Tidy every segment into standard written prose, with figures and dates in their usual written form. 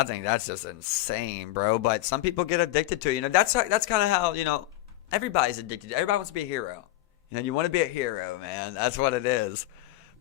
I think that's just insane, bro. But some people get addicted to it. That's kind of how everybody's addicted. Everybody wants to be a hero. You want to be a hero, man. That's what it is.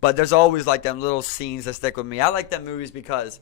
But there's always like them little scenes that stick with me. I like them movies because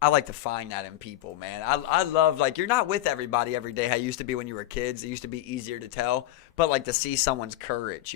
I like to find that in people, man. I love, like, you're not with everybody every day how you used to be when you were kids. It used to be easier to tell. But, like, to see someone's courage,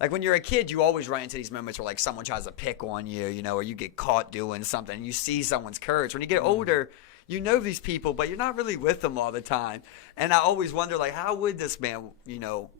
Like, when you're a kid, you always run into these moments where, like, someone tries to pick on you, or you get caught doing something. And you see someone's courage. When you get older, you know these people, but you're not really with them all the time. And I always wonder, like, how would this man,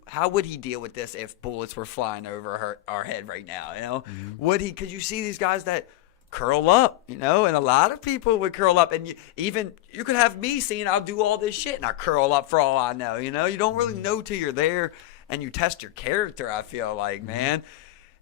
how would he deal with this if bullets were flying over our head right now, Would he? Because you see these guys that curl up, and a lot of people would curl up, and you could have me seeing I'll do all this shit and I curl up for all I know, you don't really know till you're there and you test your character. I feel like, man,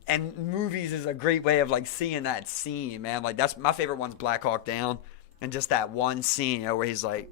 and movies is a great way of like seeing that scene, man. Like that's my favorite one's Black Hawk Down, and just that one scene, where he's like,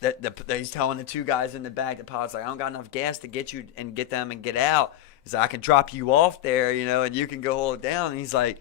that he's telling the two guys in the back, the pilot's like, I don't got enough gas to get you and get them and get out. He's like, I can drop you off there, and you can go hold it down. And he's like,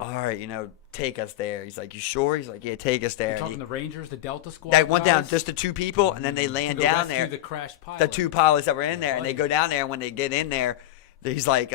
all right, take us there. He's like, you sure? He's like, yeah, take us there. You're talking the Rangers, the Delta Squad that went guys? down, just the two people, and then they land down there. The crashed pilot. The two pilots that were in there, and they go down there, and when they get in there, he's like,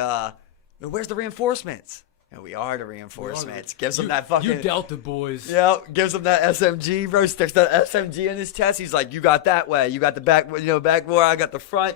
where's the reinforcements? And we are the reinforcements. Gives them that fucking... You Delta boys. Yeah, gives him that SMG, bro. Sticks that SMG in his chest. He's like, you got that way. You got the back, back door. I got the front.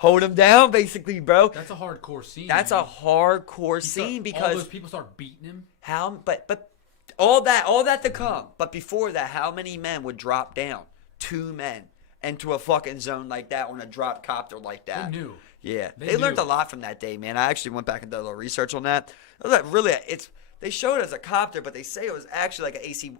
Hold him down, basically, bro. That's a hardcore scene. That's a hardcore scene because all those people start beating him. But all that to come. But before that, how many men would drop down? 2 men into a fucking zone like that on a drop copter like that. They knew. Yeah, they learned a lot from that day, man. I actually went back and did a little research on that. They showed it as a copter, but they say it was actually like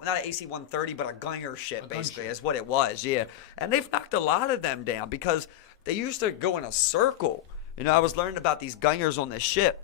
not an AC-130, but a gunner ship, basically, is what it was. Yeah, and they've knocked a lot of them down because they used to go in a circle. I was learning about these gunners on this ship.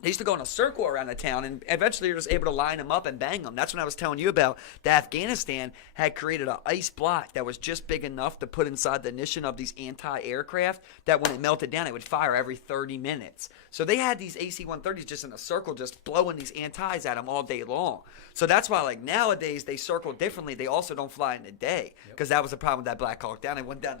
They used to go in a circle around the town, and eventually you're just able to line them up and bang them. That's when I was telling you about that Afghanistan had created an ice block that was just big enough to put inside the ignition of these anti-aircraft that when it melted down, it would fire every 30 minutes. So they had these AC-130s just in a circle just blowing these antis at them all day long. So that's why, like, nowadays they circle differently. They also don't fly in the day because that was the problem with that Black Hawk Down. It went down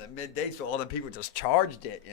to midday, so all the people just charged it,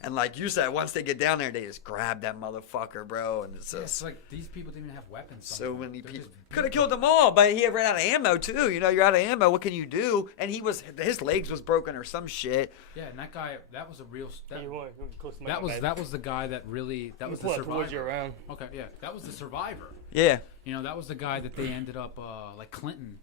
And like you said, once they get down there, they just grab that motherfucker, bro. And it's like these people didn't even have weapons. So many people could have killed them all, but he ran out of ammo too. You're out of ammo. What can you do? And his legs was broken or some shit. Yeah, and that guy, that was a real. That was the guy that really. That was the survivor. Okay, yeah, that was the survivor. Yeah. That was the guy that they ended up like Clinton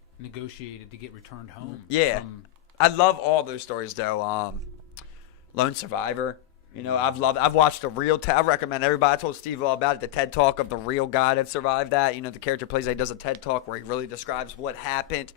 negotiated to get returned home. Yeah, I love all those stories though. Lone Survivor. I've watched the real. I recommend everybody. I told Steve all about it. The TED Talk of the real guy that survived that. The character plays that he does a TED Talk where he really describes what happened,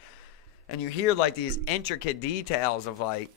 and you hear like these intricate details of like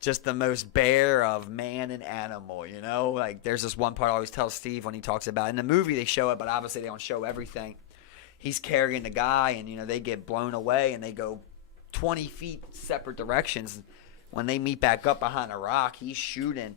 just the most bare of man and animal. Like there's this one part I always tell Steve when he talks about it. In the movie they show it, but obviously they don't show everything. He's carrying the guy, and they get blown away, and they go 20 feet separate directions. When they meet back up behind a rock, he's shooting.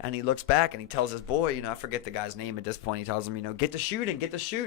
And he looks back and he tells his boy, I forget the guy's name at this point. He tells him, get to shooting.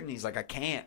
He's like, I can't.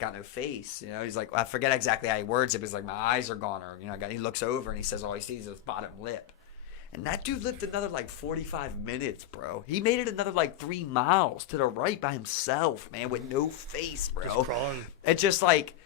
Got no face. He's like, I forget exactly how he words it, but he's like, my eyes are gone. Or, he looks over and he says, all he sees is his bottom lip. And that dude lived another like 45 minutes, bro. He made it another like 3 miles to the right by himself, man, with no face, bro. Just crawling. It's just like,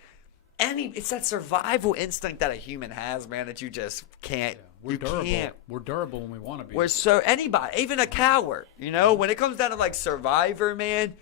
it's that survival instinct that a human has, man, that you just can't. Yeah. We're durable. We're durable when we want to be. We're anybody, even a coward, when it comes down to like Survivor, man,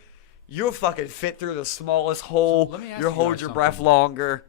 you'll fucking fit through the smallest hole. So let me ask you'll hold your breath longer.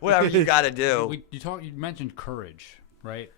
Whatever you got to do. You mentioned courage, right?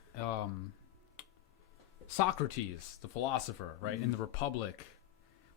Socrates, the philosopher, right, in the Republic.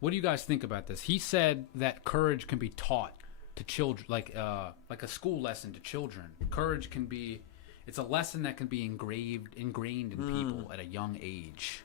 What do you guys think about this? He said that courage can be taught to children, like a school lesson to children. Courage can be. It's a lesson that can be ingrained in people at a young age.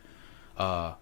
What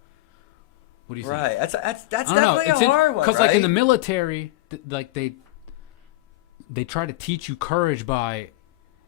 do you think? Right, that's definitely a hard one. Because like in the military, like they try to teach you courage by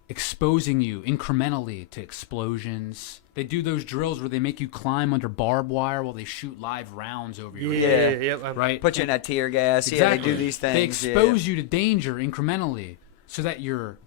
exposing you incrementally to explosions. They do those drills where they make you climb under barbed wire while they shoot live rounds over your head. Yeah. Right? Put you in that tear gas. Exactly. Yeah, they do these things. They expose you to danger incrementally so that you're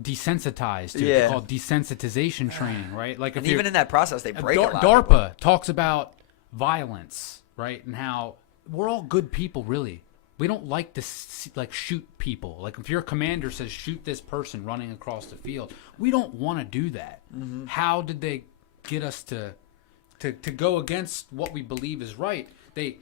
desensitized to it. They call it desensitization training, right? Like And even in that process, they break a lot of people. DARPA talks about violence, right? And how we're all good people, really. We don't like to shoot people. Like if your commander says shoot this person running across the field, we don't want to do that. Mm-hmm. How did they get us to go against what we believe is right? They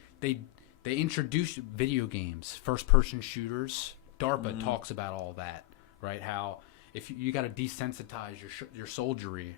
introduced video games, first person shooters. DARPA talks about all that, right? How if you got to desensitize your soldiery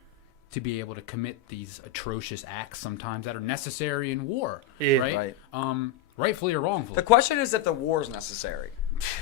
to be able to commit these atrocious acts sometimes that are necessary in war, right? Rightfully or wrongfully. The question is if the war is necessary.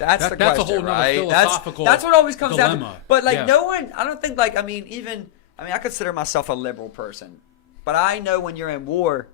That's the question, that's a whole nother right? philosophical That's what always comes down dilemma. to. But no one, I don't think I consider myself a liberal person, but I know when you're in war,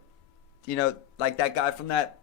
like that guy from that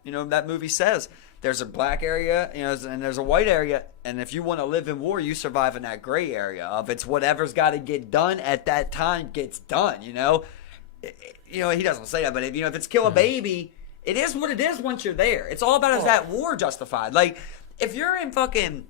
movie says, there's a black area, and there's a white area, and if you want to live in war, you survive in that gray area of it's whatever's got to get done at that time gets done. He doesn't say that, but if it's kill a baby, it is what it is once you're there. It's all about is that war justified? Like if you're in fucking,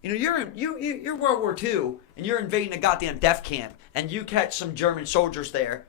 you're World War II and you're invading a goddamn death camp and you catch some German soldiers there,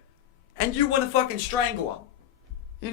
and you want to fucking strangle them.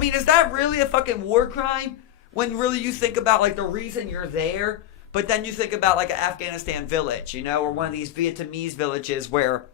Is that really a fucking war crime? When really you think about like the reason you're there, but then you think about like an Afghanistan village, or one of these Vietnamese villages where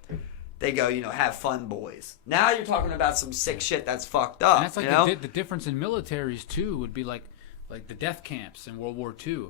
they go, have fun, boys. Now you're talking about some sick shit that's fucked up. And that's like the difference in militaries too would be like the death camps in World War II.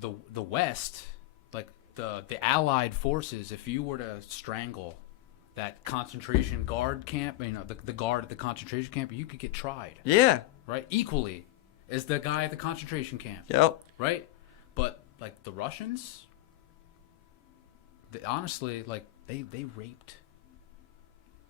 The West, like the Allied forces, if you were to strangle that concentration guard camp, the guard at the concentration camp, you could get tried. Yeah. Right? Equally as the guy at the concentration camp. Yep. Right? But like the Russians, honestly, like they raped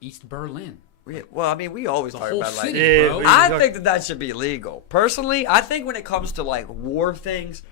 East Berlin. We always talk about city, bro. I think that should be legal. Personally, I think when it comes to like war things,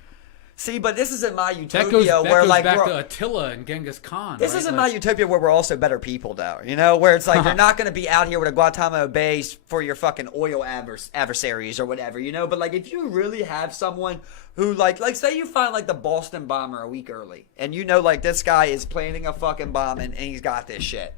but this isn't my utopia that where goes like back to Attila and Genghis Khan. This isn't my utopia where we're also better people, though. Where it's like you're not going to be out here with a Guantanamo Bay for your fucking oil adversaries or whatever, But like if you really have someone who like say you find like the Boston bomber a week early, and like this guy is planning a fucking bomb and he's got this shit.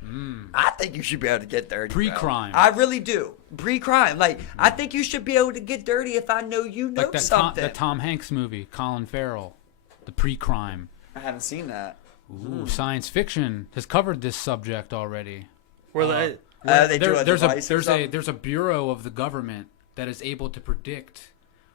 I think you should be able to get dirty. Pre-crime. Bro. I really do. Pre-crime. Like I think you should be able to get dirty if I know like something. The Tom Hanks movie, Colin Farrell, the pre-crime. I haven't seen that. Ooh, science fiction has covered this subject already. There's a bureau of the government that is able to predict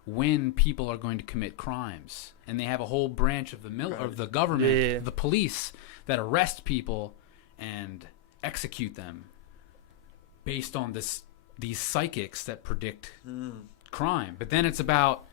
when people are going to commit crimes, and they have a whole branch of the government, the police, that arrest people and execute them based on these psychics that predict crime. But then it's about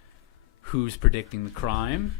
who's predicting the crime.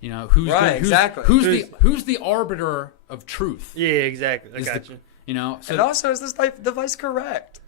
Who's the arbiter of truth? Yeah, exactly. I got you. And also, is this device correct?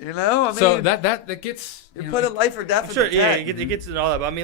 So that gets you put a life or death. Sure, yeah, it gets into all that. But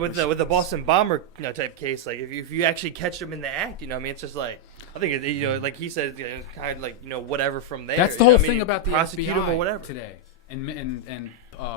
with the Boston bomber type case, like if you actually catch them in the act, it's just like I think like he said, it's kind of like whatever from there. That's the whole thing about the prosecute them or FBI whatever today and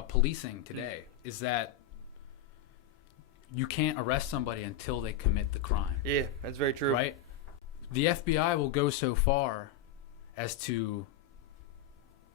policing today is that you can't arrest somebody until they commit the crime. Yeah, that's very true. Right? The FBI will go so far as to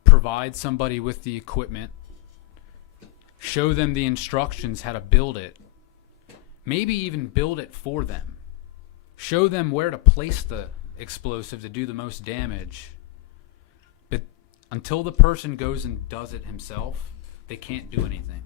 provide somebody with the equipment, show them the instructions how to build it, maybe even build it for them, show them where to place the explosive to do the most damage. But until the person goes and does it himself, they can't do anything.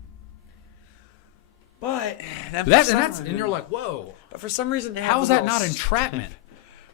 But and you're like, whoa. But for some reason, how is that not entrapment?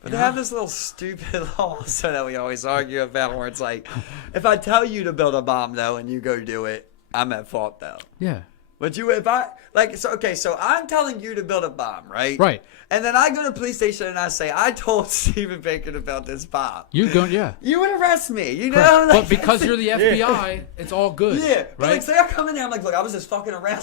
But they have this little stupid law so that we always argue about, where it's like, if I tell you to build a bomb though and you go do it, I'm at fault though. Yeah. Would you, if I, like, so, okay, so I'm telling you to build a bomb, right? Right. And then I go to the police station and I say, I told Stephen Bacon to build this bomb. You go, yeah. You would arrest me, you Correct. know? But because you're the FBI, it's all good. Yeah. But Right? like, say I come in there, I'm like, look, I was just fucking around.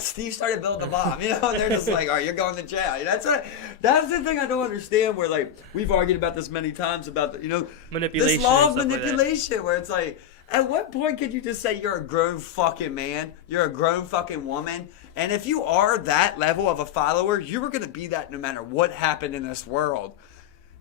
Steve started building the bomb, you know? And they're just like, all right, you're going to jail. That's the thing I don't understand where, like, we've argued about this many times about, Manipulation this law of and stuff like that. manipulation where it's like, at what point could you just say you're a grown fucking man? You're a grown fucking woman? And if you are that level of a follower, you were going to be that no matter what happened in this world.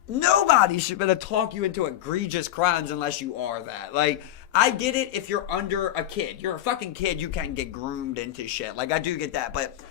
Nobody should be able to talk you into egregious crimes unless you are that. Like, I get it if you're under a kid. You're a fucking kid, you can't get groomed into shit. Like, I do get that. But,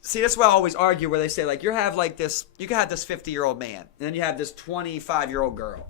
see, that's why I always argue where they say, like, you can have this 50-year-old man, and then you have this 25-year-old girl.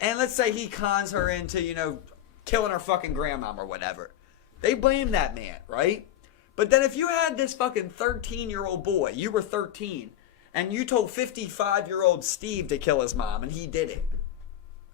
And let's say he cons her into, killing her fucking grandmom or whatever. They blame that man, right? But then if you had this fucking 13-year-old boy, you were 13, and you told 55-year-old Steve to kill his mom, and he did it.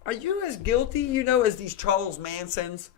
Are you as guilty, as these Charles Mansons?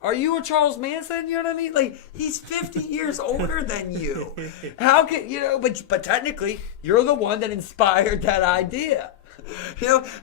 Are you a Charles Manson? You know what I mean? Like, he's 50 years older than you. How can, but technically, you're the one that inspired that idea.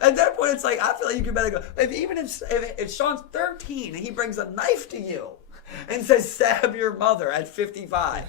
At that point, it's like, I feel like you can better go. If Sean's 13 and he brings a knife to you and says, stab your mother at 55,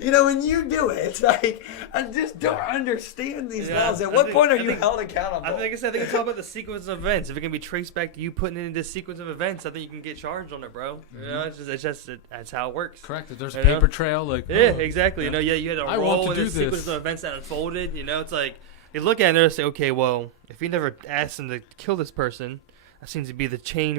when you do it, it's like, I just don't understand these laws. At what point are you held accountable? I think it's all about the sequence of events. If it can be traced back to you putting it in this sequence of events, I think you can get charged on it, bro. That's how it works. Correct. If there's a paper trail, like exactly. You had a I role want to in do this sequence of events that unfolded. It's like they look at it and they say, okay, well, if he never asked him to kill this person, that seems to be the chain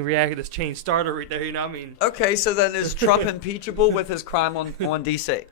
reactor, this chain starter right there. I mean. Okay, so then is Trump impeachable with his crime on DC?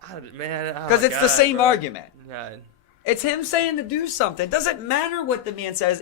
Because it's the same argument. God. It's him saying to do something. It doesn't matter what the man says.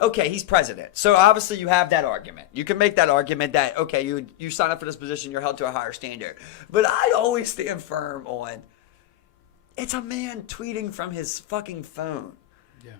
Okay, he's president. So obviously you have that argument. You can make that argument that, okay, you sign up for this position, you're held to a higher standard. But I always stand firm on, it's a man tweeting from his fucking phone. Yeah.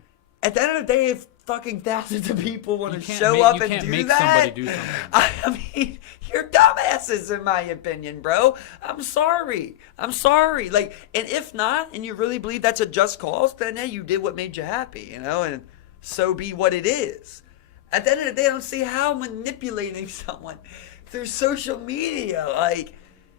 At the end of the day, if fucking thousands of people want to show make, up you and can't do make that, somebody do something. I mean, you're dumbasses in my opinion, bro. I'm sorry. Like, and if not, and you really believe that's a just cause, then hey, you did what made you happy, and so be what it is. At the end of the day, I don't see how manipulating someone through social media, like,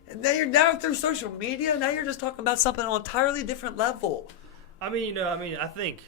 and now you're down through social media. Now you're just talking about something on an entirely different level. I think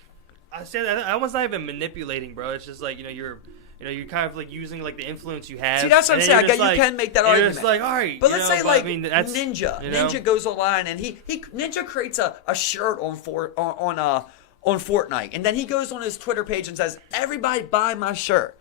I say that one's not even manipulating, bro. It's just like you're kind of like using like the influence you have. See, that's what I'm saying. You can make that argument. It's like, all right, but let's say like that's, Ninja. Ninja goes online and Ninja creates a shirt on Fortnite, and then he goes on his Twitter page and says, "Everybody buy my shirt."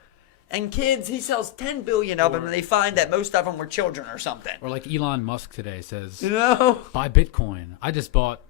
And kids, he sells 10 billion of them, and they find that most of them were children or something. Or like Elon Musk today says, buy Bitcoin. I just bought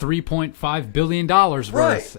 $3.5 billion worth. Right.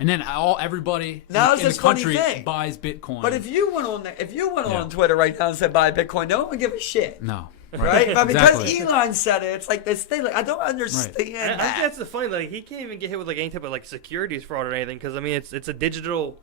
And then everybody in the country buys Bitcoin. But if you went on Twitter right now and said buy Bitcoin, no one would give a shit. No. Right? But because Exactly. Elon said it, it's like this thing. Like, I don't understand that. I think that's the funny. Like, he can't even get hit with like any type of like securities fraud or anything because it's a digital,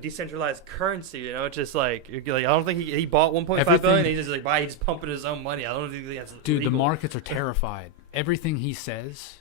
decentralized currency. It's just like you're like I don't think he bought 1.5 billion. And he's just like he's pumping his own money. I don't think that's dude. legal. The markets are terrified. Everything he says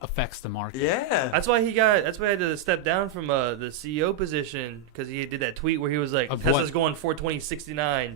affects the market. Yeah. That's why he had to step down from the CEO position because he did that tweet where he was like Tesla's going 420.69.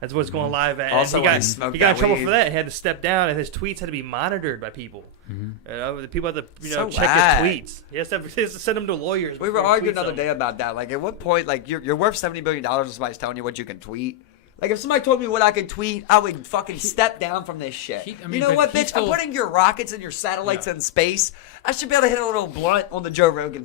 That's what it's going live at. Also, and he got in trouble for that. He had to step down, and his tweets had to be monitored by people. The people had to check his tweets. He has to send them to lawyers. We were arguing the other day about that. Like, at what point, like, you're worth $70 billion and somebody's telling you what you can tweet? Like, if somebody told me what I could tweet, I would fucking step down from this shit. You know what, bitch? I'm putting your rockets and your satellites in space. I should be able to hit a little blunt on the Joe Rogan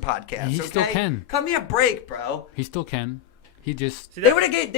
podcast. He still can. Cut me a break, bro. He still can. He just they would have gave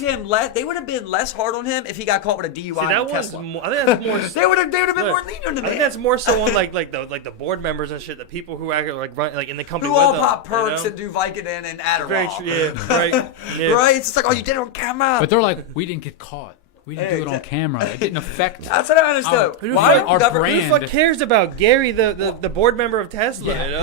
him less. They would have been less hard on him if he got caught with a DUI. I think that's more. they would have been more lenient to me. I think that's more so on like the board members and shit. The people who are like in the company who with all them, pop perks and do Vicodin and Adderall. Very true. Yeah, right. Yeah. Right. It's just like, oh, you did it on camera. But they're like, we didn't get caught. We didn't do it on camera. It didn't affect. That's what I understood. Our- Why our government- brand. Who the fuck cares about Gary, the board member of Tesla? Yeah. You know?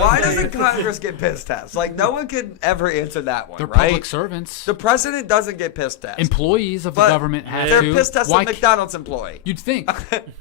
Why doesn't Congress get pissed at? Like, no one can ever answer that one, They're right? public servants. The president doesn't get pissed at. Employees of the But government have they're to. pissed at Why some McDonald's employee. You'd think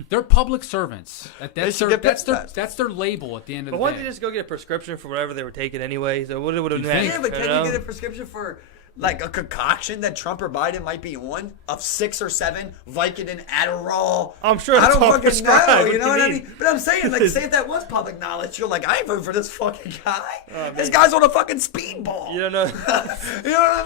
they're public servants. They should get pissed at. That's their label at the end of But the why day. didn't they just go get a prescription for whatever they were taking anyway? So what would have You been? think? Yeah, but can you get a prescription for like a concoction that Trump or Biden might be on of 6 or 7 Vicodin, Adderall? I'm sure I that's don't all fucking prescribed. know. What You know do what I you mean? mean? But I'm saying, like, say if that was public knowledge, you're like, I ain't voting for this fucking guy. man. This guy's on a fucking speedball. You don't know. You know what I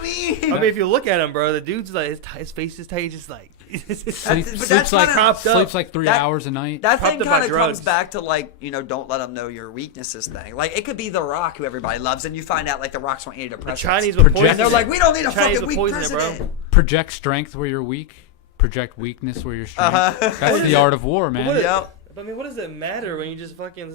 mean? I mean, if you look at him, bro, the dude's like his face is tight, just like. that's kinda- Sleeps like 3 that- hours a night. That Propped thing up by kind of comes drugs. back to, like, don't let them know your weaknesses thing. Like, it could be The Rock, who everybody loves, and you find out, like, The Rock's on antidepressants. The Chinese would Project- poison And they're it. like, we don't need a Chinese fucking would weak poison it, president. Project strength where you're weak. Project weakness where you're strong. That's the art of war, man. What is- Yep. I mean, what does it matter when you just fucking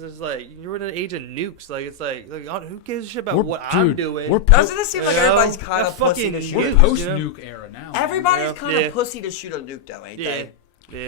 just like you're in an age of nukes? Like it's like who gives a shit about what I'm doing? We're Doesn't it seem like You know? everybody's kind That of pussy fucking to nukes, shoot? we're you post know? nuke era now. Everybody's Yeah. kind Yeah. of pussy to shoot a nuke, though, ain't yeah, they?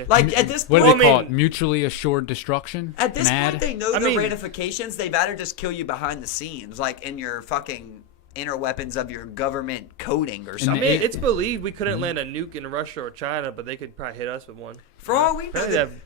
yeah. Like, at this What point, do they call I mean- it? Mutually assured destruction. at this Mad. point, they know I the mean- ramifications. They better just kill you behind the scenes, like in your fucking inner weapons of your government coding or I something. mean, it's believed we couldn't land a nuke in Russia or China, but they could probably hit us with one. For all we know,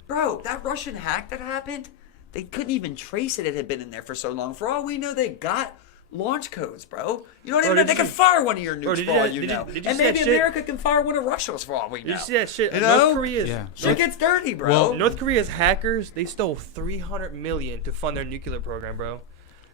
Apparently that Russian hack that happened, they couldn't even trace it. It had been in there for so long. For all we know, they got launch codes, bro. You don't even know. did They you can see- fire one of your Bro, nukes did for you- all did you you- know. did you And see that maybe shit? America can fire one of Russia's for all we know. Did you see that shit? You know? North Korea's Yeah. Shit gets dirty, bro. Well, North Korea's hackers, they stole $300 million to fund their nuclear program, bro.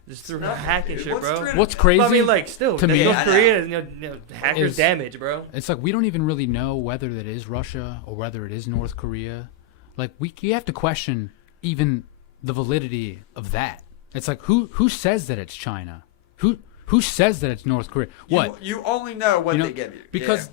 Just through Nothing, hacking dude. shit, What's bro. 300 What's But crazy? I mean, like, still, to me- North Yeah, I know. Korea, hackers Is- damage, bro. It's like we don't even really know whether that is Russia or whether it is North Korea. Like you have to question even the validity of that. It's like who says that it's China? Who says that it's North Korea? What? You only know what You know, they give you. because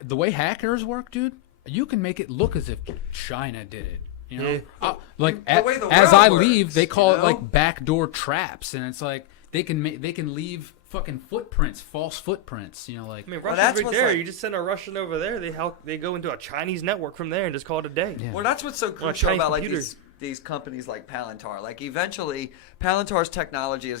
the way hackers work, dude, you can make it look as if China did it. You know, Yeah. like The way the as world I works, leave, they call you it like know? backdoor traps, and it's like they can leave fucking footprints, false footprints. You know, like I mean, Well, Russia's that's right what's there. like- You just send a Russian over there. They go into a Chinese network from there and just call it a day. yeah. Well, that's what's so a crucial Chinese about like computer. these companies like Palantir. Like eventually, Palantir's technology is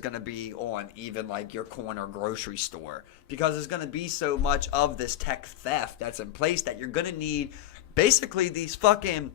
going to be on even like your corner grocery store because there's going to be so much of this tech theft that's in place that you're going to need basically these fucking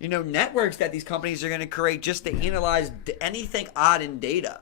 networks that these companies are going to create just to analyze anything odd in data.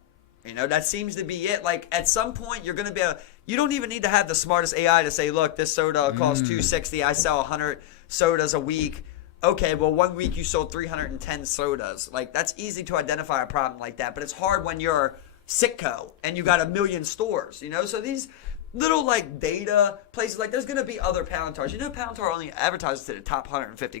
That seems to be it. Like at some point, you're going to be you don't even need to have the smartest AI to say, look, this soda costs $2.60. I sell 100 sodas a week. Okay, well, 1 week you sold 310 sodas. Like, that's easy to identify a problem like that. But it's hard when you're Sitco and you got 1 million stores, So these little, like, data places, like, there's going to be other Palantars. Palantar only advertises to the top 150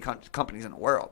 companies in the world.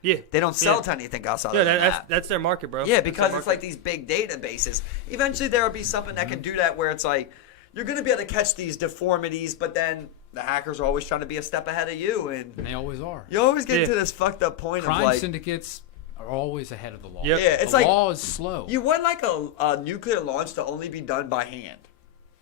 Yeah, They don't sell yeah. to anything else other Yeah, than that. that's their market, bro. Yeah, That's because their it's like market. these big databases. Eventually, there will be something that can do that where it's like you're going to be able to catch these deformities, but then the hackers are always trying to be a step ahead of you, and And they always are. you always get Yeah. to this fucked up point Crime of like, syndicates are always ahead of the law. Yep. yeah, it's the like law is slow. you want like a nuclear launch to only be done by hand.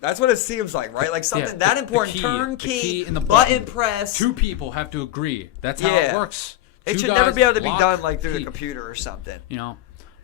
That's what it seems like, right? Like something that important, the turnkey, key and the button press. Two people have to agree. That's how Yeah. it works. It Two should never guys be able to be lock, done like through the key, computer or something.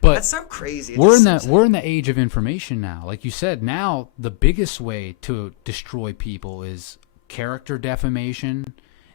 But That's so crazy. It we're just in that seems we're in the age of information now. Like you said, now the biggest way to destroy people is character defamation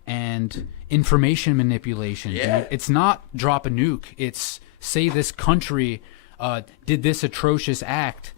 and information manipulation. Yeah. Dude. It's not drop a nuke. It's say this country did this atrocious act.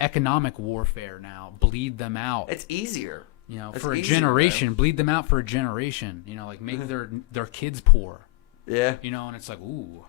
Economic warfare now. Bleed them out. It's easier. It's For a easier, generation. man. Bleed them out for a generation. Like make their kids poor. Yeah. And it's like ooh.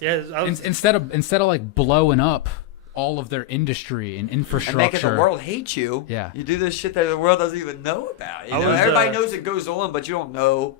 Yeah, I was, Instead of like blowing up all of their industry and And infrastructure, making the world hate you. Yeah. You do this shit that the world doesn't even know about. I was, Everybody knows it goes on, but you don't know.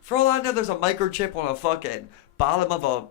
For all I know, there's a microchip on a fucking bottom of a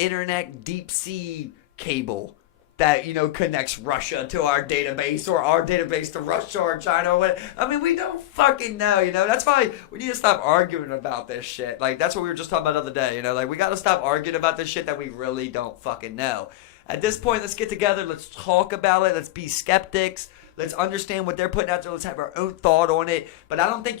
internet deep sea cable that connects Russia to our database or our database to Russia or China or what. I mean, we don't fucking know. That's why we need to stop arguing about this shit. Like that's what we were just talking about the other day. Like we got to stop arguing about this shit that we really don't fucking know. At this point, let's get together. Let's talk about it. Let's be skeptics. Let's understand what they're putting out there. Let's have our own thought on it. But I don't think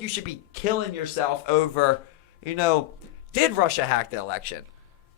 you should be killing yourself over, did Russia hack the election?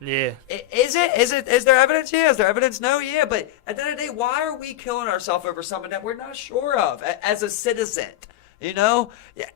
Yeah. Is there evidence? Yeah. Is there evidence? No. Yeah. But at the end of the day, why are we killing ourselves over something that we're not sure of as a citizen?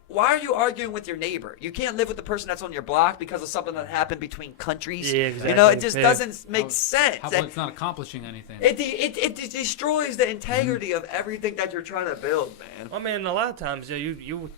Why are you arguing with your neighbor? You can't live with the person that's on your block because of something that happened between countries. Yeah, exactly. It just doesn't make sense. How about it's not accomplishing anything? It destroys the integrity of everything that you're trying to build, man. Well, man, a lot of times, you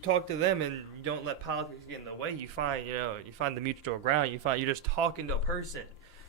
talk to them and you don't let politics get in the way. You find the mutual ground. You're just talking to a person.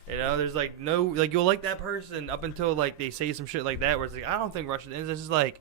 There's you'll like that person up until they say some shit like that where it's like, I don't think Russia is. It's just like,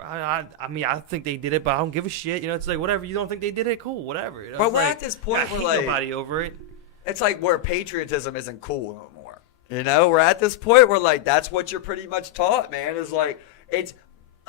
I think they did it, but I don't give a shit. It's like, whatever. You don't think they did it? Cool, whatever. But we're at this point where nobody over it. It's like where patriotism isn't cool no more. We're at this point where that's what you're pretty much taught, man. Is it's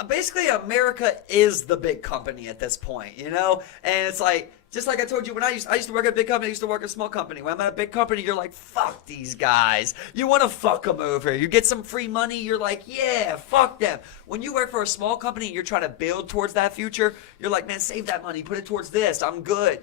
basically America is the big company at this point, and it's like. Just like I told you, when I used to work at a big company, I used to work at a small company. When I'm at a big company, you're like, fuck these guys. You want to fuck them over. You get some free money, you're like, yeah, fuck them. When you work for a small company and you're trying to build towards that future, you're like, man, save that money. Put it towards this. I'm good,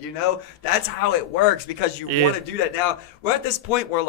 That's how it works because you want to do that. Now, we're at this point where,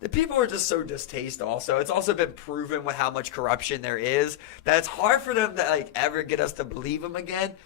the people are just so distasteful also. It's also been proven with how much corruption there is that it's hard for them to, ever get us to believe them again.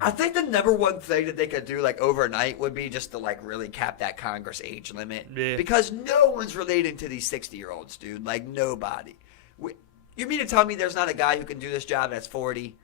I think the number one thing that they could do overnight would be just to really cap that Congress age limit. Yeah. Because no one's relating to these 60-year-olds, dude. Nobody. You mean to tell me there's not a guy who can do this job that's 40?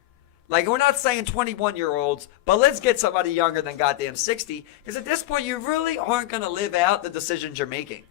We're not saying 21-year-olds, but let's get somebody younger than goddamn 60. Because at this point, you really aren't going to live out the decisions you're making.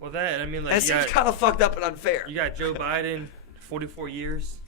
Well, and it seems kind of fucked up and unfair. You got Joe Biden, 44 years,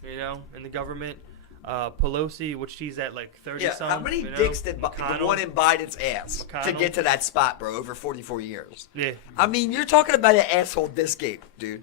in the government. Pelosi, which she's at 30 something. How many dicks did the one in Biden's ass to get to that spot, bro? Over 44 years. Yeah. I mean, you're talking about an asshole discape, dude.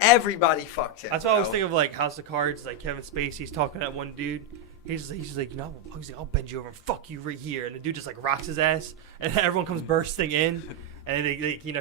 Everybody fucked him. That's why I was thinking of House of Cards, Kevin Spacey's talking to that one dude. He's like, I'll bend you over and fuck you right here, and the dude just rocks his ass, and everyone comes bursting in. And then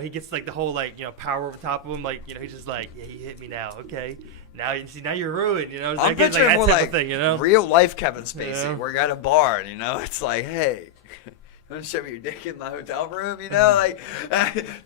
he gets the whole power over top of him, he's just yeah, he hit me now, okay. Now you're ruined, It's I'm picturing more thing, real life Kevin Spacey. Yeah. We're at a bar, it's like, hey, you want to show me your dick in my hotel room,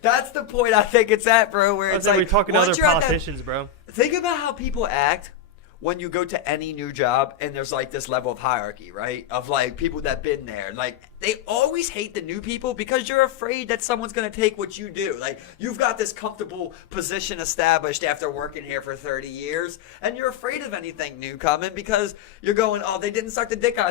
That's the point I think it's at, bro. Where it's we're talking to other politicians, bro. Think about how people act when you go to any new job and there's this level of hierarchy, right? Of people that been there. They always hate the new people because you're afraid that someone's going to take what you do. You've got this comfortable position established after working here for 30 years and you're afraid of anything new coming because you're going, oh, they didn't suck the dick I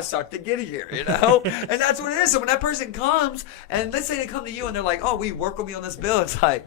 sucked to get here, And that's what it is. So when that person comes and let's say they come to you and they're like, oh, we work with me on this bill. It's like,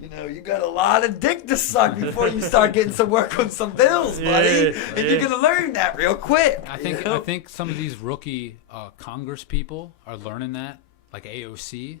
you got a lot of dick to suck before you start getting some work on some bills, buddy. And you're gonna learn that real quick. I think some of these rookie Congress people are learning that, like AOC,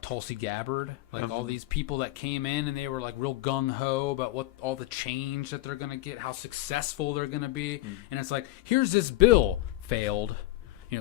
Tulsi Gabbard, all these people that came in and they were real gung ho about what all the change that they're gonna get, how successful they're gonna be, and it's here's this bill failed.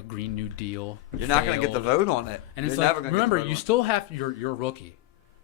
Green New Deal. You're not going to get the vote on it. And it's remember, you still have you're a rookie.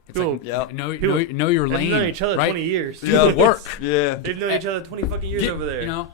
It's know your lane. They've known each other 20 years. Do the work. Yeah. They've known each other 20 fucking years over there.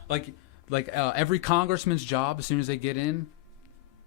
Every congressman's job, as soon as they get in,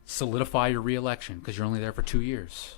solidify your reelection because you're only there for 2 years.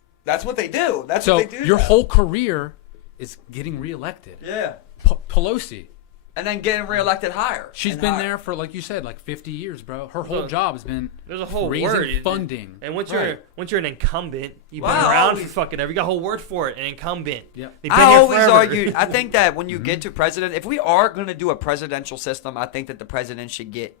That's what they do. What they do. Your whole career is getting reelected. Yeah. Pelosi. And then getting reelected higher. She's been there for, like you said, 50 years, bro. Her whole job has been there's a whole raising word funding. And once you're an incumbent, you've been around for fucking ever. You got a whole word for it, an incumbent. Yep. I always argue. I think that when you get to president, if we are going to do a presidential system, I think that the president should get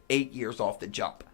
8 years off the jump.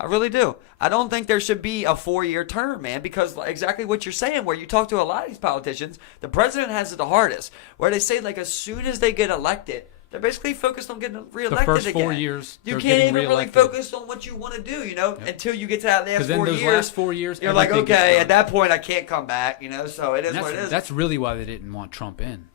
I really do. I don't think there should be a 4-year term, man, because exactly what you're saying, where you talk to a lot of these politicians, the president has it the hardest, where they say, as soon as they get elected, they're basically focused on getting reelected again. The first 4 years, you can't even really focus on what you want to do, until you get to that last 4 years. Last 4 years, you're like, okay, at that point, I can't come back, so it is what it is. That's really why they didn't want Trump in,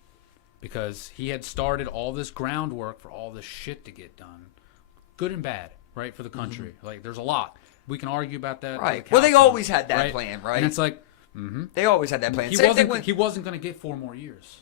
because he had started all this groundwork for all this shit to get done, good and bad, right, for the country. Mm-hmm. There's a lot. We can argue about that. Right. Well, they always had that plan, right? And it's they always had that plan. He wasn't going to get 4 more years.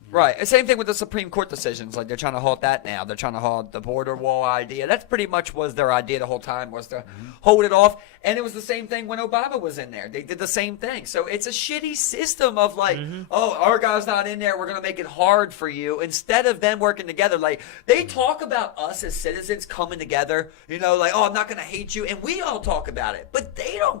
Right. And same thing with the Supreme Court decisions. Like, they're trying to halt that now. They're trying to halt the border wall idea. That's pretty much was their idea the whole time, was to hold it off. And it was the same thing when Obama was in there. They did the same thing. So it's a shitty system of like, oh, our guy's not in there, we're going to make it hard for you. Instead of them working together. Like, they talk about us as citizens coming together. You know, like, oh, I'm not going to hate you. And we all talk about it. But they don't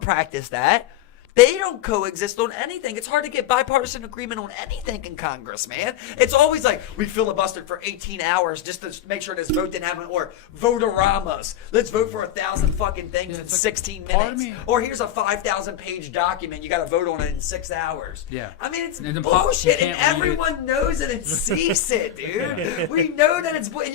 practice that. They don't coexist on anything. It's hard to get bipartisan agreement on anything in Congress, man. It's always like, we filibustered for 18 hours just to make sure this vote didn't happen, or vote-a-ramas. Let's vote for 1,000 fucking things in 16 minutes. Or here's a 5,000-page document. You got to vote on it in 6 hours. Yeah. I mean, it's bullshit, and everyone knows it and sees it, dude. We know that it's and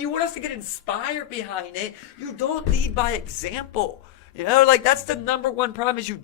you want us to get inspired behind it. You don't lead by example. You know, like, that's the number one problem is you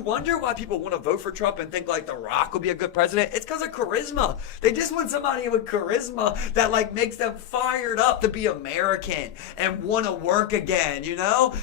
wonder why people want to vote for Trump and think like The Rock will be a good president. It's because of charisma. They just want somebody with charisma that like makes them fired up to be American and want to work again, you know?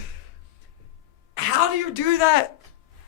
How do you do that?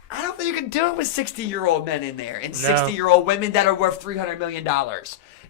I don't think you can do it with 60-year-old men in there and 60-year-old women that are worth $300 million.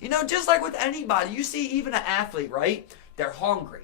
You know, just like with anybody, you see even an athlete, right? They're hungry.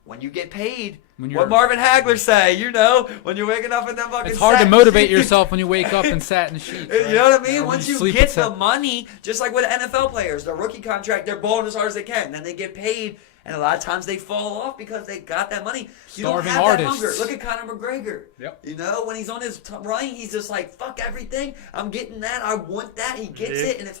When you get paid, what Marvin Hagler say, you know, when you're waking up in that fucking It's hard to motivate yourself when you wake up and sat in the sheets. Right? You know what I mean? Once you get the money, just like with NFL players, their rookie contract, they're balling as hard as they can. Then they get paid, and a lot of times they fall off because they got that money. You don't have that hunger. Look at Conor McGregor. Yep. You know, when he's on his run, he's just like, fuck everything. I'm getting that. I want that. He gets it, and it's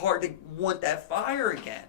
hard to want that fire again.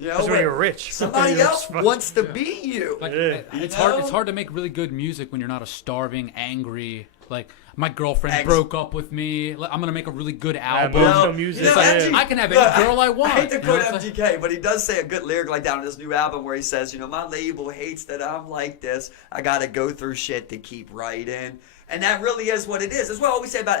You know, when you're rich. Somebody else wants to be you. Like, it's hard. It's hard to make really good music when you're not a starving, angry. Like, my girlfriend broke up with me. I'm gonna make a really good album. I can have any girl I want. I hate to quote MGK, but he does say a good lyric like that on his new album where he says, you know, my label hates that I'm like this. I gotta go through shit to keep writing. And that really is what it is. That's what I always say about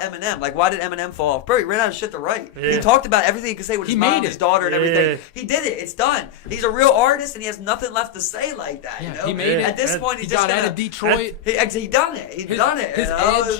Eminem. Like, why did Eminem fall off? Bro, he ran out of shit to write. Yeah. He talked about everything he could say with his mom, his daughter, and everything. He did it. It's done. He's a real artist, and he has nothing left to say like that. Yeah, you know? He made it. At this point, he got out of Detroit. He done it. He done it.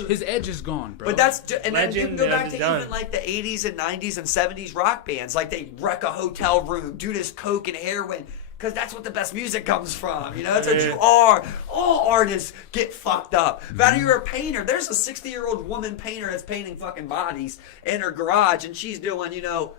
His edge is gone, bro. But that's and then you can go back to even like the 80s and 90s and 70s rock bands. Like, they wreck a hotel room, do this coke and heroin. Because that's what the best music comes from. You know, that's what you are. All artists get fucked up. Whether you're a painter, there's a 60-year-old woman painter that's painting fucking bodies in her garage, and she's doing, you know,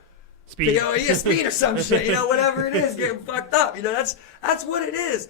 speed. You know, speed or some shit. You know, whatever it is, getting fucked up. You know, that's what it is.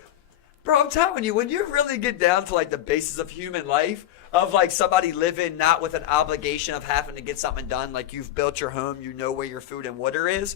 Bro, I'm telling you, when you really get down to like the basis of human life, of like somebody living not with an obligation of having to get something done, like you've built your home, you know where your food and water is.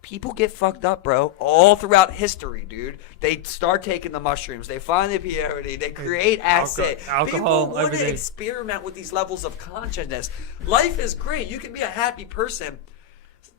People get fucked up, bro, all throughout history, dude. They start taking the mushrooms. They find the peyote. They create acid. Alcohol, people want to experiment with these levels of consciousness. Life is great. You can be a happy person.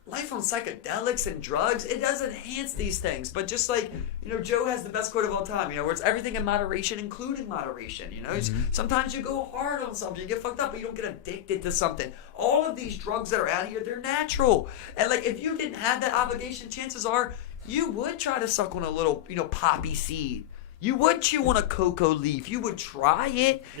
Life on psychedelics and drugs, it does enhance these things. But just like, you know, Joe has the best quote of all time, you know, where it's everything in moderation, including moderation. You know, sometimes you go hard on something, you get fucked up, but you don't get addicted to something. All of these drugs that are out here, they're natural. And like, if you didn't have that obligation, chances are you would try to suck on a little, you know, poppy seed. You would chew on a cocoa leaf. You would try it.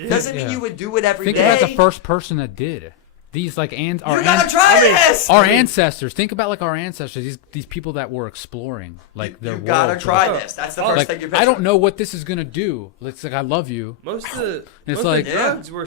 Doesn't mean you would do it every day. Think about the first person that did. These like you gotta try this. Our ancestors. Think about like our ancestors. These people that were exploring like their world. You gotta try this. That's the first thing you're picturing. I don't know what this is gonna do. It's like I love you. Most of the drugs were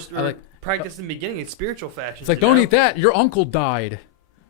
practiced in the beginning in spiritual fashion. It's like don't eat that. Your uncle died.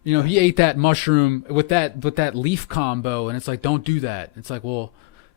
You know he ate that mushroom with that leaf combo, and it's like don't do that. It's like well,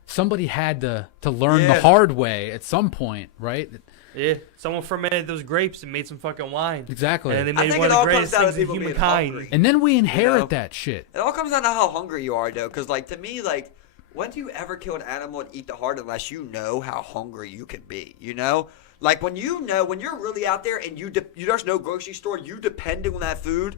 somebody had to learn the hard way at some point, right? Yeah, someone fermented those grapes and made some fucking wine. Exactly. And they made one of the greatest things in humankind. Hungry. And then we inherit that shit. It all comes down to how hungry you are, though. Because, like, to me, like, when do you ever kill an animal and eat the heart unless you know how hungry you can be? You know? Like, when you're really out there and there's no grocery store, you depend on that food.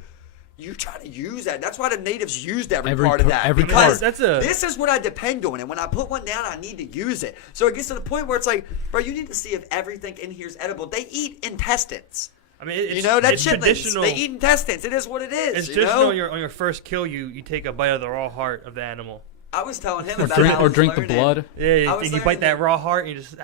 You try to use that. That's why the natives used every part of that. Because this is what I depend on. And when I put one down, I need to use it. So it gets to the point where it's like, bro, you need to see if everything in here is edible. They eat intestines. I mean, it's, you know, that's traditional. They eat intestines. It is what it is. It's traditional on your first kill, you take a bite of the raw heart of the animal. I was telling him about how or drink the blood. Yeah, and you bite that raw heart and you just in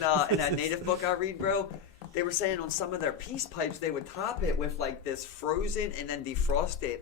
that native book I read, bro, they were saying on some of their peace pipes they would top it with like this frozen and then defrosted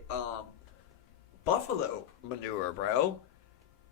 buffalo manure, bro.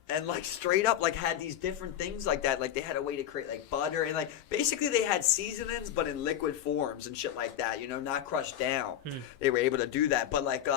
And like straight up like had these different things like that. Like they had a way to create like butter and like basically they had seasonings but in liquid forms and shit like that, you know, not crushed down. They were able to do that. But like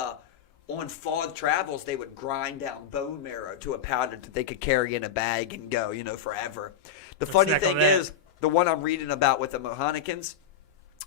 on far travels they would grind down bone marrow to a powder that they could carry in a bag and go, you know, forever. The funny thing is, the one I'm reading about with the Mohanicans,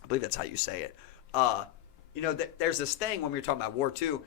I believe that's how you say it. You know, there's this thing when we were talking about War II.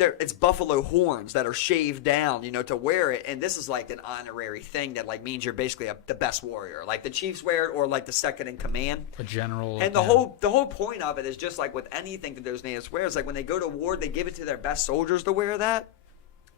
It's buffalo horns that are shaved down, you know, to wear it, and this is like an honorary thing that like means you're basically the best warrior. Like the chiefs wear it, or like the second in command, a general. And the whole point of it is just like with anything that those natives wear, is like when they go to war, they give it to their best soldiers to wear that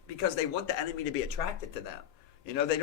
because they want the enemy to be attracted to them. You know, they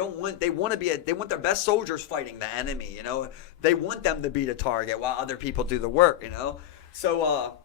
want their best soldiers fighting the enemy. You know, they want them to be the target while other people do the work. You know, so.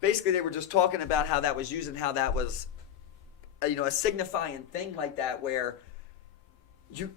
Basically, they were just talking about how that was used and how that was, you know, a signifying thing like that where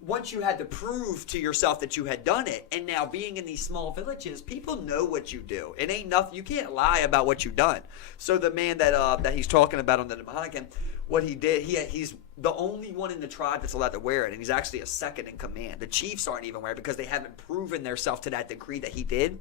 once you had to prove to yourself that you had done it, and now being in these small villages, people know what you do. It ain't nothing. You can't lie about what you've done. So the man that he's talking about on the Dominican, what he did, he's the only one in the tribe that's allowed to wear it, and he's actually a second in command. The chiefs aren't even wearing it because they haven't proven themselves to that degree that he did.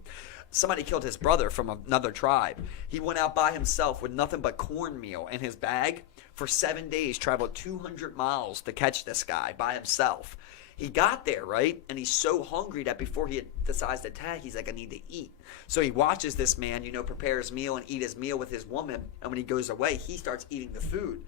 Somebody killed his brother from another tribe. He went out by himself with nothing but cornmeal in his bag for 7 days, traveled 200 miles to catch this guy by himself. He got there, right? And he's so hungry that before he decides to attack, he's like, I need to eat. So he watches this man, you know, prepare his meal and eat his meal with his woman. And when he goes away, he starts eating the food.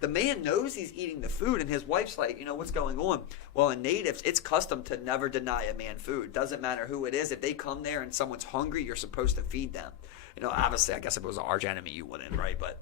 The man knows he's eating the food, and his wife's like, you know, what's going on? Well, in natives, it's custom to never deny a man food. Doesn't matter who it is. If they come there and someone's hungry, you're supposed to feed them. You know, obviously, I guess if it was an arch enemy, you wouldn't, right? But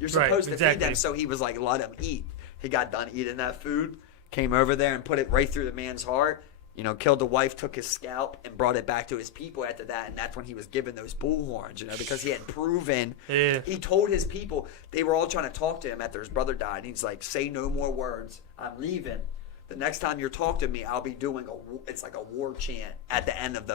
you're supposed to feed them. So he was like, let him eat. He got done eating that food, came over there and put it right through the man's heart. You know, killed the wife, took his scalp, and brought it back to his people after that. And that's when he was given those bull horns, you know, because he had proven. Yeah. He told his people, they were all trying to talk to him after his brother died. And he's like, say no more words. I'm leaving. The next time you're talking to me, I'll be doing it's like a war chant at the end of the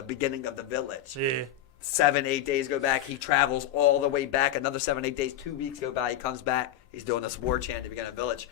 beginning of the village. Yeah. 7, 8 days go back. He travels all the way back. Another 7, 8 days, 2 weeks go by. He comes back. He's doing this war chant at the beginning of the village.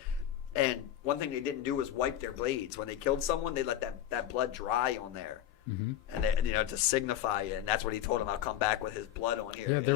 And one thing they didn't do was wipe their blades. When they killed someone, they let that blood dry on there, and they, you know, to signify it. And that's what he told him. I'll come back with his blood on here. Yeah, there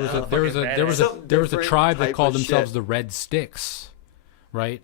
was a tribe that called themselves the Red Sticks, right?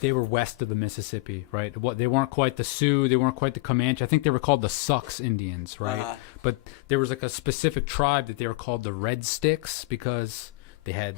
They were west of the Mississippi, right? They weren't quite the Sioux, they weren't quite the Comanche. I think they were called the Sucks Indians, right? But there was like a specific tribe that they were called the Red Sticks because they had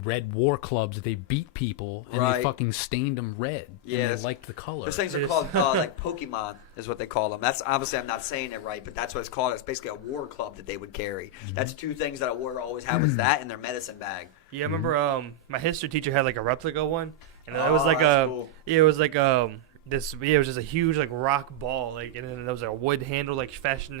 red war clubs. They beat people and they fucking stained them red. Yeah, and they liked the color. Those things are called like Pokemon is what they call them. That's obviously I'm not saying it right, but that's what it's called. It's basically a war club that they would carry. That's two things that a warrior always had was that in their medicine bag. Yeah, I remember my history teacher had like a replica one, and it was like cool. it was like it was just a huge like rock ball, like, and then there was like a wood handle like fashioned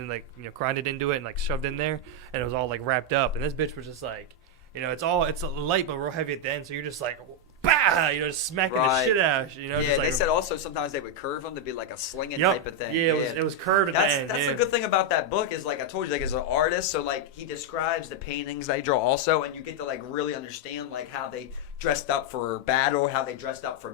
and like, you know, grinded into it and like shoved in there, and it was all like wrapped up, and this bitch was just like, you know, it's light but real heavy at the end, so you're just like, bah, you know, just smacking the shit out, you know. Yeah, just like, they said also sometimes they would curve them to be like a slinging type of thing. Yeah, it was curved at the end. That's the good thing about that book is, like I told you, like as an artist, so like he describes the paintings they draw also, and you get to like really understand like how they dressed up for battle, how they dressed up for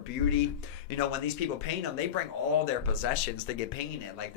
beauty. You know, when these people paint them, they bring all their possessions to get painted. Like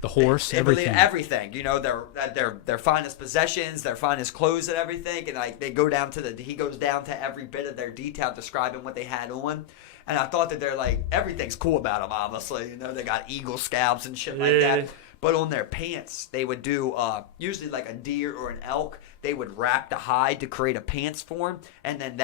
the horse, everything. You know, their finest possessions, their finest clothes, and everything. And like he goes down to every bit of their detail, describing what they had on. And I thought that they're like everything's cool about them. Obviously, you know, they got eagle scalps and shit like that. But on their pants, they would do usually like a deer or an elk. They would wrap the hide to create a pants form, and then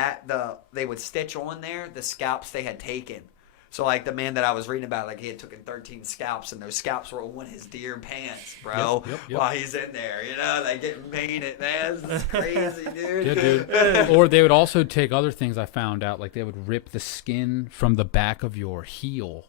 they would stitch on there the scalps they had taken. So, like, the man that I was reading about, like, he had taken 13 scalps, and those scalps were on his deer pants, bro, while he's in there, you know? They get painted, man. This is crazy, dude. Yeah, dude. Or they would also take other things I found out, like they would rip the skin from the back of your heel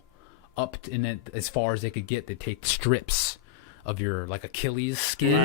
up, and then as far as they could get, they'd take strips of your, like, Achilles skin,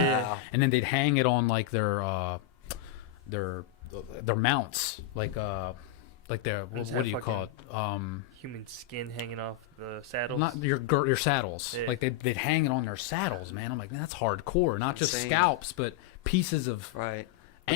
and then they'd hang it on, like, their mounts, like their what do you call it? Human skin hanging off the saddles. Not your saddles. Yeah. Like they'd hang it on their saddles, man. I'm like, man, that's hardcore. Not just scalps, but pieces of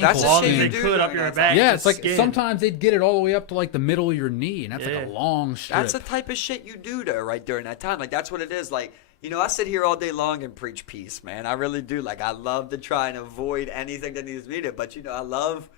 That's ankle the long shit as you they skin. do could up during your that back. time. Yeah, the it's like skin. sometimes they'd get it all the way up to like the middle of your knee, and that's like a long strip. That's the type of shit you do though, right during that time. Like that's what it is. Like, you know, I sit here all day long and preach peace, man. I really do. Like I love to try and avoid anything that needs to be there, but you know, I love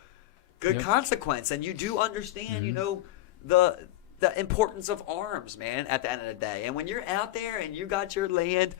good consequence, and you do understand, you know, the importance of arms, man. At the end of the day, and when you're out there and you got your land,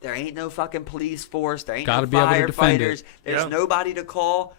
there ain't no fucking police force. There ain't Gotta no be able to defend firefighters. it. There's Yeah. nobody to call.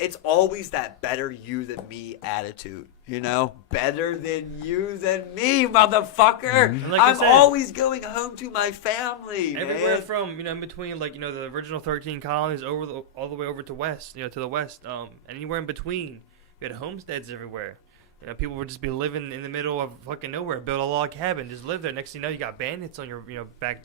It's always that better you than me attitude, you know? Better than you than me, motherfucker. And like I I'm said, always going home to my family, everywhere man. from, you know, in between, like, you know, the original 13 colonies all the way over to west, you know, to the west, anywhere in between. You had homesteads everywhere. You know, people would just be living in the middle of fucking nowhere, build a log cabin, just live there. Next thing you know, you got bandits on your, you know, back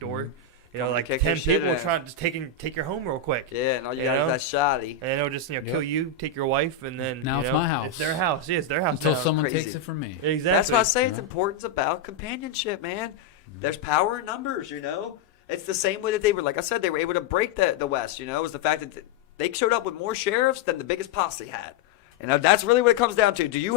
door. You know, Coming to like kick your 10 shit people in. trying to just take your home real quick. Yeah, and all you You got know? is that shoddy. And they'll just, you know, kill you, take your wife, and then Now you it's know, my house. It's their house. Yeah, it's their house Until now. someone Crazy. takes it from me. Exactly. That's why I say it's Yeah. important about companionship, man. There's power in numbers, you know? It's the same way that they were, like I said, they were able to break the West, you know? It was the fact that they showed up with more sheriffs than the biggest posse had. You know, that's really what it comes down to. Do you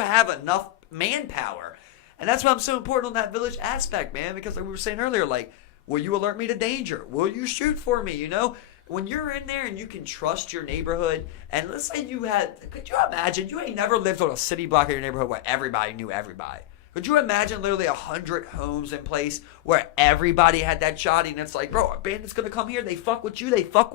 have enough manpower? And that's why I'm so important on that village aspect, man, because like we were saying earlier, like, will you alert me to danger? Will you shoot for me, you know? When you're in there and you can trust your neighborhood, and let's say could you imagine, you ain't never lived on a city block in your neighborhood where everybody knew everybody. Could you imagine literally 100 homes in place where everybody had that shoddy, and it's like, bro, a bandit's going to come here, they fuck with you, they fuck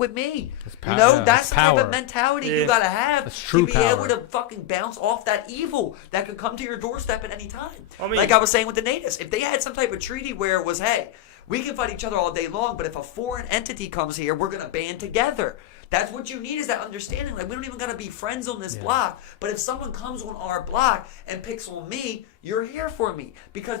with me. You know, that's the type power. of mentality Yeah. you got to have That's true to be power. able to fucking bounce off that evil that could come to your doorstep at any time. I mean- Like I was saying with the natives, if they had some type of treaty where it was, hey, we can fight each other all day long, but if a foreign entity comes here, we're going to band together. That's what you need, is that understanding. Like, we don't even got to be friends on this block, but if someone comes on our block and picks on me, you're here for me. Because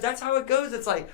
that's how it goes. It's like,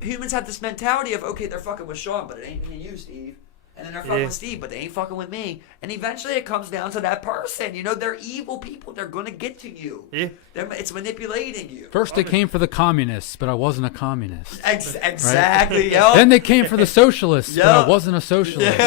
humans have this mentality of, okay, they're fucking with Sean, but it ain't me and you, Steve. And then they're fucking with Steve, but they ain't fucking with me. And eventually it comes down to that person. You know, they're evil people. They're going to get to you. Yeah. It's manipulating you. First they came for the communists, but I wasn't a communist. Exactly, yo. Then they came for the socialists, but Yeah. I wasn't a socialist.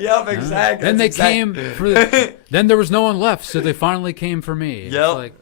Yep, exactly. Then they That's exact- came for then there was no one left, so they finally came for me. It's Yep. like,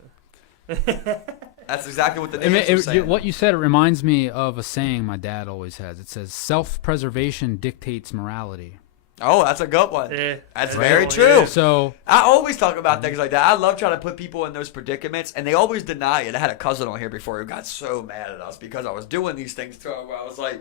That's exactly what the I mean, natives were saying. what you said, it reminds me of a saying my dad always has. It says, self-preservation dictates morality. Oh, that's a good one. Yeah. That's Right. very Yeah. true. So, I always talk about things like that. I love trying to put people in those predicaments, and they always deny it. I had a cousin on here before who got so mad at us because I was doing these things to him where I was like,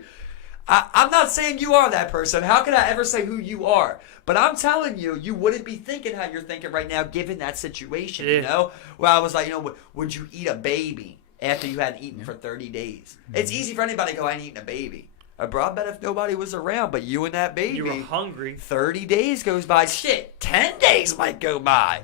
I'm not saying you are that person. How can I ever say who you are? But I'm telling you, you wouldn't be thinking how you're thinking right now given that situation, you Yeah. know? Where I was like, you know, would you eat a baby after you hadn't eaten for 30 days? It's easy for anybody to go, I ain't eating a baby. Bro, I bet if nobody was around but you and that baby, You were hungry. 30 days goes by. Shit, 10 days might go by.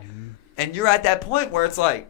And you're at that point where it's like,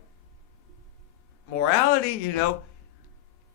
morality, you know,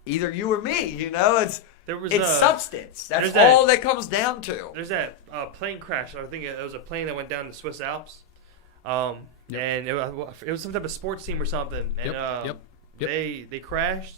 either you or me, you know, it's substance. That's all that comes down to. There's that plane crash. I think it was a plane that went down the Swiss Alps. And it was some type of sports team or something. And Yep. they crashed.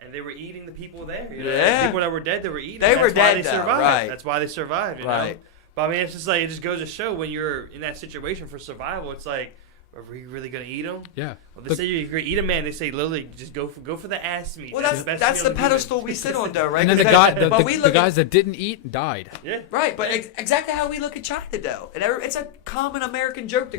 And they were eating the people there. You know? Yeah. The people that were dead, they were eating. They were That's why dead, they though, survived. right. That's why they survived. You know? Right. But I mean, it's just like, it just goes to show when you're in that situation for survival, it's like, are we really gonna eat them? yeah. Well, they say you're gonna eat a man. They say literally just go for the ass meat. Well, best that's meal the in humans. pedestal we sit on, though, right? And then the But we the look guys that didn't eat died. Yeah. right, but exactly how we look at China, though. And it's a common American joke to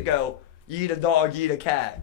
go, you eat a dog, you eat a cat.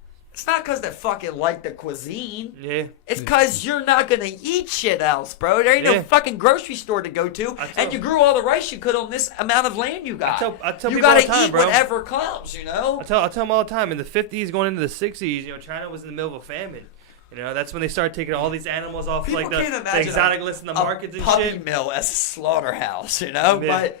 It's not because they fucking like the cuisine. Yeah. It's because you're not going to eat shit else, bro. There ain't no Yeah. fucking grocery store to go to. And you grew all the rice you could on this amount of land you got. I tell you people all got the to time, eat bro. whatever comes, you know? I tell them all the time. In the 50s, going into the 60s, you know, China was in the middle of a famine. You know, that's when they started taking all these animals off People like can't the imagine exotic list in the markets and puppy shit. mill as a slaughterhouse, you know? Yeah. But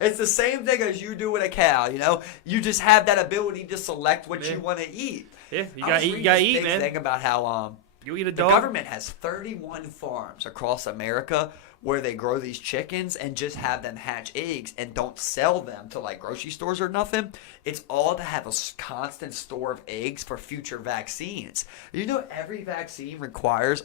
it's the same thing as you do with a cow, you know? You just have that ability to select what you want to eat. Yeah, you I was gotta eat. reading You gotta this eat, big man. thing about how You eat a the dog. government has 31 farms across America where they grow these chickens and just have them hatch eggs and don't sell them to like grocery stores or nothing. It's all to have a constant store of eggs for future vaccines. You know, every vaccine requires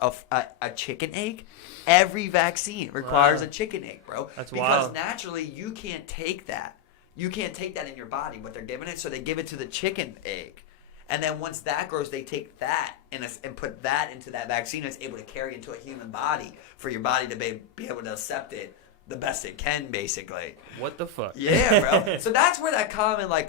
a chicken egg. Every vaccine requires Wow. a chicken egg, bro. That's because wild. naturally you can't take that. you can't take that in your body, what they're giving it, so they give it to the chicken egg. And then once that grows, they take that and put that into that vaccine. It's able to carry into a human body for your body to be able to accept it the best it can, basically. What the fuck? Yeah, bro. So that's where that common, like,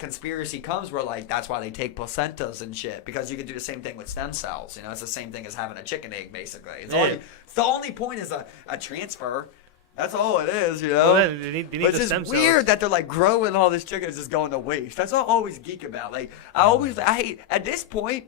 conspiracy comes, where, like, that's why they take placentas and shit, because you could do the same thing with stem cells. You know, it's the same thing as having a chicken egg, basically. It's the only point is a transfer. That's all it is, you know? Well, they need But it's the just stem weird cells. that they're, like, growing all this chicken is just going to waste. That's what I always geek about. Like, I hate, at this point,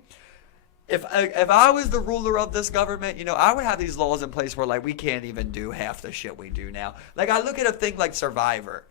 if I was the ruler of this government, you know, I would have these laws in place where, like, we can't even do half the shit we do now. Like, I look at a thing like Survivor,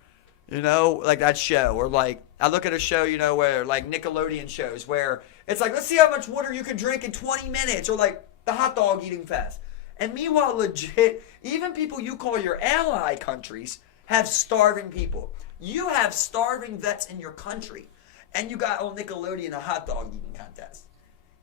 you know, like that show. Or, like, I look at a show, you know, where, like, Nickelodeon shows where it's like, let's see how much water you can drink in 20 minutes. Or, like, the hot dog eating fest. And meanwhile, legit, even people you call your ally countries have starving people. You have starving vets in your country. And you got on Nickelodeon a hot dog eating contest.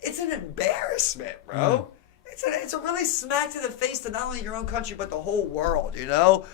It's an embarrassment, bro. It's a really smack to the face to not only your own country, but the whole world, you know?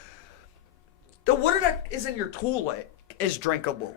The water that is in your toilet is drinkable.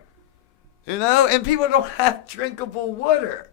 You know? And people don't have drinkable water.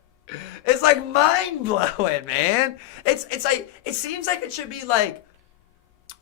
It's like mind-blowing, man. It's like, it seems like it should be like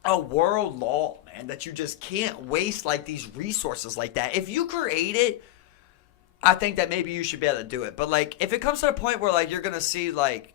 a world law, man, that you just can't waste like these resources like that. If you create it, I think that maybe you should be able to do it. But like, if it comes to a point where like you're gonna see like,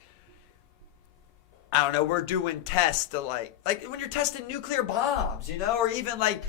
I don't know, we're doing tests to like when you're testing nuclear bombs, you know, or even like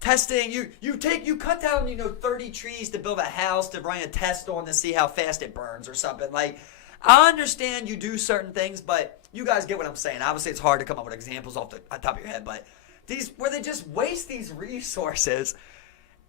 testing, you cut down, you know, 30 trees to build a house to run a test on to see how fast it burns or something. Like, I understand you do certain things, but you guys get what I'm saying. Obviously, it's hard to come up with examples off the top of your head, but these where they just waste these resources.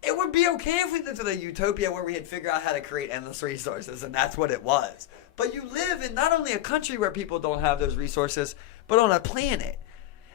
It would be okay if we lived in a utopia where we had figured out how to create endless resources, and that's what it was. But you live in not only a country where people don't have those resources, but on a planet.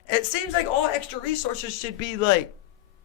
It seems like all extra resources should be like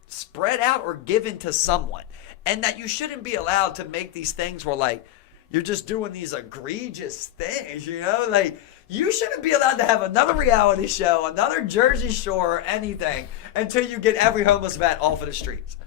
spread out or given to someone, and that you shouldn't be allowed to make these things where like you're just doing these egregious things, you know? Like, you shouldn't be allowed to have another reality show, another Jersey Shore, or anything until you get every homeless vet off of the streets.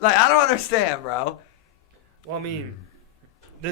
Like, I don't understand, bro. Well, I mean, I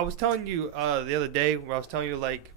was telling you the other day where I was telling you like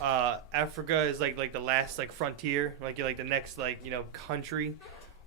Africa is like the last like frontier, like you're like the next like, you know, country.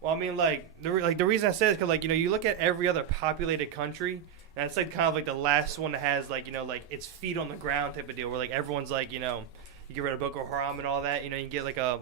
Well, I mean, like the reason I said it is because like, you know, you look at every other populated country, and it's like kind of like the last one that has like, you know, like its feet on the ground type of deal, where like everyone's like, you know, you get rid of Boko Haram and all that, you know, you get like a.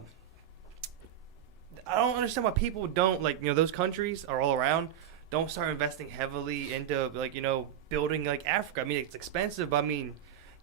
I don't understand why people don't, like, you know, those countries are all around, don't start investing heavily into, like, you know, building, like, Africa. I mean, it's expensive, but, I mean,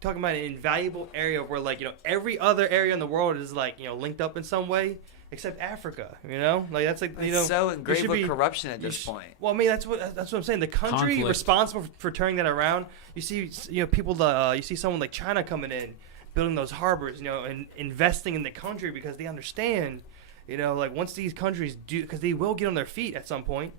talking about an invaluable area where, like, you know, every other area in the world is, like, you know, linked up in some way, except Africa, you know? Like, that's, like, you know. It's so engraved with corruption at this point. Well, I mean, that's what I'm saying. The country responsible for turning that around, you see, you know, people, you see someone like China coming in, building those harbors, you know, and investing in the country because they understand. You know, like, once these countries do, because they will get on their feet at some point,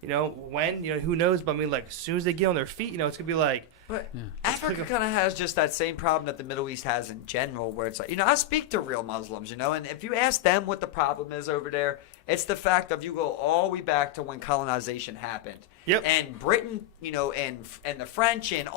you know, when, you know, who knows, but I mean, like, as soon as they get on their feet, you know, it's going to be like. But Africa kind of has just that same problem that the Middle East has in general, where it's like, you know, I speak to real Muslims, you know, and if you ask them what the problem is over there, it's the fact of you go all the way back to when colonization happened. Yep. And Britain, you know, and the French and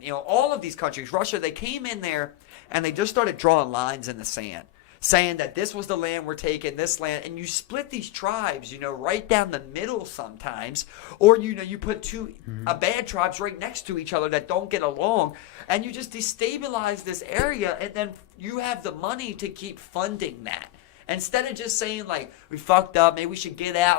you know, all of these countries, Russia, they came in there and they just started drawing lines in the sand, saying that this was the land we're taking, this land, and you split these tribes, you know, right down the middle sometimes, or, you know, you put two bad tribes right next to each other that don't get along, and you just destabilize this area, and then you have the money to keep funding that. Instead of just saying, like, we fucked up, maybe we should get out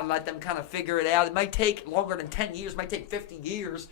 and let them kind of figure it out. It might take longer than 10 years, it might take 50 years.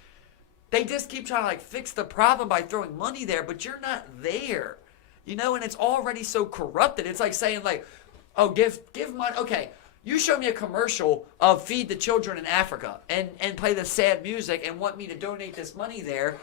They just keep trying to, like, fix the problem by throwing money there, but you're not there. You know, and it's already so corrupted. It's like saying, like, oh, give money. Okay, you show me a commercial of Feed the Children in Africa and play the sad music and want me to donate this money there,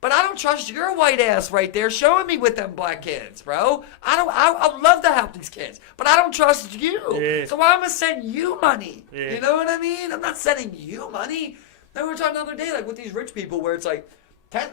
but I don't trust your white ass right there showing me with them black kids, bro. I would love to help these kids, but I don't trust you. Yeah. So why am I sending you money? Yeah. You know what I mean? I'm not sending you money. Then we were talking the other day, like, with these rich people where it's like,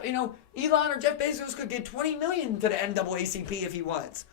you know, Elon or Jeff Bezos could get $20 million to the NAACP if he wants.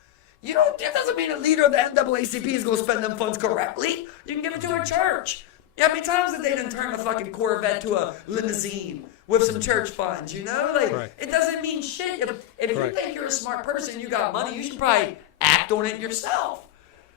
That doesn't mean a leader of the NAACP is going to spend them funds correctly. You can give it to a church. How many times did they done turn a fucking Corvette to a limousine with some church funds, Like, it doesn't mean shit. If you think you're a smart person, you got money, you should probably act on it yourself.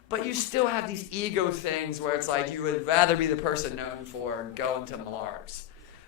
But you still have these ego things where it's like you would rather be the person known for going to Mars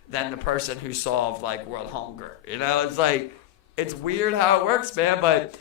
than the person who solved, like, world hunger. It's like, it's weird how it works, man, but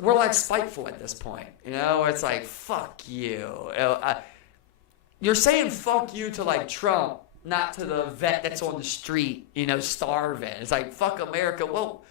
we're like spiteful at this point. It's like, fuck you. You're saying fuck you to, like, Trump, not to the vet that's on the street, starving. It's like, fuck America. Well,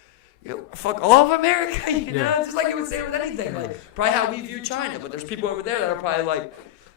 fuck all of America, Just like it would say with anything. Like, probably how we view China. But there's people over there that are probably like,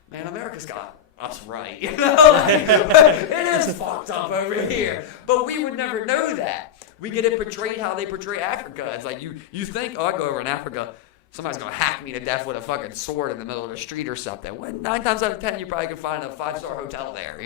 man, America's got us right. It is fucked up over here. But we would never know that. We get it portrayed how they portray Africa. It's like, you think, I go over in Africa, somebody's going to hack me to death with a fucking sword in the middle of the street or something. When 9 times out of 10, you probably can find a 5-star hotel there,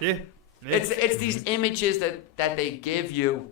Yeah. It's these images that they give you,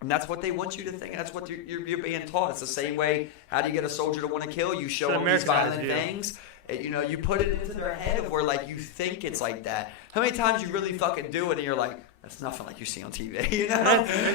and that's what they want you to think, and that's what you're being taught. It's the same way, how do you get a soldier to want to kill? You show them these violent things. You put it into their head where, like, you think it's like that. How many times you really fucking do it and you're like, that's nothing like you see on TV,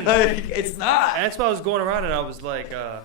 Like, it's not. And that's why I was going around and I was like, I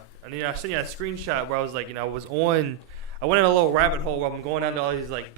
sent you a screenshot where I was like, I went in a little rabbit hole where I'm going down to all these, like,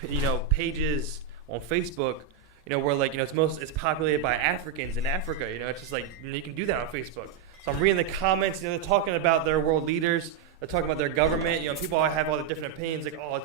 pages on Facebook, where, like, it's populated by Africans in Africa, it's just like, you can do that on Facebook. So I'm reading the comments, they're talking about their world leaders, they're talking about their government, people have all the different opinions, like, oh,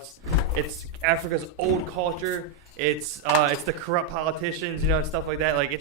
it's Africa's old culture, it's the corrupt politicians, and stuff like that. Like, it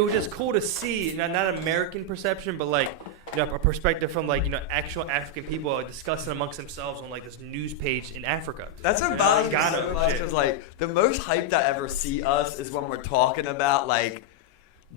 was just cool to see, not an American perception, but, like, a perspective from, like, actual African people discussing amongst themselves on, like, this news page in Africa. That's what bothers me so much, because, like, the most hyped I ever see us is when we're talking about, like,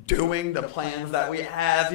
doing the plans that we have,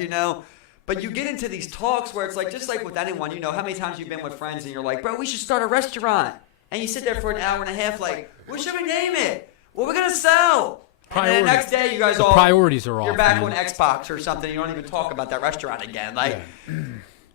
But you get into these talks where it's like, just like with anyone, how many times you've been with friends and you're like, bro, we should start a restaurant. And you sit there for an hour and a half like, what should we name it? What are we going to sell? And then the next day you guys priorities are off. You're back on Xbox or something. You don't even talk about that restaurant again. Like,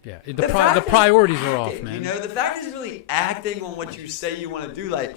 yeah. The priorities are off, man. The fact is really acting on what you say you want to do. Like,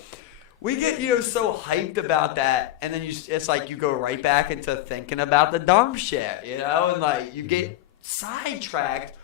we get, so hyped about that, and then it's like you go right back into thinking about the dumb shit, and like you get sidetracked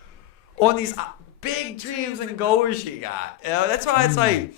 on these big dreams and goals you got. That's why it's like,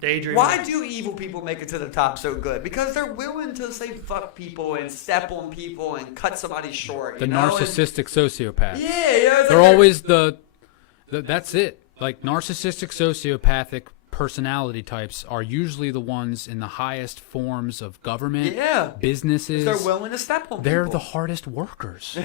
daydreaming. Why do evil people make it to the top so good? Because they're willing to say fuck people and step on people and cut somebody short. The narcissistic sociopath. Yeah. They're always that's it. Like, narcissistic sociopathic personality types are usually the ones in the highest forms of government, businesses. They're willing to step on people. They're the hardest workers.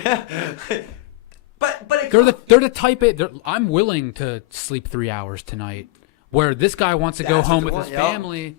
but they're the type A. I'm willing to sleep 3 hours tonight. Where this guy wants to go home with his family,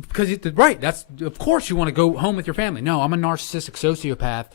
because that's of course you want to go home with your family. No, I'm a narcissistic sociopath.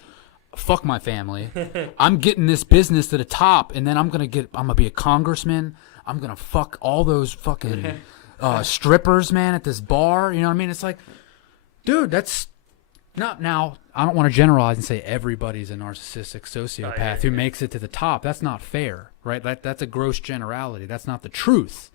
Fuck my family. I'm getting this business to the top, and then I'm gonna be a congressman. I'm gonna fuck all those fucking strippers, man, at this bar. You know what I mean? It's like, dude, that's not now. I don't want to generalize and say everybody's a narcissistic sociopath who makes it to the top. That's not fair, right? That's a gross generality. That's not the truth.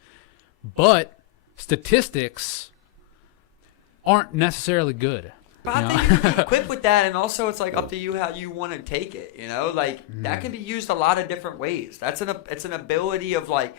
But statistics aren't necessarily good. But I think you can be equipped with that, and also it's like up to you how you want to take it. Like that can be used a lot of different ways. It's an ability of like,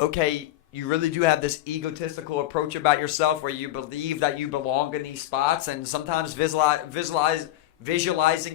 okay, you really do have this egotistical approach about yourself where you believe that you belong in these spots, and sometimes visualizing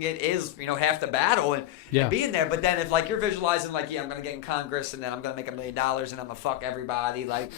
it is, half the battle and being there. But then if like you're visualizing like, I'm going to get in Congress and then I'm going to make $1 million and I'm going to fuck everybody, like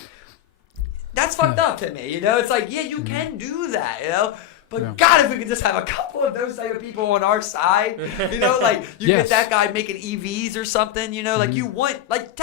that's fucked up to me. It's like, you can do that, But God, if we could just have a couple of those type of people on our side, like you get that guy making EVs or something, like you want, like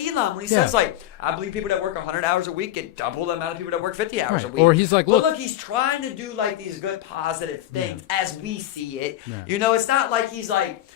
Elon when he says like, I believe people that work 100 hours a week get double the amount of people that work 50 hours a week. Or he's like, look, he's trying to do like these good positive things as we see it. It's not like he's like,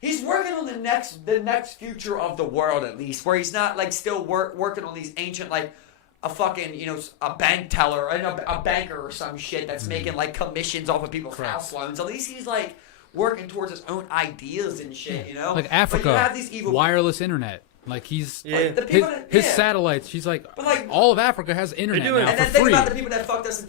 he's working on the next future of the world at least, where he's not like still working on these ancient like. A fucking, a bank teller, a banker or some shit that's making like commissions off of people's house loans. At least he's like working towards his own ideas and shit, Like Africa, but you have these evil wireless internet. Like he's Like, the people his yeah. satellites. She's like, But, like, all of Africa has internet doing- now And for then think free. about the people that fucked us in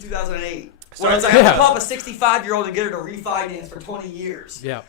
2008. So Where it's like, yeah. I'm gonna call up a 65-year-old and get her to refinance for 20 years. Yeah.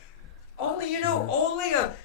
Only,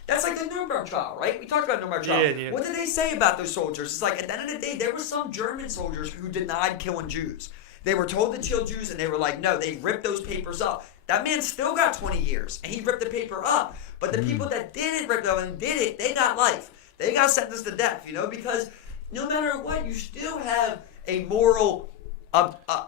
that's like the Nuremberg trial, right? We talked about Nuremberg trial. Yeah. What did they say about those soldiers? It's like, at the end of the day, there were some German soldiers who denied killing Jews. They were told to kill Jews, and they were like, no, they ripped those papers up. That man still got 20 years, and he ripped the paper up. But the people that didn't rip them and did it, they got life. They got sentenced to death, because no matter what, you still have a moral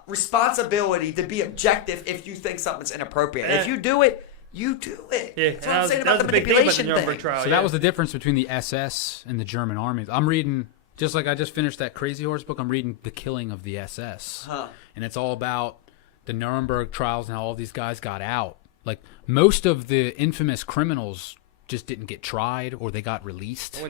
responsibility to be objective if you think something's inappropriate. Yeah. If you do it, you do it. Yeah, That's what I'm saying about the big thing about the manipulation Nuremberg thing. trial. So that was the difference between the SS and the German armies. I'm reading, just like I just finished that Crazy Horse book, I'm reading The Killing of the SS. Huh. And it's all about the Nuremberg trials and how all these guys got out. Like, most of the infamous criminals just didn't get tried or they got released.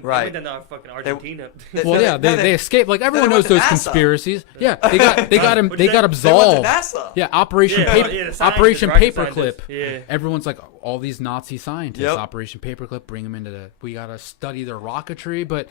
Right. They went down to fucking Argentina. Well, yeah, they escaped. Like, everyone knows those conspiracies. Yeah, they got him. They got They went absolved. to NASA. Yeah, Operation Yeah, Paper, yeah, the scientists, Operation rocket Paperclip. scientists. Yeah. Everyone's like, all these Nazi scientists, Yep. Operation Paperclip, bring them into the. We gotta study their rocketry. But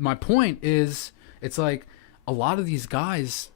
my point is, it's like a lot of these guys,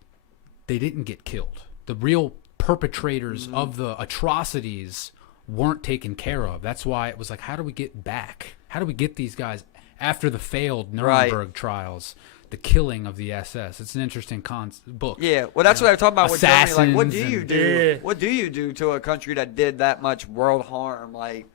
they didn't get killed. The real perpetrators of the atrocities weren't taken care of. That's why it was like, how do we get back? How do we get these guys after the failed Nuremberg trials? The killing of the SS. It's an interesting book. Yeah, well, that's what I talking about with Germany. Like, what do Assassins you and- do? Yeah. What do you do to a country that did that much world harm? Like,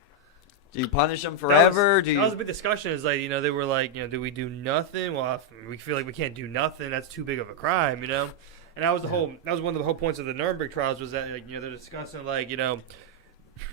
do you punish them forever? That was a big discussion. Is like, they were like, do we do nothing? Well, if we feel like we can't do nothing, that's too big of a crime, And that was that was one of the whole points of the Nuremberg trials was that they're discussing like,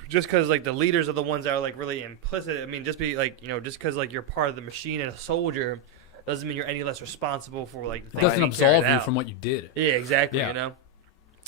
just because like the leaders are the ones that are like really implicit. I mean, just be like, just because like you're part of the machine and a soldier doesn't mean you're any less responsible for like. It doesn't absolve you from what you did. Yeah, exactly. Yeah.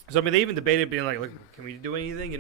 So I mean, they even debated being like, look, can we do anything?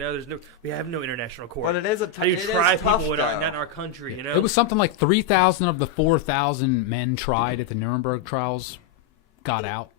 We have no international court. But it is a How do you try tough, people though. not in our country? It was something like 3,000 of the 4,000 men tried at the Nuremberg trials got out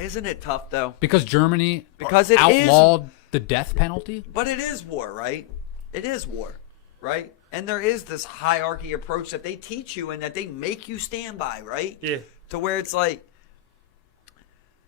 Isn't it tough though? because Germany Because it outlawed the death penalty. But it is war, right? It is war, right? And there is this hierarchy approach that they teach you and that they make you stand by, right? Yeah. To where it's like,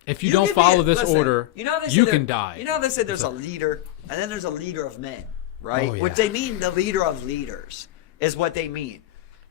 If you can don't be follow a- this listen, order, you know how they say you there- can die. You know how they say there's a leader, and then there's a leader of men, right? Oh, yeah. What they mean, the leader of leaders, is what they mean.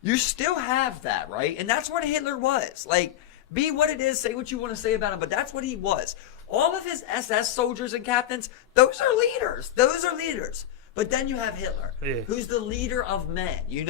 You still have that, right? And that's what Hitler was. Like, be what it is, say what you want to say about him, but that's what he was. All of his SS soldiers and captains, those are leaders. Those are leaders. But then you have Hitler, Yeah. who's the leader of men, And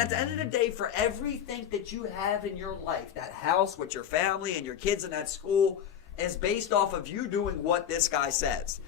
at the end of the day, for everything that you have in your life, that house with your family and your kids in that school, is based off of you doing what this guy says.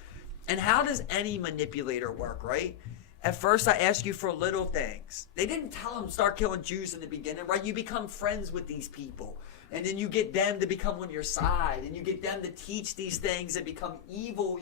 And how does any manipulator work, right? At first, I ask you for little things. They didn't tell him start killing Jews in the beginning, right? You become friends with these people. And then you get them to become on your side. And you get them to teach these things and become evil,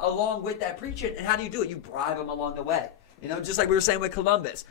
along with that preaching. And how do you do it? You bribe them along the way. Just like we were saying with Columbus.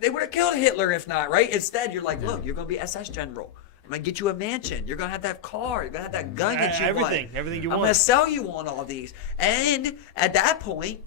They would have killed Hitler if not, right? Instead, you're like, look, you're going to be SS general. I'm going to get you a mansion. You're going to have that car. You're going to have that gun that you want. Everything you I'm want. going to sell you on all these. And at that point,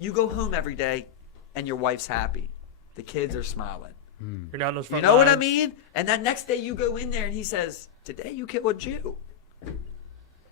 you go home every day and your wife's happy. The kids are smiling. You're not on those You front know what I lines. mean? And that next day you go in there and he says, today you killed a Jew.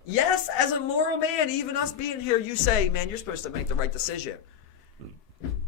Yes, as a moral man, even us being here, you say, man, you're supposed to make the right decision.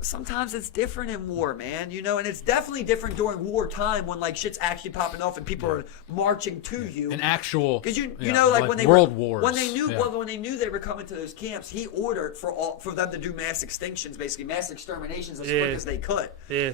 Sometimes it's different in war, man, and it's definitely different during wartime when shit's actually popping off and people are marching to you. An actual, Because you yeah, know, when they world were, wars. when they knew, yeah. well, when they knew they were coming to those camps, he ordered for them to do mass extinctions, basically mass exterminations as quick as they could. Yeah.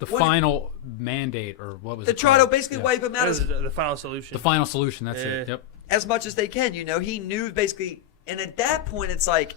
the what- final mandate, or what was To it try to called? basically Yeah. wipe them out That as, was the final solution. The final solution. That's it. Yeah. Yep. as much as they can. He knew basically, and at that point, it's like,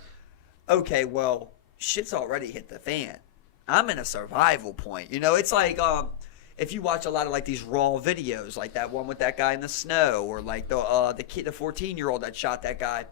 okay, well, shit's already hit the fan. I'm in a survival point. It's like if you watch a lot of these raw videos, like that one with that guy in the snow, or the kid, the 14-year-old that shot that guy.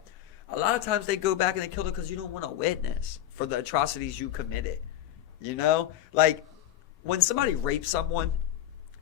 A lot of times they go back and they kill them because you don't want to witness for the atrocities you committed. Like when somebody rapes someone,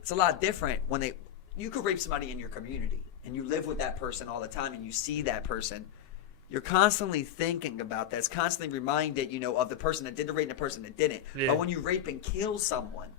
it's a lot different when you could rape somebody in your community and you live with that person all the time and you see that person. You're constantly thinking about that. It's constantly reminded, of the person that did the rape and the person that didn't. Yeah. But when you rape and kill someone,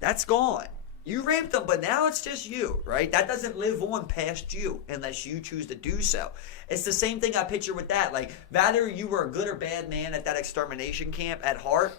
that's gone. You raped them, but now it's just you, right? That doesn't live on past you unless you choose to do so. It's the same thing I picture with that. Like, whether you were a good or bad man at that extermination camp at heart,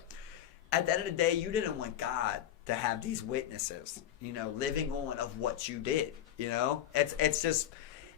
at the end of the day, you didn't want God to have these witnesses, living on of what you did, It's just,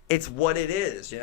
it's what it is,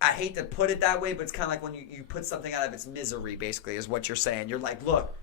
I hate to put it that way, but it's kind of like when you put something out of its misery, basically, is what you're saying. You're like, look,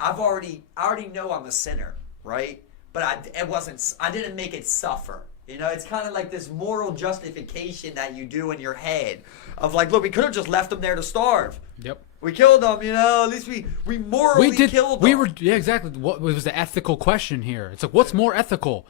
I already know I'm a sinner, right? But I didn't make it suffer. It's kind of like this moral justification that you do in your head of like, look, we could have just left them there to starve. Yep. We killed them, at least we morally killed them. Yeah, exactly. What was the ethical question here? It's like, what's more ethical?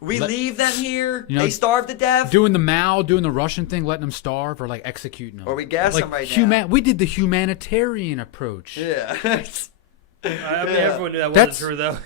We leave them here, they starve to death. Doing the Russian thing, letting them starve, or like executing them. Or we gas them right now. We did the humanitarian approach. Yeah. I mean, everyone knew that wasn't true, though.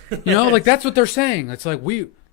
Like that's what they're saying. It's like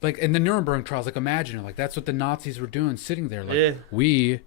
like in the Nuremberg trials, like imagine it, like that's what the Nazis were doing, sitting there, like we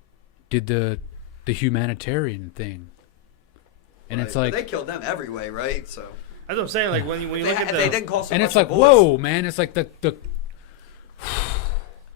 did the humanitarian thing, and it's like but they killed them every way, right? So that's what I'm saying. Like when you look at they didn't call so and much it's like bullets. whoa, man, it's like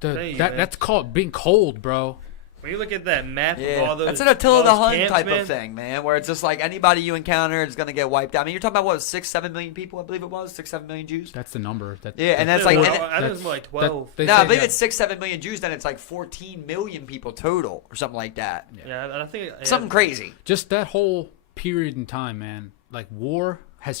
that's called being cold, bro. When you look at that map of all those, that's an Attila the Hun camps, type of thing, man, where it's just like anybody you encounter is going to get wiped out. I mean, you're talking about, 6-7 million people, I believe it was, 6-7 million Jews? That's the number. And that's like... I think it's more like 12. No, I believe it's 6-7 million Jews, then it's like 14 million people total, or something like that. Yeah, I think... Something crazy. Just that whole period in time, man. Like, war has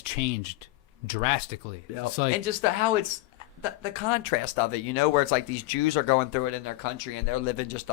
changed drastically. Yep. It's like... And just how it's... The contrast of it, where it's like these Jews are going through it in their country, and they're living just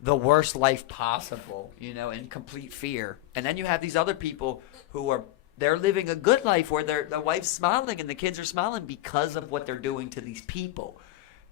the worst life possible, in complete fear. And then you have these other people who they're living a good life where their wife's smiling and the kids are smiling because of what they're doing to these people.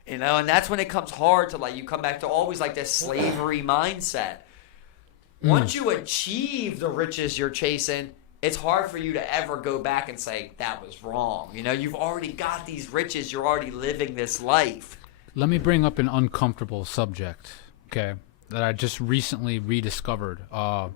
And that's when it comes hard to like, you come back to always like this slavery mindset. Once you achieve the riches you're chasing, it's hard for you to ever go back and say, that was wrong. You've already got these riches. You're already living this life. Let me bring up an uncomfortable subject, okay, that I just recently rediscovered. Like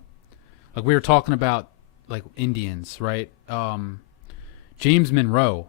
we were talking about, like Indians, right? James Monroe,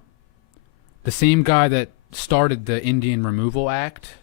the same guy that started the Indian Removal Act,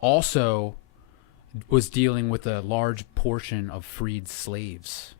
also was dealing with a large portion of freed slaves,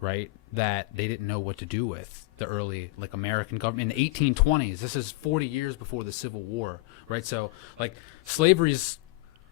right? That they didn't know what to do with. The early like American government in the 1820s. This is 40 years before the Civil War, right? So like slavery's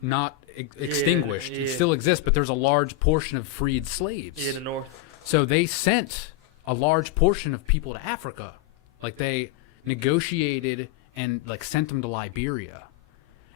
not extinguished. It still exists, but there's a large portion of freed slaves in the north. So they sent a large portion of people to Africa. Like they negotiated and like sent them to Liberia.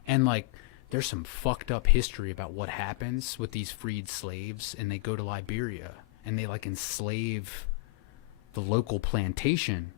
And like there's some fucked up history about what happens with these freed slaves, and they go to Liberia and they like enslave the local plantation,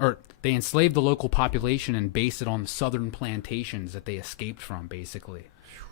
or they enslave the local population and base it on the southern plantations that they escaped from, basically.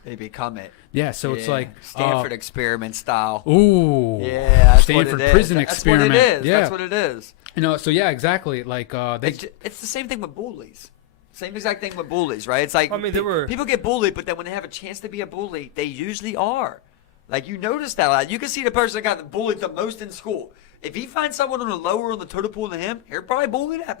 They become it. Yeah, so it's like Stanford experiment style. Ooh, yeah, that's Stanford what it is. prison experiment. That's what it is. Yeah. That's what it is. So yeah, exactly. Like it's the same thing with bullies. Same exact thing with bullies, right? It's like people get bullied, but then when they have a chance to be a bully, they usually are. Like you notice that a lot. You can see the person that got bullied the most in school. If he finds someone on the lower on the totem pole than him, he'll probably bully that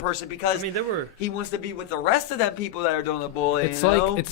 person because he wants to be with the rest of them people that are doing the bullying. It's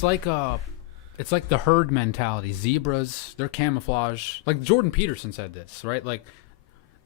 like the herd mentality. Zebras, their camouflage. Like Jordan Peterson said this, right? Like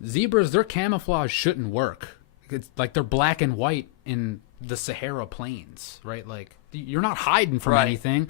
zebras, their camouflage shouldn't work. It's like they're black and white in the Sahara plains, right? Like you're not hiding from anything.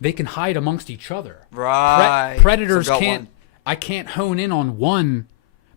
They can hide amongst each other. Right. Predators can't. I can't hone in on one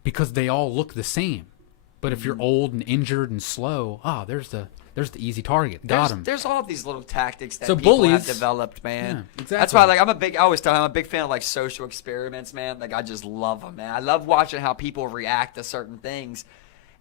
because they all look the same. But if you're old and injured and slow, there's the easy target. Got him. There's all these little tactics that people bullies have developed, man. Yeah, exactly. That's why, like, I always tell him I'm a big fan of like social experiments, man. Like, I just love them, man. I love watching how people react to certain things,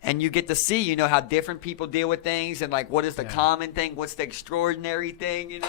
and you get to see, how different people deal with things, and like, what is the common thing, what's the extraordinary thing,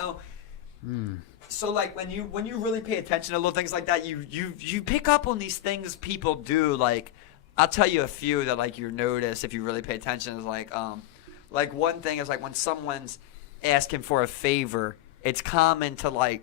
So like when you really pay attention to little things like that, you pick up on these things people do. Like, I'll tell you a few that like you notice if you really pay attention. Is like one thing is like when someone's asking for a favor, it's common to like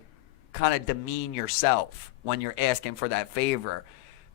kind of demean yourself when you're asking for that favor,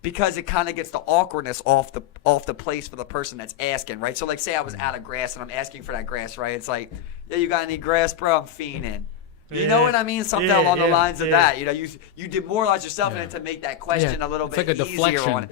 because it kind of gets the awkwardness off the place for the person that's asking, right? So like say I was out of grass and I'm asking for that grass, right? It's like, yeah, you got any grass, bro? I'm fiending. You know what I mean? Something along the lines of that. You know, you demoralize yourself and then to make that question a little bit like easier on it.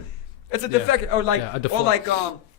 It's a deflection, or like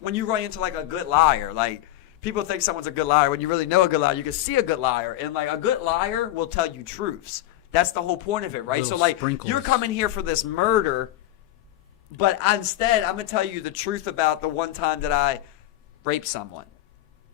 when you run into like a good liar, like people think someone's a good liar. When you really know a good liar, you can see a good liar, and like a good liar will tell you truths. That's the whole point of it, right? So like you're coming here for this murder, but instead I'm gonna tell you the truth about the one time that I raped someone.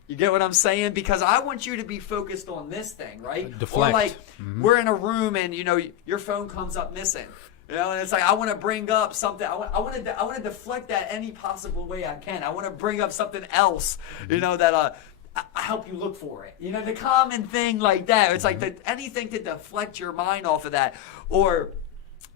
You get what I'm saying? Because I want you to be focused on this thing, right? Deflect. Or like we're in a room and you know your phone comes up missing. You know, and it's like I want to bring up something. I want to deflect that any possible way I can. I want to bring up something else. You know that I help you look for it. You know, the common thing like that. It's like anything to deflect your mind off of that, or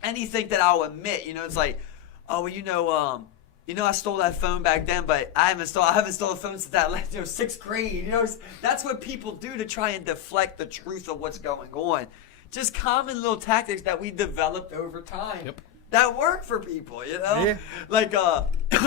anything that I'll admit. You know, it's like, oh, well, you know, I stole that phone back then, but I haven't stolen a phone since that 6th grade. You know, that's what people do to try and deflect the truth of what's going on. Just common little tactics that we developed over time that work for people, you know? Yeah. Like, I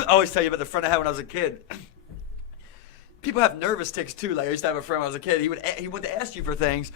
always tell you about the friend I had when I was a kid. People have nervous tics too. Like, I used to have a friend when I was a kid. He would ask you for things,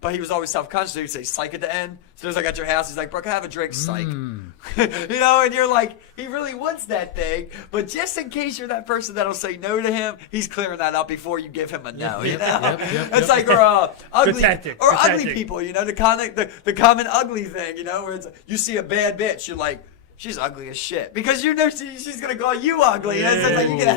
but he was always self-conscious. So he'd say psych at the end. As soon as I got your house, he's like, bro, can I have a drink? Psych. You know, and you're like, he really wants that thing. But just in case you're that person that'll say no to him, he's clearing that up before you give him a no, you know? It's like, or ugly people, you know, the common ugly thing, you know, where it's, you see a bad bitch, you're like, she's ugly as shit. Because you know she's going to call you ugly. And it's like you get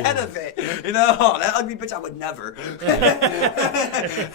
ahead of it. You know, oh, that ugly bitch, I would never.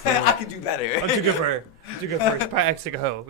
I could do better. I'm too good for her. She's probably acts like a hoe.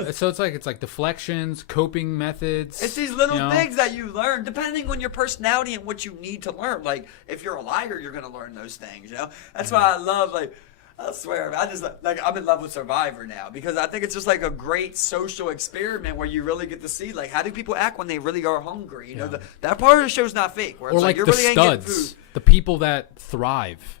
So it's like deflections, coping methods. It's these little things that you learn depending on your personality and what you need to learn. Like, if you're a liar, you're going to learn those things, you know? That's why I love, like, I swear, I'm in love with Survivor now because I think it's just like a great social experiment where you really get to see like how do people act when they really are hungry. You know, that part of the show's not fake. Where it's or like you the really studs, ain't getting food. the people that thrive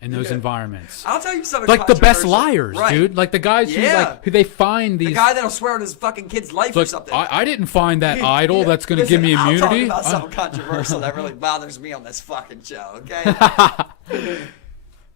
in those environments. I'll tell you something. Like the best liars, dude. Like the guys who they find these. The guy that'll swear on his fucking kid's life or something. I didn't find that idol that's going to give me immunity. I'll talk about something controversial that really bothers me on this fucking show. Okay.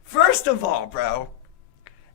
First of all, bro,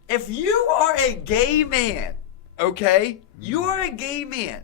if you are a gay man, okay, you are a gay man,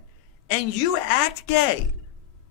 and you act gay,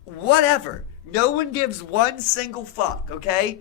whatever, no one gives one single fuck, okay?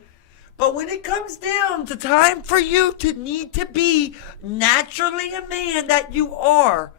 But when it comes down to time for you to need to be naturally a man that you are,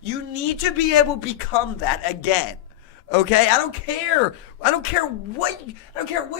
you need to be able to become that again. Okay, I don't care what you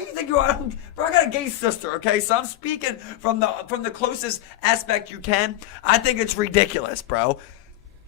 think you are. Bro, I got a gay sister. Okay, so I'm speaking from the closest aspect you can. I think it's ridiculous, bro.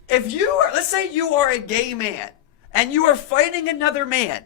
If let's say you are a gay man and you are fighting another man,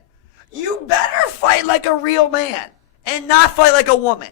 you better fight like a real man and not fight like a woman.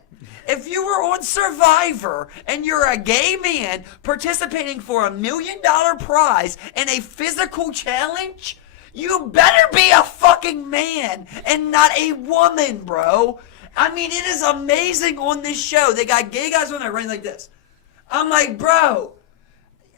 If you were on Survivor and you're a gay man participating for $1 million prize in a physical challenge, you better be a fucking man and not a woman, bro. I mean, it is amazing on this show. They got gay guys on there running like this. I'm like, bro,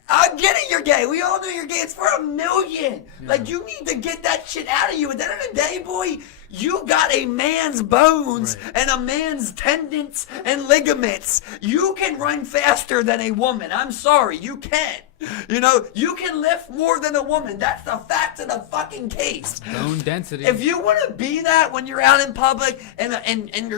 I get it, you're gay. We all know you're gay. It's for $1 million. Yeah. Like, you need to get that shit out of you. At the end of the day, boy, you got a man's bones and a man's tendons and ligaments. You can run faster than a woman. I'm sorry, you can. You know, you can lift more than a woman. That's the fact of the fucking case. Bone density. If you want to be that when you're out in public and in your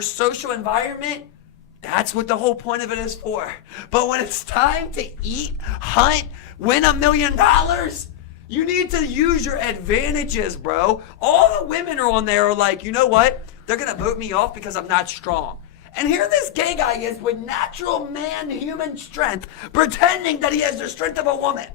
social environment, that's what the whole point of it is for. But when it's time to eat, hunt, win $1 million, you need to use your advantages, bro. All the women are on there are like, you know what? They're going to vote me off because I'm not strong. And here this gay guy is with natural man human strength, pretending that he has the strength of a woman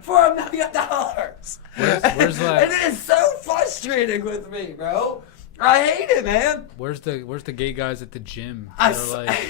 for $1 million. Where's that? And it is so frustrating with me, bro. I hate it, man. Where's the gay guys at the gym? They're like,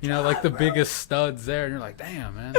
you know, like the biggest studs there, and you're like, damn, man.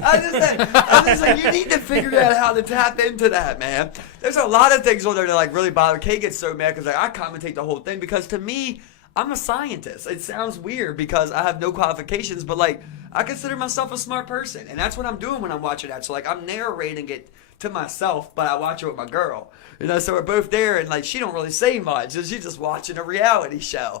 I'm just like, you need to figure out how to tap into that, man. There's a lot of things on there that like really bother. Kay gets so mad because like, I commentate the whole thing because to me, I'm a scientist. It sounds weird because I have no qualifications, but like I consider myself a smart person, and that's what I'm doing when I'm watching that. So like I'm narrating it to myself, but I watch it with my girl. You know, so we're both there, and like she don't really say much, and she's just watching a reality show.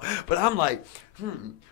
But I'm like,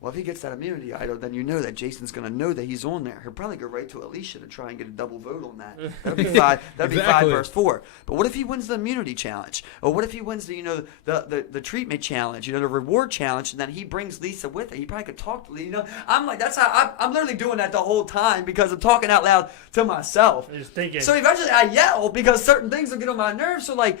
well, if he gets that immunity idol, then you know that Jason's gonna know that he's on there. He'll probably go right to Alicia to try and get a double vote on that. That'd be five. That'd be 5 versus 4. But what if he wins the immunity challenge, or what if he wins the the treatment challenge, the reward challenge, and then he brings Lisa with it? He probably could talk to Lisa. I'm like, that's how I'm literally doing that the whole time because I'm talking out loud to myself. Just thinking. So eventually I yell because certain things will get on my nerves. So like,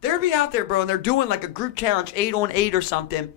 they'll be out there, bro, and they're doing like a group challenge 8 on 8 or something.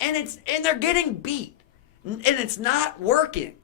And they're getting beat, and it's not working.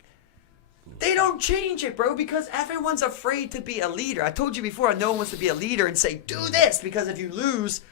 They don't change it, bro, because everyone's afraid to be a leader. I told you before, no one wants to be a leader and say, do this, because if you lose,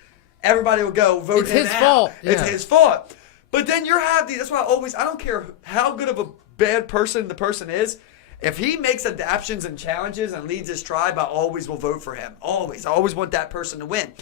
everybody will go vote him out. It's his fault. It's his fault. But then that's why I don't care how good of a bad person the person is. If he makes adaptations and challenges and leads his tribe, I always will vote for him. Always. I always want that person to win.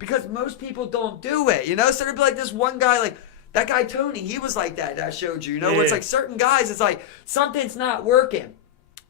Because most people don't do it, So there'd be like this one guy, like, that guy Tony, he was like that I showed you. Yeah. It's like certain guys, it's like something's not working.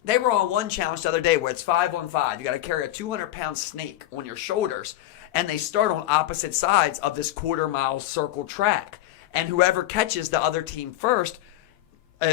They were on one challenge the other day where it's 5 on 5. You got to carry a 200-pound snake on your shoulders, and they start on opposite sides of this quarter-mile circle track. And whoever catches the other team first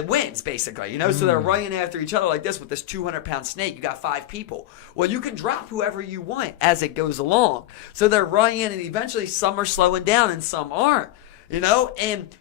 wins, basically. So they're running after each other like this with this 200-pound snake. You got 5 people. Well, you can drop whoever you want as it goes along. So they're running, and eventually some are slowing down and some aren't. And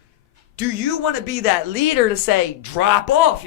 do you want to be that leader to say, drop off,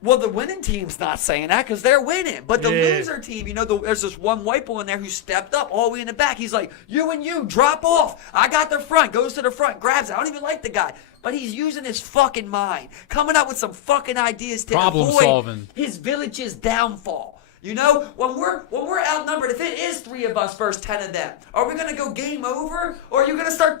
Well, the winning team's not saying that because they're winning. But the loser team, there's this one white boy in there who stepped up all the way in the back. He's like, you and you, drop off. I got the front. Goes to the front, grabs it. I don't even like the guy. But he's using his fucking mind, coming up with some fucking ideas to avoid his village's downfall. When we're outnumbered, if it is 3 of us versus 10 of them, are we gonna go game over, or are you gonna start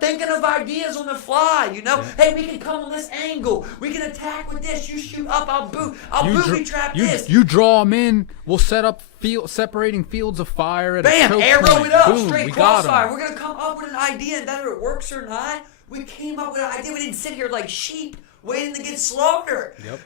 thinking of ideas on the fly? Hey, we can come on this angle, we can attack with this. You shoot up, I'll booby trap this. You draw them in. We'll set up separating fields of fire at Bam, a choke arrow point. it up, Boom, straight we got crossfire. 'em. We're gonna come up with an idea, and whether it works or not, we came up with an idea. We didn't sit here like sheep waiting to get slaughtered. Yep.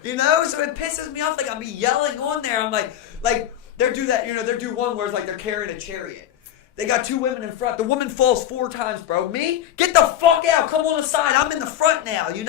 So it pisses me off. Like I'm be yelling on there. I'm like. They do that, they do one where it's like they're carrying a chariot. They got 2 women in front. The woman falls 4 times, bro. Me? Get the fuck out. Come on the side. I'm in the front now. You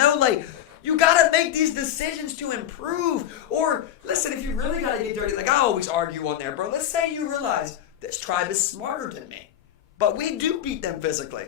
got to make these decisions to improve. Or, listen, if you really got to get dirty, like I always argue on there, bro. Let's say you realize this tribe is smarter than me. But we do beat them physically.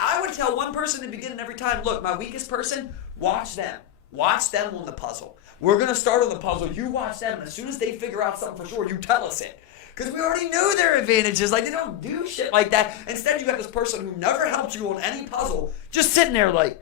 I would tell one person in the beginning every time, look, my weakest person, watch them. Watch them on the puzzle. We're going to start on the puzzle. You watch them, and as soon as they figure out something for sure, you tell us it. Because we already know their advantages. Like, they don't do shit like that. Instead, you got this person who never helped you on any puzzle, just sitting there like,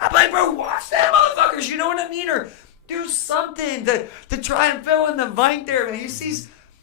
I'm like, bro, watch them motherfuckers. You know what I mean? Or do something to try and fill in the void there, man.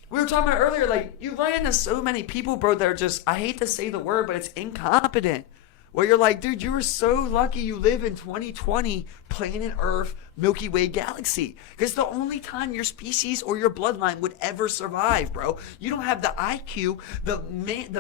We were talking about earlier, like, you run into so many people, bro, that are just, I hate to say the word, but it's incompetent. Where you're like, dude, you were so lucky you live in 2020, planet Earth, Milky Way galaxy. Because the only time your species or your bloodline would ever survive, bro. You don't have the IQ, the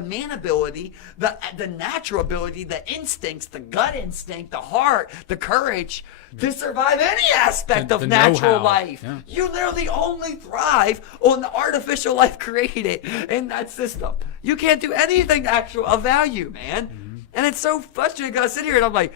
man ability, the natural ability, the instincts, the gut instinct, the heart, the courage to survive any aspect of natural know-how. life. Yeah. You literally only thrive on the artificial life created in that system. You can't do anything actual of value, man. Mm-hmm. And it's so frustrating because I sit here and I'm like,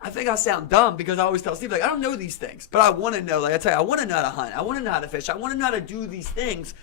I think I sound dumb because I always tell Steve, like, I don't know these things, but I want to know. Like I tell you, I want to know how to hunt. I want to know how to fish. I want to know how to do these things,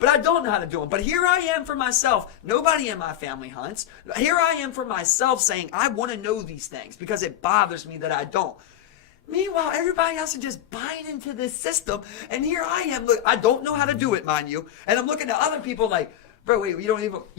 but I don't know how to do them. But here I am for myself. Nobody in my family hunts. Here I am for myself saying, I want to know these things because it bothers me that I don't. Meanwhile, everybody else is just buying into this system. And here I am. Look, I don't know how to do it, mind you. And I'm looking at other people like, bro, wait, you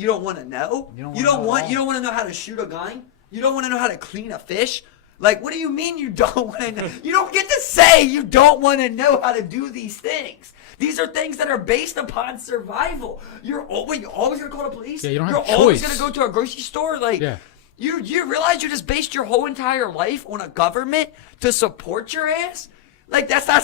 don't want to know? You don't want to know how to shoot a gun? You don't want to know how to clean a fish? Like, what do you mean you don't want to know? You don't get to say you don't want to know how to do these things. These are things that are based upon survival. You're always going to call the police? Yeah, you don't have You're a always choice. going to go to a grocery store? Like, yeah. You realize you just based your whole entire life on a government to support your ass? Like, that's not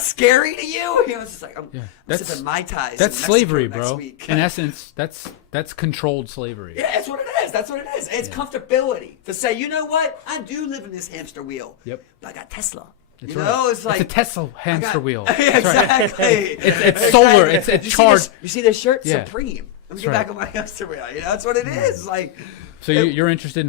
scary to you? It's just like, I'm sipping Mai Tais. That's slavery, next bro. week. In essence, that's controlled slavery. Yeah, that's what it is. That's what it is. It's comfortability to say, you know what? I do live in this hamster wheel. Yep. But I got Tesla. That's You know, it's like a Tesla hamster wheel. Exactly. It's solar. It's charged. You see this shirt? Yeah. Supreme. Let me That's get back right. on my hamster wheel. You know, that's what it is. Like, So you're interested in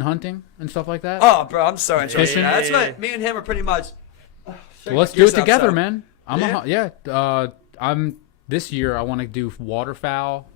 hunting and stuff like that? oh, bro, I'm so interested. Fishing? That's what me and him are pretty much. Well, let's do it together, man. Yeah. I'm this year. I want to do waterfowl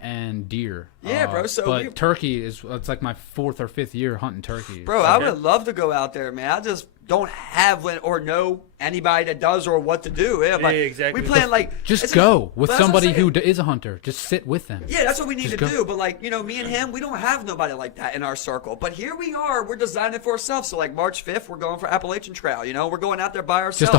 and deer. Yeah, bro, so but turkey it's like my 4th or 5th year hunting turkey. Bro, I would love to go out there, man. I just don't have or know anybody that does or what to do. Yeah, Yeah, exactly. We plan like Just go with but that's what I'm somebody who saying. is a hunter. Just sit with them. Yeah, that's what we need Just to go. do. But like, you know, me and him, we don't have nobody like that in our circle. But here we are. We're designing it for ourselves. So like March 5th, we're going for Appalachian Trail. You know, we're going out there by ourselves. Just a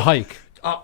hike.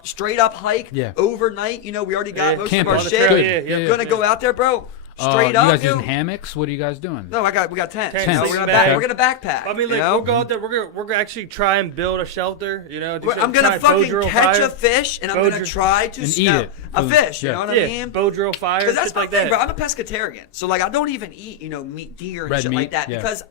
Straight up hike. Yeah. Overnight. You know, we already got most Camp of our on the shit. trail. Yeah, We're gonna go out there, bro. Straight you up. guys dude. using hammocks? What are you guys doing? No, we got tents. Tents, You know, sleeping we're bag. gonna backpack. I mean, like you know? we'll go out there. We're gonna actually try and build a shelter. You know, I'm gonna fucking catch a fish and I'm gonna try to And eat it. a fish. You know what I mean? bow drill fire, Because that's shit my like thing, that. bro. I'm a pescatarian, so like I don't even eat, you know, meat, deer, and Red shit meat, like that yeah. because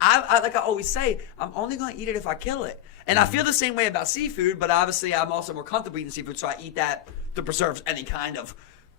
I like I always say, I'm only gonna eat it if I kill it. And I feel the same way about seafood, but obviously I'm also more comfortable eating seafood, so I eat that to preserve any kind of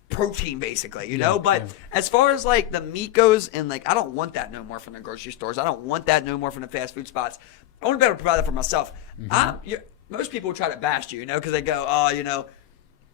protein, basically, you know. But as far as like the meat goes, and like I don't want that no more from the grocery stores. I don't want that no more from the fast food spots. I want to be able to provide that for myself. Most people try to bash you know, because they go, oh, you know,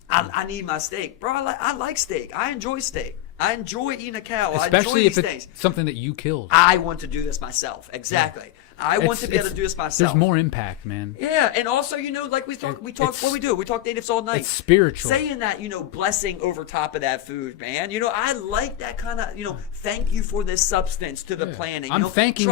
I need my steak, bro. I like steak. I enjoy steak. I enjoy eating a cow. Especially I enjoy if these it's things. something that you killed. I want to do this myself. Exactly. I want to be able to do this myself. There's more impact, man. Yeah, and also, you know, like we talk. What we do? We talk natives all night. It's spiritual. Saying that, you know, blessing over top of that food, man. You know, I like that kind of, you know, thank you for this substance to the planet. You I'm know, thanking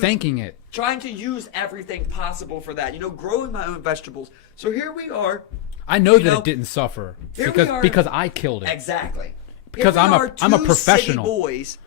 thanking it. Trying to use everything possible for that. You know, growing my own vegetables. So here we are. I know that it didn't suffer Here we are. because I killed it. Exactly. Because Here we I'm are, a two professional. city boys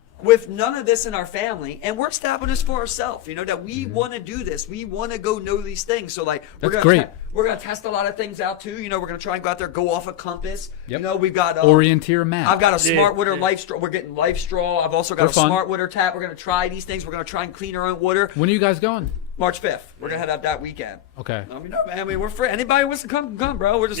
with none of this in our family, and we're establishing this for ourselves. You know that we want to do this. We want to go know these things. So like, we're That's gonna great. we're gonna test a lot of things out too. You know, we're gonna try and go out there, go off a compass. Yep. You know, we've got Orienteer map. I've got a Smart Water Life Straw. We're getting Life Straw. I've also got They're a fun. Smart Water tap. We're gonna try these things. We're gonna try and clean our own water. When are you guys going? March 5th. We're gonna head out that weekend. Okay. I mean, no, man. I mean, we're free. Anybody wants to come, bro. We're just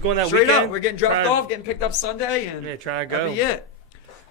going that straight weekend. up. We're getting dropped Try- off, getting picked up Sunday, and try to that'll go. be it.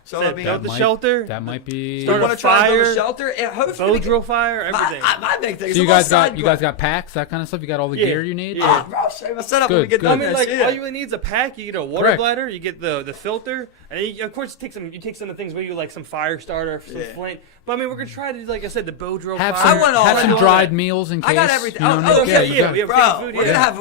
So I mean, build the shelter. That might be. we Start want a to try and build a fire, shelter. And hopefully, Bow we drill can- fire, everything. my big thing is So a you guys little got side quest. packs, that kind of stuff. You got all the Yeah. gear you need. Yeah. Bro, show you my setup when we Good, get good. done. I mean, this, like yeah. all you really need is a pack. You get a water Correct. bladder. You get the filter, and then you, of course take some. You take some of the things with you, like some fire starter, some flint. But I mean, we're gonna try to, like I said, the bow drill Have fire. some, want all have that. some I want dried meals in case. I got everything. You know, Oh, yeah, okay, you got- we have bro, free food, we're yeah.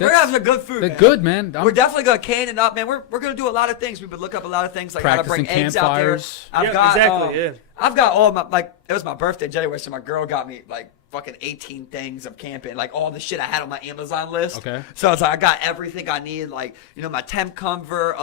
we're having a good food. They're man. good, man. We're definitely gonna can it up, man. We're gonna do a lot of things. We've been looking up a lot of things, like how to bring Practicing eggs out there. campfires. I've Yeah, got exactly, yeah. I've got all my like. It was my birthday in January, so my girl got me like fucking 18 things of camping, like all the shit I had on my Amazon list. Okay. So it's like I got everything I need, like, you know, my temp comfort,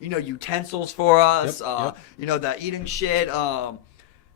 you know, utensils for us, Yep. you know, the eating shit,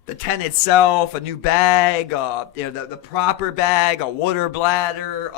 the tent itself, a new bag, you know, the proper bag, a water bladder,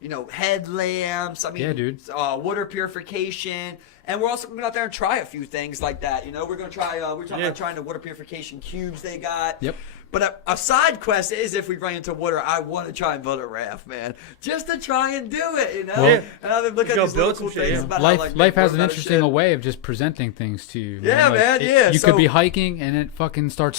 you know, headlamps. I mean, Yeah, dude. Water purification. And we're also going to go out there and try a few things like that. You know, we're going to try, we're talking about trying the water purification cubes they got. Yep. But a side quest is, if we run into water, I want to try and build a raft, man. Just to try and do it, you know? Well, and I've been looking at go these little build cool some shit, things yeah. about Life, how, like, life has an better interesting shit. way of just presenting things to you. Yeah, man, yeah. You So- could be hiking and it fucking starts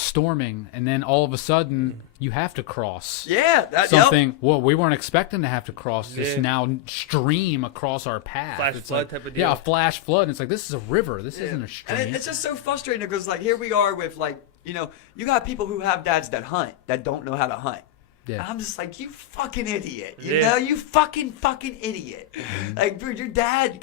storming, and then all of a sudden you have to cross Yeah. something. Well, we weren't expecting to have to cross this Yeah. now stream across our path. Flash It's flood like, type of Yeah, deal. a flash flood. And it's like, this is a river. This Yeah. isn't a And stream. it's just so frustrating because, like, here we are with, like, you know, you got people who have dads that hunt that don't know how to hunt. Yeah. And I'm just like, you fucking idiot. You Yeah. know, you fucking idiot. Like, dude, your dad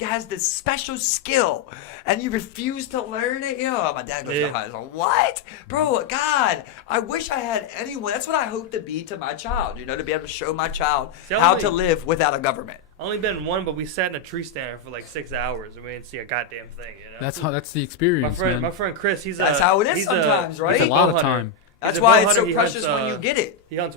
has this special skill and you refuse to learn it. You know, my dad goes to hunt. I was like, what? Bro, God, I wish I had anyone. That's what I hope to be to my child, you know, to be able to show my child how to live without a government. Only been one, but we sat in a tree stand for like 6 hours and we didn't see a goddamn thing. You know. That's the experience, man. My friend Chris, That's how it is sometimes, right? It's a lot of bow time. hunter. That's a why bow it's so hunter, he precious hunts, when you get it. He hunts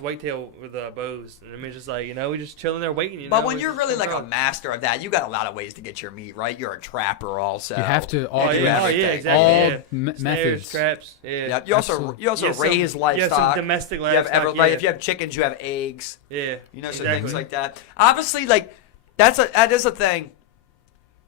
whitetail with bows, and I mean, it's just like, we're just chilling there waiting. But when you're really like a master of that, you got a lot of ways to get your meat, right? You're a trapper also. You have to Oh yeah, everything. exactly. All methods. Traps. Yeah. Yeah, you also Yeah, raise some livestock. domestic You have livestock. if you have chickens, you have eggs. Yeah. You know, so exactly. things like that. Obviously, like that is a thing.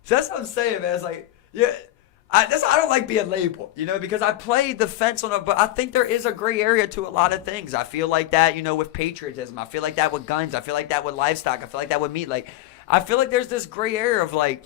So that's what I'm saying, man. It's like, yeah, I don't like being labeled, you know, because I play the fence on it, but I think there is a gray area to a lot of things. I feel like that, you know, with patriotism. I feel like that with guns. I feel like that with livestock. I feel like that with meat. Like, I feel like there's this gray area of like,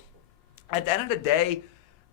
at the end of the day,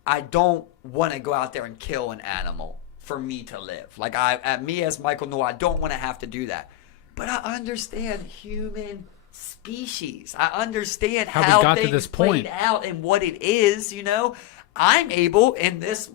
I don't want to go out there and kill an animal for me to live. Like, me as Michael Noah, I don't want to have to do that. But I understand human species. I understand how we got to things this played point. out and what it is, you know. I'm able in this,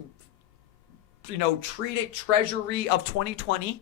you know, treated treasury of 2020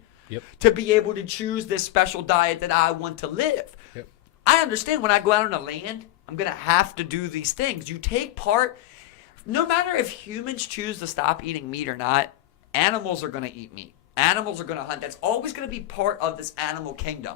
to be able to choose this special diet that I want to live. Yep. I understand when I go out on the land, I'm going to have to do these things. You take part, no matter if humans choose to stop eating meat or not, animals are going to eat meat. Animals are going to hunt. That's always going to be part of this animal kingdom.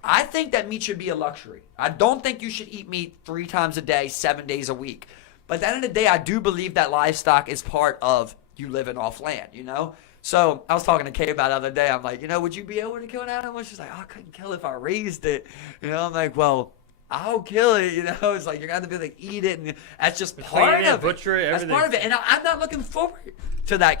I think that meat should be a luxury. I don't think you should eat meat 3 times a day, 7 days a week. But at the end of the day, I do believe that livestock is part of you living off land, you know? So I was talking to Kay about it the other day. I'm like, you know, would you be able to kill an animal? She's like, I couldn't kill it if I raised it. You know, I'm like, well, I'll kill it, you know? It's like, you're going to have to be like, eat it. And that's just part of it. Butcher it, That's everything. part of it. And I'm not looking forward to that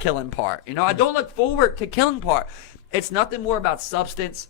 killing part. You know, I don't look forward to killing part. It's nothing more about substance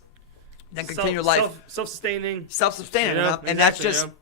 than continue life. Self-sustaining. Self-sustaining. You know, And that's exactly, just... you know?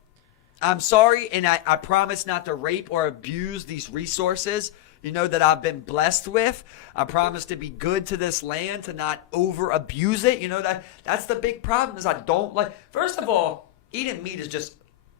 I'm sorry, and I promise not to rape or abuse these resources, you know, that I've been blessed with. I promise to be good to this land, to not over-abuse it. You know, that's the big problem is I don't like... First of all, eating meat is just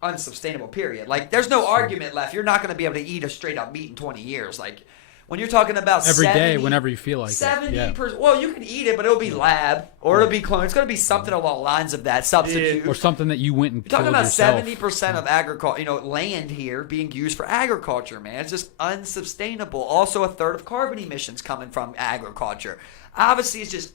unsustainable, period. Like, there's no argument left. You're not going to be able to eat a straight-up meat in 20 years. Like, when you're talking about Every 70, day, whenever you feel like 70%. it. Yeah. Well, you can eat it, but it'll be lab, or it'll be clone. It's going to be something along the lines of that, substitute. Or something that you went and You're talking killed about yourself. 70% of agriculture, you know, land here being used for agriculture, man. It's just unsustainable. Also, a third of carbon emissions coming from agriculture. Obviously, it's just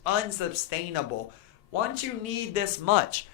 unsustainable. Once you need this much,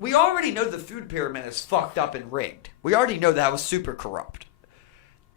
we already know the food pyramid is fucked up and rigged. We already know that was super corrupt.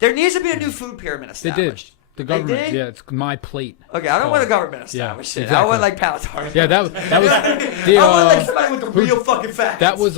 There needs to be a new food pyramid They established. did. The government, did? yeah, it's my plate. Okay, I don't want a government established. Yeah, Shit. I want exactly. like Palatine. Yeah, that was the, I want like somebody with the real fucking facts. that was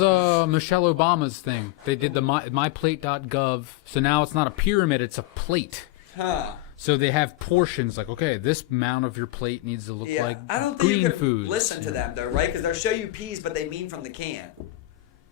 Michelle Obama's thing. They did the myplate.gov. So now it's not a pyramid, it's a plate. Huh. So they have portions like, okay, this amount of your plate needs to look Yeah, like I don't think green you can foods. listen to them though, right? Because they'll show you peas, but they mean from the can,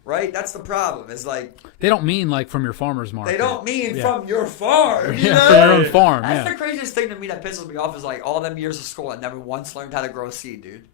right? That's the problem. Is like They don't mean like from your farmer's market. they don't mean Yeah. from your farm. You Yeah, know? from your own farm. That's Yeah. the craziest thing to me that pisses me off is like all them years of school, I never once learned how to grow a seed, dude.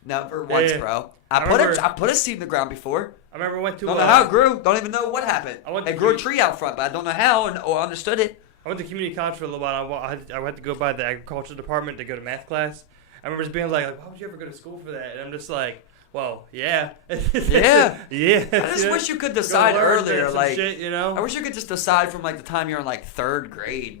Never once, Yeah. bro. I I put a seed in the ground before. I remember I went to Don't know how it grew. Don't even know what happened. I went It to grew a commu- tree out front, but I don't know how or understood it. I went to community college for a little while. I had to go by the agriculture department to go to math class. I remember just being like, why would you ever go to school for that? And I'm just like, well, yeah. Yeah. Yeah. I just wish you could decide earlier, like shit, you know? I wish you could just decide from like the time you're in like 3rd grade,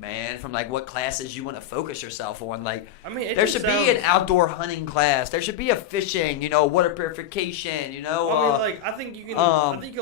man, from like what classes you want to focus yourself on. Like I mean, it there just should be an outdoor hunting class. There should be a fishing, you know, water purification, you know. I mean, like I think you can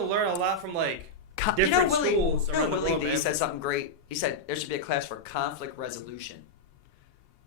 learn a lot from like you know, different schools around the Willie world, D man. said something great. He said there should be a class for conflict resolution.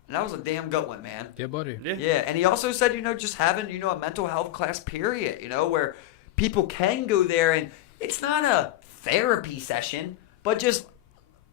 And that was a damn good one, man. Yeah, buddy. Yeah, and he also said, you know, just having, you know, a mental health class, period, you know, where people can go there and it's not a therapy session, but just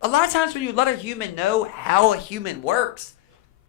a lot of times when you let a human know how a human works,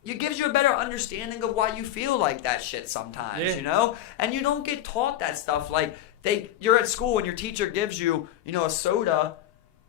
it gives you a better understanding of why you feel like that shit sometimes, you know? And you don't get taught that stuff. Like, you're at school and your teacher gives you, you know, a soda,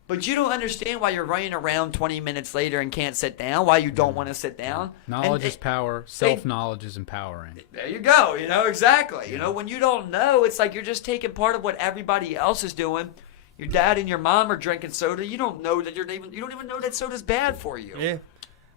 but you don't understand why you're running around 20 minutes later and can't sit down, why you don't want to sit down. Knowledge is power. Self-knowledge is empowering. There you go. You know, exactly. You know, when you don't know, it's like you're just taking part of what everybody else is doing. Your dad and your mom are drinking soda. You don't know that you don't even know that soda's bad for you. Yeah.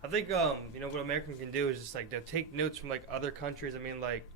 I think you know what American can do is just like they'll take notes from like other countries. I mean, like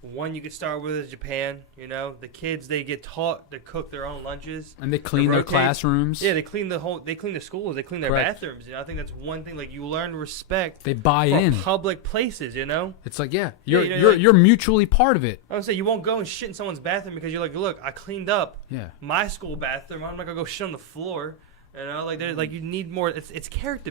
One you could start with is Japan. You know, the kids, they get taught to cook their own lunches. And they clean their classrooms. Yeah, they clean the schools, they clean their Correct. bathrooms. You know, I think that's one thing. Like, you learn respect. They buy for in. public places. You know, It's like, yeah, Yeah, you're mutually part of it. I would say you won't go and shit in someone's bathroom because you're like, look, I cleaned up Yeah. my school bathroom. I'm not gonna go shit on the floor. You know, like you need more. It's character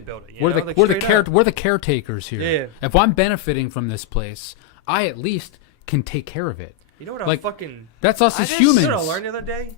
building. You know? Like, We're straight up. the caretakers here. Yeah. If I'm benefiting from this place, I at least can take care of it. You know what Like, I'm fucking. That's us as You know humans. what I learned the other day?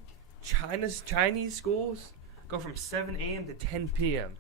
Chinese schools go from 7 a.m. to 10 p.m.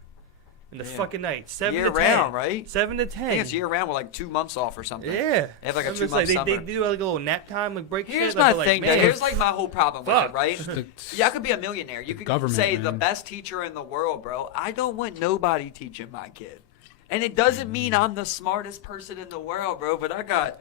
in the fucking night. 7 year to 10. round, right? 7 to 10. I think it's year round with like 2 months off or something. Yeah. They have like a I'm just 2 month they summer. do like a little nap time, like break. Here's shit, my like, thing, man, though. Here's like my whole problem with Fuck. it, right? Just Yeah, I could be a millionaire. You could government, say the man. best teacher in the world, bro. I don't want nobody teaching my kid. And it doesn't mean I'm the smartest person in the world, bro, but I got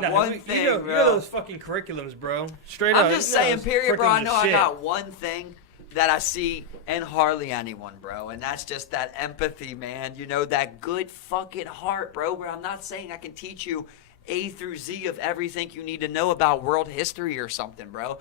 No, one you thing, know, bro. You know those fucking curriculums, bro. Straight up. I'm just you know saying, those period, bro. I curriculums know are I shit. got one thing that I see in hardly anyone, bro, and that's just that empathy, man. You know, that good fucking heart, bro, where I'm not saying I can teach you A through Z of everything you need to know about world history or something, bro.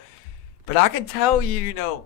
But I can tell you, you know,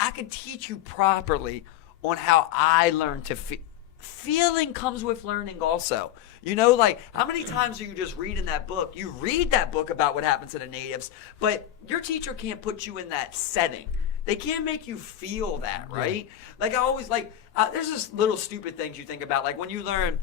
I can teach you properly on how I learned to feel. Feeling comes with learning also. You know, like, how many times are you just reading that book? You read that book about what happens to the natives, but your teacher can't put you in that setting. They can't make you feel that, right? Like, I always, like, there's just little stupid things you think about, like when you learn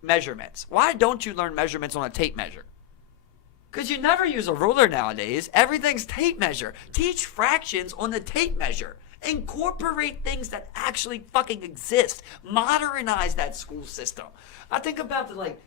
measurements. Why don't you learn measurements on a tape measure? Because you never use a ruler nowadays. Everything's tape measure. Teach fractions on the tape measure. Incorporate things that actually fucking exist. Modernize that school system. I think about the, like,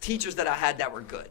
teachers that I had that were good.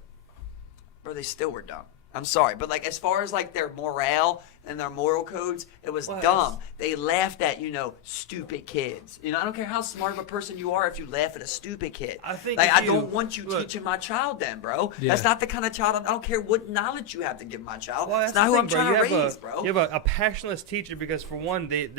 Bro, they still were dumb. I'm sorry, but like as far as like their morale and their moral codes, it was dumb. They laughed at, you know, stupid kids. You know, I don't care how smart of a person you are if you laugh at a stupid kid. I think like, if I you- don't want you look- teaching my child then, bro. Yeah. That's not the kind of child I don't care what knowledge you have to give my child. Well, it's that's not the who thing, I'm bro. trying to You have raise, bro. You have a passionless teacher because, for one, they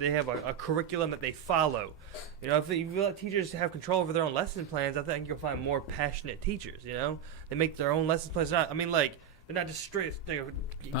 have a curriculum that they follow. You know, if you let teachers have control over their own lesson plans, I think you'll find more passionate teachers. You know, they make their own lesson plans. I mean, like, they're not just straight Not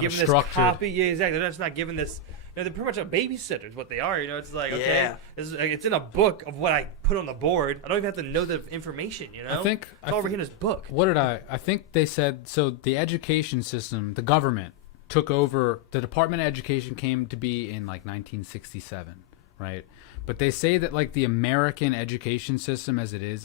giving this structured. copy. Yeah, exactly. They're just not giving this. You know, they're pretty much a babysitter is what they are. You know, it's like, okay, Yeah. it's in a book of what I put on the board. I don't even have to know the information. You know, it's over here in this book. What did I think they said, so the education system, the government took over, the Department of Education came to be in like 1967, right? But they say that like the American education system as it is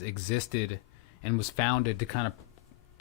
existed and was founded to kind of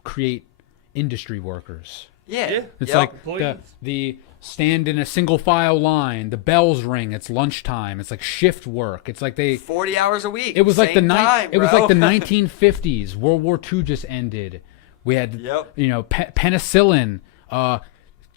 create industry workers. Yeah. It's Yep. like Employees. the stand in a single file line, the bells ring, it's lunchtime, it's like shift work. It's like they 40 hours a week. it was like Same time, it was bro. like the 1950s. World War II just ended. We had Yep. you know penicillin.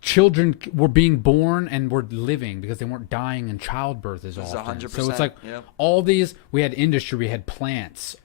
Children were being born and were living because they weren't dying in childbirth as It's often. 100%, So it's like yep. all these. We had industry. We had plants.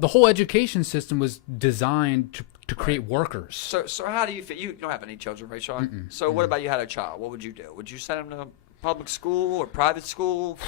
The whole education system was designed to create workers. So how do you feel? You don't have any children, right, Sean? So what about you had a child? What would you do? Would you send him to public school or private school?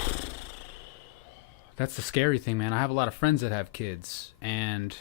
That's the scary thing, man. I have a lot of friends that have kids, and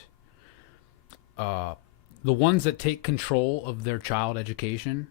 the ones that take control of their child education,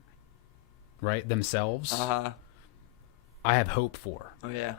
right, themselves, Uh-huh. I have hope for. Oh, yeah.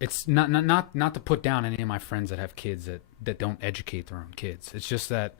It's not to put down any of my friends that have kids that don't educate their own kids. It's just that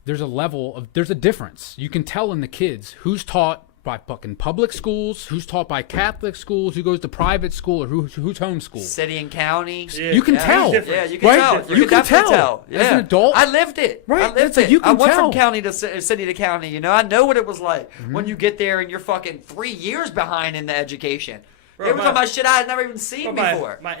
there's a difference. You can tell in the kids who's taught by fucking public schools, who's taught by Catholic schools, who goes to private school, or who's homeschooled. City and county. Yeah. You can Yeah, tell. Yeah, you can right? tell. You can definitely tell. Yeah. As an adult, I lived it. Right. I lived It's like it. you can I went tell. from county to city to county. You know, I know what it was like when you get there and you're fucking 3 years behind in the education. Bro, They were talking about shit I had never even seen before. My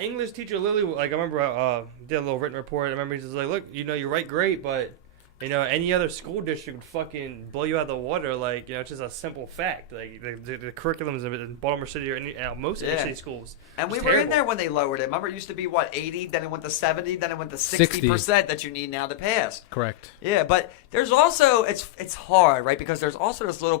English teacher literally, like, I remember did a little written report. I remember he's just like, look, you know, you write great, but, you know, any other school district would fucking blow you out of the water. Like, you know, it's just a simple fact. Like, the curriculums in Baltimore City or most inner city schools. And we It's were in terrible. there when they lowered it. Remember, it used to be, what, 80, then it went to 70, then it went to 60% that you need now to pass. Correct. Yeah, but there's also, it's hard, right? Because there's also this little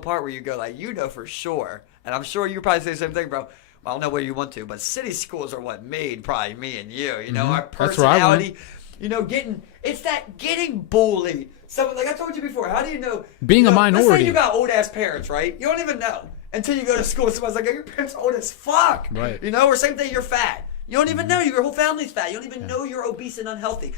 part where you go, like, you know for sure, and I'm sure you probably say the same thing, bro. Well, I don't know where you want to, but city schools are what made probably me and you. You know, our That's where I went. personality. it's that getting bullied. Something like I told you before. How do you know? Being a Let's minority. say you got old ass parents, right? You don't even know until you go to school. Somebody's like, "Your parents are old as fuck," Right. Or same thing, you're fat. You don't even know. Your whole family's fat. You don't even know you're obese and unhealthy.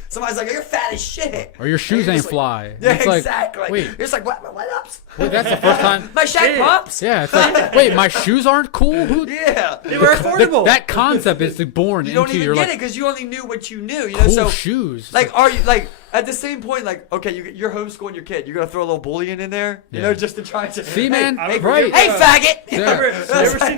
Somebody's like, "You're fat as shit." Or your shoes ain't fly. Yeah, It's like, exactly. wait. You're just like, what ups? Wait, that's the first time. My Shaq pumps? Yeah, it's like, wait, my shoes aren't cool? Who? Yeah. They were affordable. That concept is born You don't into even your get like it because you only knew what you knew. cool So shoes. like, are you like at the same point? Like, okay, you're homeschooling your kid. You're gonna throw a little bullying in there, Yeah. just to try to See, man, I remember- right? Hey, faggot! Yeah. You ever seen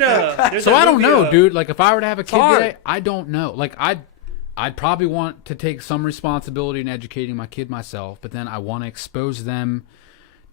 there's So that I don't movie, know, dude. Like, if I were to have a kid hard. today, I don't know. Like, I'd probably want to take some responsibility in educating my kid myself, but then I want to expose them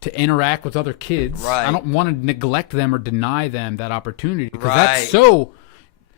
to interact with other kids. Right. I don't want to neglect them or deny them that opportunity because Right. that's so.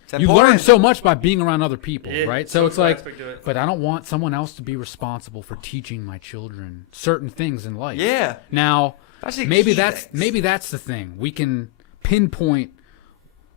It's You learn important. so much by being around other people, Yeah, right? So it's social like, aspect to it. but I don't want someone else to be responsible for teaching my children certain things in life. Yeah. Now, Especially maybe key that's things. maybe that's the thing. We can pinpoint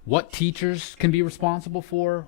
what teachers can be responsible for,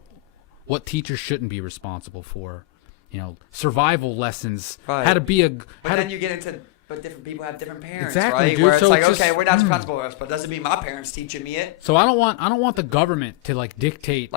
what teachers shouldn't be responsible for. Survival lessons, Right. how to be a. But How then to, you get into, but different people have different parents, Exactly, right? dude. Where it's So like, it's just- okay, we're not responsible for us, but doesn't mean my parents teaching me it. so I don't want the government to like dictate.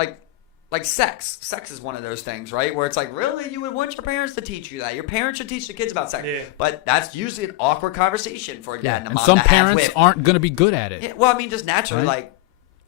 Like sex. Sex is one of those things, right? Where it's like, really, you would want your parents to teach you that. Your parents should teach the kids about sex. Yeah. But that's usually an awkward conversation for a dad and a and mom some to have parents with. aren't going to be good at it. Yeah, well, I mean, just naturally, Right? like,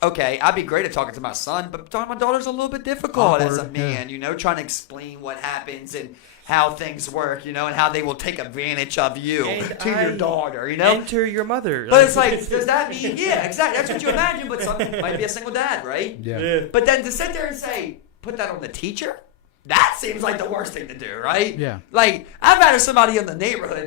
okay, I'd be great at talking to my son, but talking to my daughter's a little bit difficult as a Awkward, man, trying to explain what happens and how things work, and how they will take advantage of you And to your daughter, Enter your mother. But it's like, does that mean, yeah, exactly, that's what you imagine, but some might be a single dad, right? Yeah. But then to sit there and say, put that on the teacher? That seems like the worst thing to do, right? Yeah. Like, I'd rather somebody in the neighborhood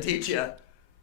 teach you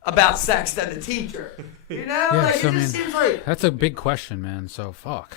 about sex than the teacher. Yeah, Like, so, it just man, seems like... That's a big question, man. So fuck.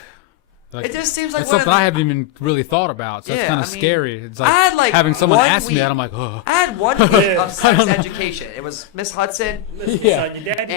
Like, It just seems like it's one of something the- I haven't even really thought about. So it's Yeah, kind of I mean, scary. It's I had, like like, having someone 1 ask me week- that. I'm like, oh. I had 1 week Yeah. of sex education. It was Miss Hudson Yeah. Your daddy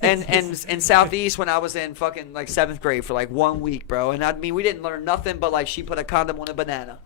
and in Southeast when I was in fucking like 7th grade for like 1 week, bro. And I mean, we didn't learn nothing but like she put a condom on a banana,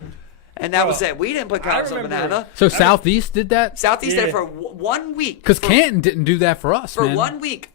and that was it. We didn't put I condoms on a remember- banana. So Southeast did that? Southeast did Yeah. it for 1 week. Because For- Canton didn't do that for us, for man. 1 week.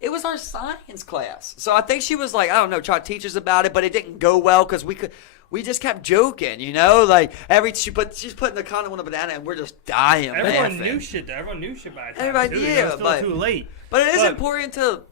It was our science class. So I think she was like, I don't know, trying to teach us about it, but it didn't go well because we just kept joking, like she's putting the condom on a banana and we're just dying. Everyone laughing. knew shit. Everyone knew shit about it. Everybody- too. yeah, It was still but- too late. But it is important to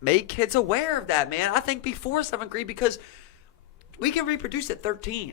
make kids aware of that, man. I think before 7th grade because we can reproduce at 13.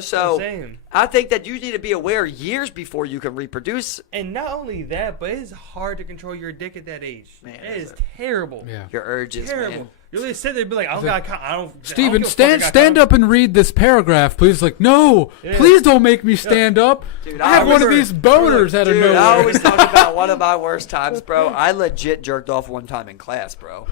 So Same. I think that you need to be aware years before you can reproduce And not only that, but it's hard to control your dick at that age. Man, it is is terrible. Yeah. your urges, Terrible. man. You really sit there and be like, I don't got, I don't. Steven, stand up and read this paragraph, please. Like, no, Yeah. please don't make me stand up. Dude, I have one of remember- these boners out of Dude, nowhere. I always talk about one of my worst times, bro. I legit jerked off one time in class, bro.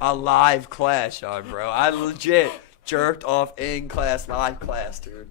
A live class, Sean, bro. I legit jerked off in class, live class, dude.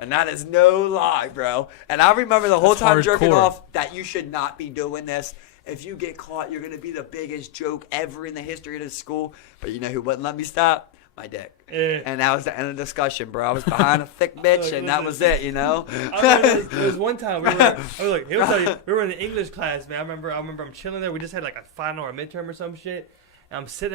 And that is no lie, bro. And I remember the whole That's time jerking hardcore. off that you should not be doing this. If you get caught, you're going to be the biggest joke ever in the history of this school. But you know who wouldn't let me stop? My dick. Yeah. And that was the end of the discussion, bro. I was behind a thick bitch, and that was it, I remember there was one time we were in the English class, man. I remember I'm chilling there. We just had like a final or a midterm or some shit, and I'm sitting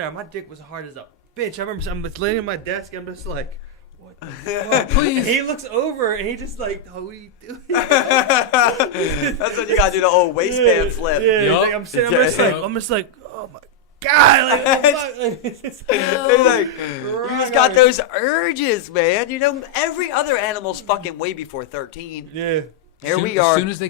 there. My dick was hard as a bitch. I remember I'm just laying at my desk. And I'm just like, what the fuck? Please. And he looks over and he just like, oh, what are you doing? That's when you got to do the old waistband flip. Yeah, Yup. like, I'm just like, oh my god, like, what the fuck? Like, it's just like, It's like, you just got those urges, man. Every other animal's fucking way before 13. Yeah. Here we As are. soon as they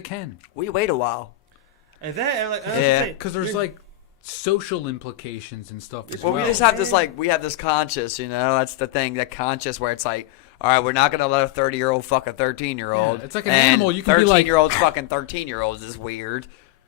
can. We wait a while. And that, like, Yeah. Because there's like social implications and stuff as Well, well. we just have this, we have this conscious, that's the thing, that conscious where it's like, all right, we're not going to let a 30-year-old fuck a 13-year-old. Yeah, it's like an animal. You can be like- 13-year-olds fucking 13-year-olds is weird.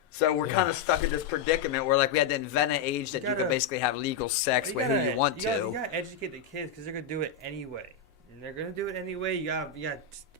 So we're kind of stuck in this predicament where, we had to invent an age that you could basically have legal sex with who you want to. You gotta educate the kids because they're gonna do it anyway. And they're gonna do it anyway. You got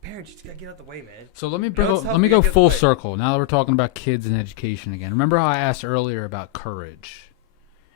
parents just gotta get out the way, man. So let me Don't tell let me me to go get full away. circle. Now that we're talking about kids and education again. Remember how I asked earlier about courage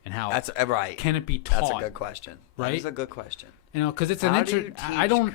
and how That's right. can it be taught? That's a good question. Right? That's a good question. You know, because it's How an do you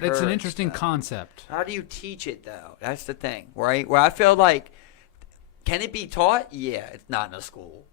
it's an teach interesting courage, concept. How do you teach it though? That's the thing, right? Where I feel like, can it be taught? Yeah, it's not in a school.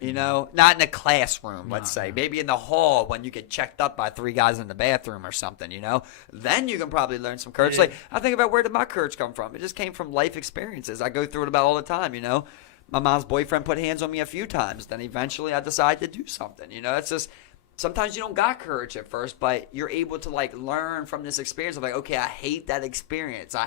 You know, not in a classroom, let's say. Maybe in the hall when you get checked up by 3 guys in the bathroom or something, you know. Then you can probably learn some courage. Yeah. Like, I think about where did my courage come from? It just came from life experiences. I go through it about all the time, you know. My mom's boyfriend put hands on me a few times. Then eventually I decided to do something, you know. It's just, sometimes you don't got courage at first, but you're able to, like, learn from this experience of, like, okay, I hate that experience. I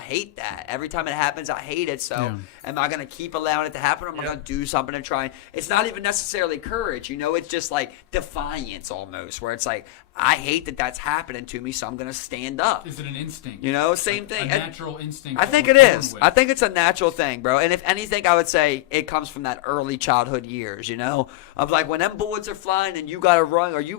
hate that. Every time it happens, I hate it. So am I going to keep allowing it to happen, or am I going to do something to try? It's not even necessarily courage, you know. It's just, like, defiance almost, where it's like, I hate that that's happening to me, so I'm going to stand up. Is it an instinct? You know, same thing. A natural instinct. I think it is. I think it's a natural thing, bro. And if anything, I would say it comes from that early childhood years, you know, of like when them bullets are flying and you got to run, are you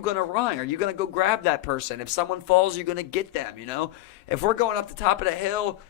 going to run? Are you going to go grab that person? If someone falls, you're going to get them, you know? If we're going up the top of the hill,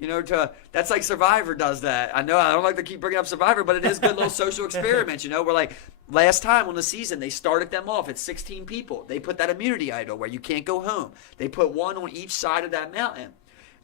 you know, that's like Survivor does that. I know I don't like to keep bringing up Survivor, but it is good little social experiments, you know, where like last time on the season, they started them off at 16 people. They put that immunity idol where you can't go home. They put one on each side of that mountain,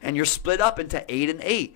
and you're split up into 8 and 8.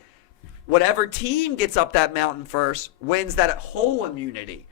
Whatever team gets up that mountain first wins that whole immunity.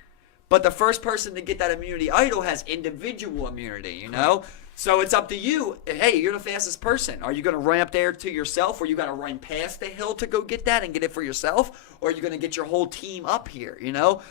But the first person to get that immunity idol has individual immunity, you know? So it's up to you. Hey, you're the fastest person. Are you going to run up there to yourself, or you got to run past the hill to go get that and get it for yourself? Or are you going to get your whole team up here, you know?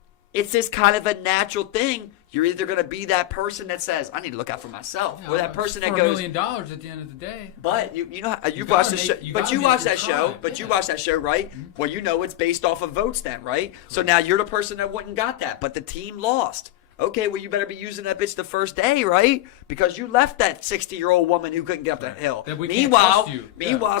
It's this kind of a natural thing. You're either going to be that person that says, I need to look out for myself, or that person that goes, $4 million at the end of the day. but you know, you watch the show, but you watch that show, but you watch that show, right? Mm-hmm. Well, you know it's based off of votes then, right? So now you're the person that wouldn't got that, but the team lost. Okay, well, you better be using that bitch the first day, right? Because you left that 60-year-old woman who couldn't get up that hill. That we can't trust you. Meanwhile,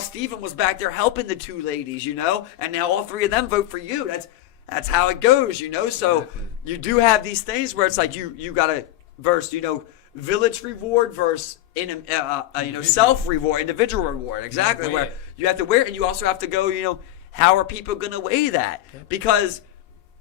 Stephen was back there helping the 2 ladies, you know? And now all 3 of them vote for you. That's how it goes, you know? So you do have these things where it's like you got to verse, you know, village reward versus self-reward, individual reward. Exactly, where you have to wear it, and you also have to go, you know, how are people going to weigh that? Because...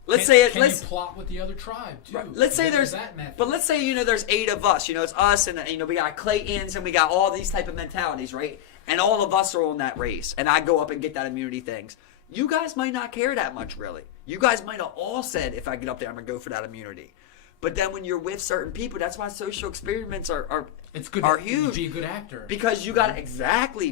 Let's you plot with the other tribe too? Right. Let's say there's you know, there's 8 of us. You know, it's us, and you know, we got Claytons, and we got all these type of mentalities, right? And all of us are on that race, and I go up and get that immunity things. You guys might not care that much, really. You guys might have all said, if I get up there, I'm gonna go for that immunity. But then when you're with certain people, that's why social experiments are huge. Be a good actor because you got exactly,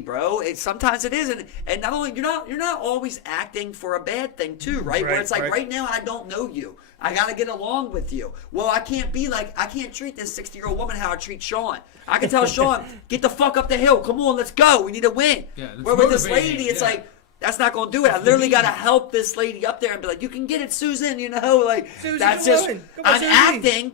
bro. Sometimes it is, and not only you're not always acting for a bad thing too, right? Where it's like right now I don't know you, I gotta get along with you. Well, I can't treat this 60-year-old woman how I treat Sean. I can tell Sean, get the fuck up the hill. Come on, let's go. We need to win. Yeah, where with this lady, it's like. That's not going to do it. I literally got to help this lady up there and be like, you can get it, Susan, you know? Like, Susan, that's just, I'm Susan. acting.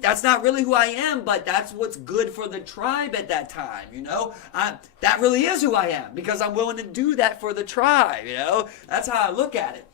That's not really who I am, but that's what's good for the tribe at that time, you know? That really is who I am because I'm willing to do that for the tribe, you know? That's how I look at it.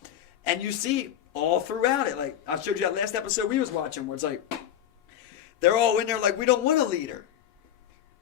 And you see all throughout it. Like, I showed you that last episode we was watching where it's like, they're all in there like, we don't want a leader.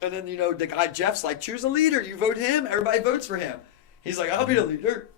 And then, you know, the guy Jeff's like, choose a leader. You vote him. Everybody votes for him. He's like, I'll be the leader.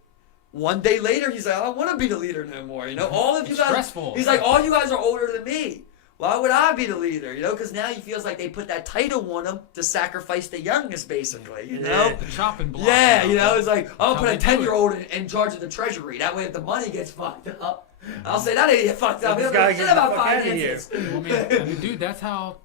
One day later, he's like, I don't want to be the leader no more. You know, all of you guys. Stressful. He's like, all you guys are older than me. Why would I be the leader? You know, because now he feels like they put that title on him to sacrifice the youngest, basically. You know, the chopping block. Yeah, you know, it's like I'll put a 10-year-old in charge of the treasury. That way, if the money gets fucked up, I'll say that idiot fucked up. He'll know shit about finances. I mean, dude, that's how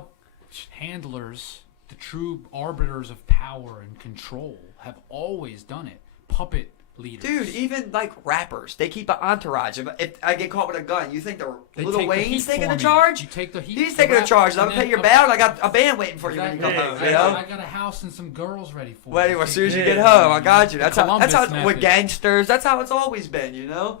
handlers, the true arbiters of power and control, have always done it. Puppet leaders. Dude, even like rappers, they keep an entourage. If I get caught with a gun, you think Lil Wayne's taking the charge? You take the heat. He's taking the charge. I'm gonna pay your bail. I got a band waiting for you when you come home. You know? I got a house and some girls ready for you. Well, as soon as you get home, I got you. That's how with gangsters. That's how it's always been. You know,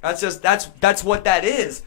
that's what that is.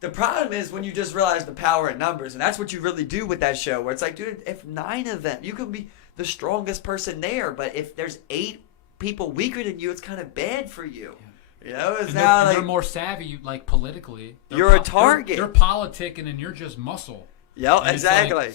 The problem is when you just realize the power in numbers, and that's what you really do with that show. Where it's like, dude, if 9 of them, you can be the strongest person there, but if there's 8 people weaker than you, it's kind of bad for you. You know, it's now like they're more savvy, like politically. You're a target. They're politicking, and you're just muscle. Yeah, exactly.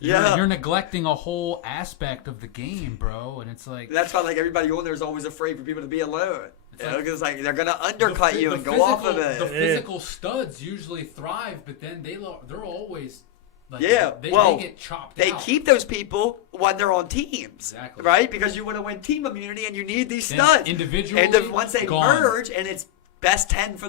You're neglecting a whole aspect of the game, bro. And it's like that's why like everybody on there is always afraid for people to be alone. Because like they're gonna undercut you and go off of it. The physical studs usually thrive, but then they're always Like, Yeah, they get chopped they out. keep those people when they're on teams, Exactly. right? Because you want to win team immunity, and you need these Then studs. individually, and then once they gone. merge, and it's best 10 for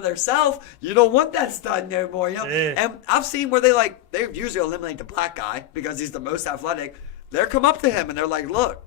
themselves, you don't want that stud no more. You know? Yeah. And I've seen where they usually eliminate the black guy because he's the most athletic. They'll come up to him and they're like, "Look,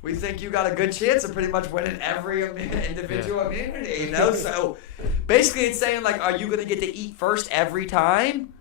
we think you got a good chance of pretty much winning every individual immunity." You know, so basically it's saying like, are you going to get to eat first every time?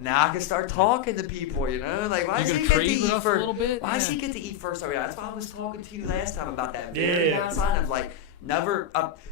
Now I can start talking to people, you know, like why does he get to eat first? A little bit? Why does he get to eat first every time? That's why I was talking to you last time about that very downside of like never,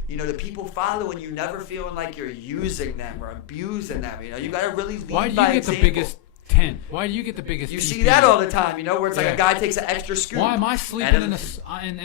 you know, the people following you never feeling like you're using them or abusing them. You know, you got to really lead Why do you by get example. the biggest tent? Why do you get the biggest? You PP? see that all the time, you know, where it's like a guy takes an extra scoop. Why am I sleeping in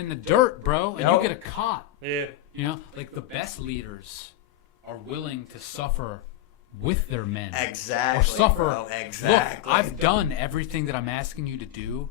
the dirt, bro? And Yep. you get a cot. Yeah. You know, like the best leaders are willing to suffer with their men. Exactly. Or suffer. Bro, exactly. Look, I've done everything that I'm asking you to do.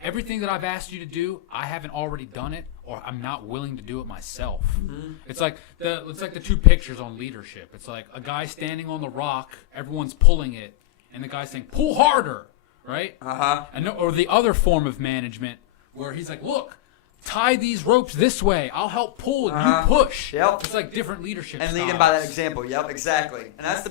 Everything that I've asked you to do, I haven't already done it, or I'm not willing to do it myself. Mm-hmm. It's like the two pictures on leadership. It's like a guy standing on the rock, everyone's pulling it, and the guy's saying, "Pull harder," right? And or the other form of management where he's like, "Look, tie these ropes this way. I'll help pull. You push." Yep. It's like different leadership And styles. leading by that example. Yep, exactly. And that's the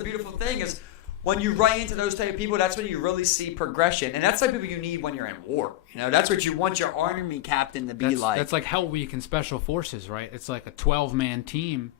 beautiful thing is when you run into those type of people, that's when you really see progression. And that's the type of people you need when you're in war. You know, that's what you want your army captain to be like. That's like Hell Week in Special Forces, right? It's like a 12-man team,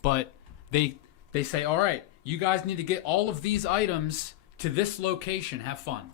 but they say, all right, you guys need to get all of these items to this location. Have fun.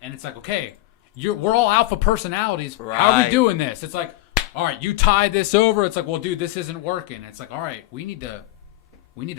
And it's like, okay, we're all alpha personalities. How are we Right. doing this? It's like, all right, you tie this over. It's like, well, dude, this isn't working. It's like, all right, we need to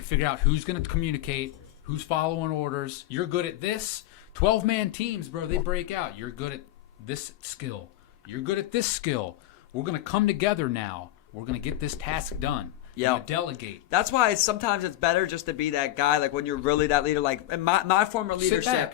figure out who's going to communicate, who's following orders. You're good at this. 12-man teams, bro, they break out. You're good at this skill. You're good at this skill. We're going to come together now. We're going to get this task done. Yeah. We're gonna delegate. That's why sometimes it's better just to be that guy, like when you're really that leader. Like in my former leadership,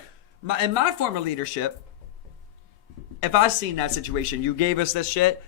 in my former leadership, if I seen that situation, you gave us this shit.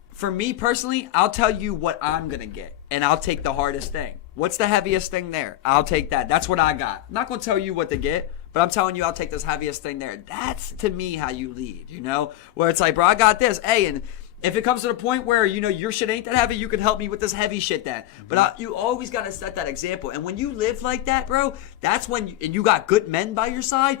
For me personally, I'll tell you what I'm gonna get, and I'll take the hardest thing. What's the heaviest thing there? I'll take that. That's what I got. I'm not gonna tell you what to get, but I'm telling you I'll take this heaviest thing there. That's to me how you lead, you know? Where it's like, bro, I got this. Hey, and if it comes to the point where, you know, your shit ain't that heavy, you can help me with this heavy shit then. But you always got to set that example. And when you live like that, bro, that's when, and you got good men by your side,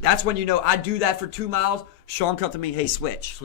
that's when, you know, I do that for 2 miles. Sean come to me, hey, switch.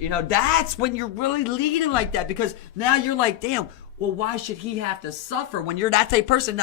You know, that's when you're really leading like that, because now you're like, damn, well, why should he have to suffer when you're that type of person?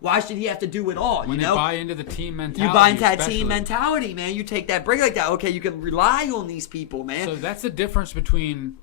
Why should he have to do it all? When you know? they buy into the team mentality. You buy into that especially. team mentality, man. You take that break like that. Okay, you can rely on these people, man. So that's the difference between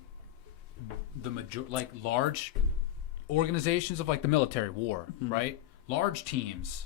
like large organizations of like the military war, right? Large teams,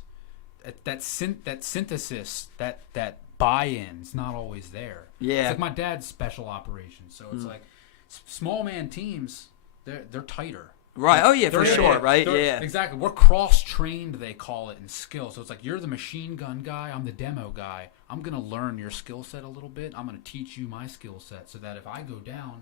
that synthesis, that buy-in's not always there. Yeah. It's like my dad's special operations, so it's like small man teams, they're tighter. Right. Oh yeah, for They're- sure. Right. they're- Yeah. Exactly. We're cross-trained, they call it, in skill. So it's like you're the machine gun guy, I'm the demo guy. I'm gonna learn your skill set a little bit. I'm gonna teach you my skill set, so that if I go down,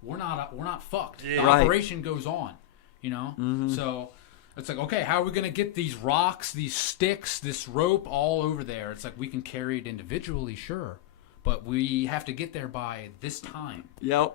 we're not fucked. The Right. operation goes on. You know. So it's like, okay, how are we gonna get these rocks, these sticks, this rope all over there? It's like we can carry it individually, sure, but we have to get there by this time. Yep.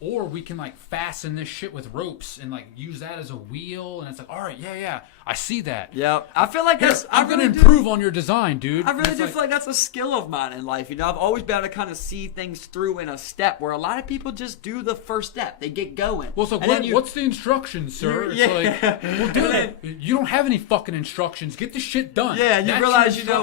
Or we can like fasten this shit with ropes and like use that as a wheel, and it's like, all right, yeah, I see that. Yep. I feel like that's. I'm gonna improve on your design, dude. I really It's do feel like that's a skill of mine in life. You know, I've always been able to kind of see things through in a step, where a lot of people just do the first step. They get going. Well, so And then what's the instructions, sir? It's like, well, dude, you don't have any fucking instructions. Get the shit done. Yeah, and you That's realize, your you know,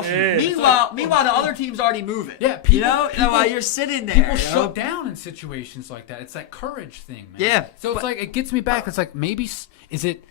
instructions. meanwhile, the other team's already moving. Yeah, you know, while you're sitting there. People you know? shut down in situations like that. It's that courage thing, man. Yeah, So it's but- like, it gets me back. It's like, maybe, is it,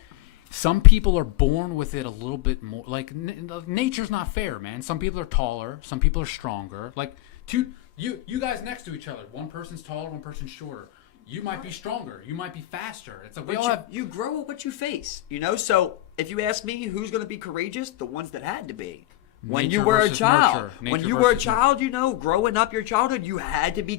some people are born with it a little bit more. Like, nature's not fair, man. Some people are taller. Some people are stronger. Like, you guys next to each other. One person's taller, one person's shorter. You might be stronger. You might be faster. It's like, we all have... You grow with what you face, you know? So if you ask me who's going to be courageous, the ones that had to be. When Nature you were a versus child. nurture. When Nature you were a versus child, you know, growing up your childhood, you had to be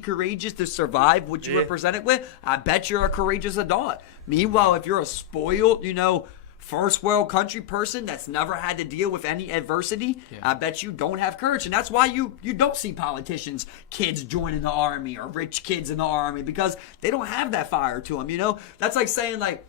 courageous to survive what you were presented with. I bet you're a courageous adult. Meanwhile, if you're a spoiled, you know, first world country person that's never had to deal with any adversity, I bet you don't have courage. And that's why you don't see politicians, kids joining the army or rich kids in the army, because they don't have that fire to them, you know? That's like saying, like,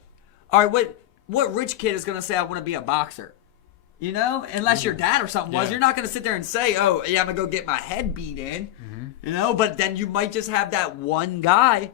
all right, what rich kid is going to say, I want to be a boxer? You know? Unless your dad or something was. You're not going to sit there and say, oh, yeah, I'm going to go get my head beat in. You know? But then you might just have that one guy.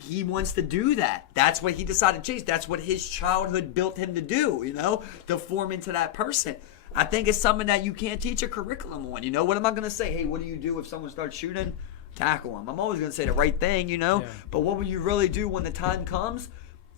He wants to do that. That's what he decided to chase. That's what his childhood built him to do, you know, to form into that person. I think it's something that you can't teach a curriculum on. You know, what am I going to say? Hey, what do you do if someone starts shooting? Tackle them. I'm always going to say the right thing, you know. But what will you really do when the time comes?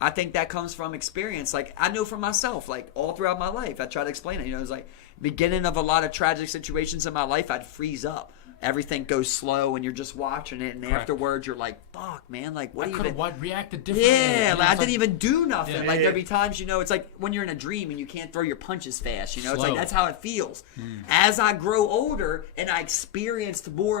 I think that comes from experience. Like, I know for myself, like, all throughout my life, I try to explain it. You know, it's like, beginning of a lot of tragic situations in my life, I'd freeze up. Everything goes slow and you're just watching it, and afterwards you're like, fuck, man, like, what do you reacted differently. Yeah, like, I didn't even do nothing. Like, there'd be times, you know, it's like when you're in a dream and you can't throw your punches fast, you know, it's like, that's how it feels. As I grow older and I experienced more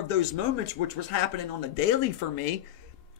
of those moments, which was happening on the daily for me,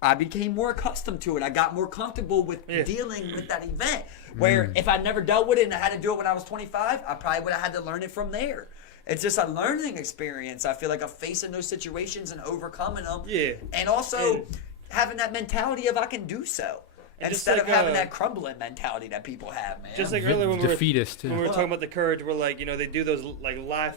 I became more accustomed to it. I got more comfortable with dealing with that event. Where if I never dealt with it and I had to do it when I was 25, I probably would have had to learn it from there. It's just a learning experience. I feel like I'm facing those situations and overcoming them. Yeah. And also having that mentality of I can do so. Instead of having that crumbling mentality that people have, man. Just like earlier when we were talking about the courage, where, like, you know, they do those like live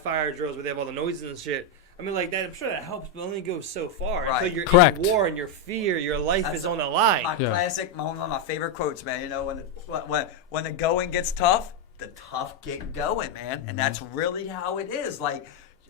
fire drills where they have all the noises and shit. I mean, like, that, I'm sure that helps, but only goes so far. Right. Until you're in war and your fear, your life is on the line. Classic, one of my favorite quotes, man. You know, when the going gets tough, the tough get going, man. And that's really how it is. Like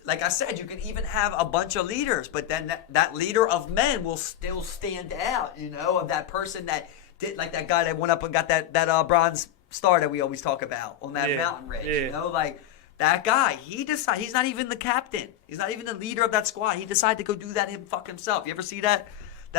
I said, you can even have a bunch of leaders, but then that leader of men will still stand out, you know, of that person that did, like that guy that went up and got that bronze star that we always talk about on that mountain ridge, you know, like that guy, he's not even the captain. He's not even the leader of that squad. He decided to go do that himself. You ever see that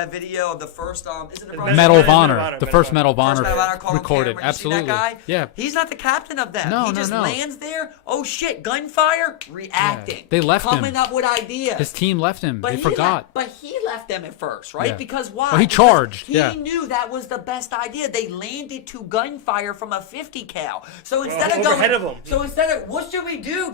video of the first Medal of Honor, the first Medal of Honor recorded? Absolutely. That guy? Yeah. He's not the captain of them. He just lands there. Oh shit! Gunfire. Reacting. Yeah. They left him. Coming up with ideas. His team left him. They forgot. But he left them at first, right? Yeah. Because why? Well, he charged. He knew that was the best idea. They landed to gunfire from a 50 cal. So instead of going ahead of him. So instead of, what should we do,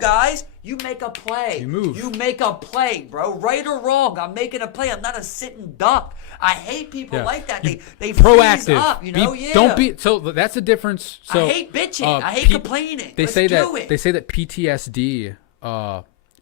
guys? You make a play. You move. You make a play, bro. Right or wrong, I'm making a play. I'm not a sitting duck. I hate people like that. They proactive. Freeze up, you know? Don't be. So that's the difference. So I hate bitching. I hate complaining. They say that PTSD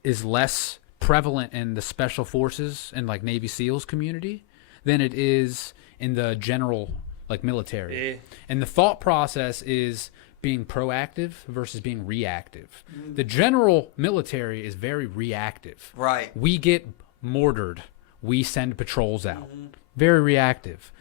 is less prevalent in the special forces and like Navy SEALs community than it is in the general like military. Yeah. And the thought process is being proactive versus being reactive. The general military is very reactive. Right. We get mortared. We send patrols out. Very reactive.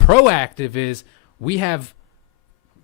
Proactive is we have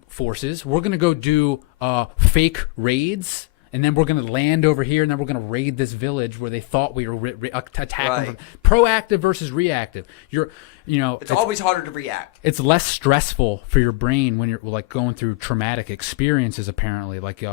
forces. We're going to go do fake raids, and then we're going to land over here, and then we're going to raid this village where they thought we were attacking. Right. Proactive versus reactive. It's always harder to react. It's less stressful for your brain when you're like going through traumatic experiences. Apparently, like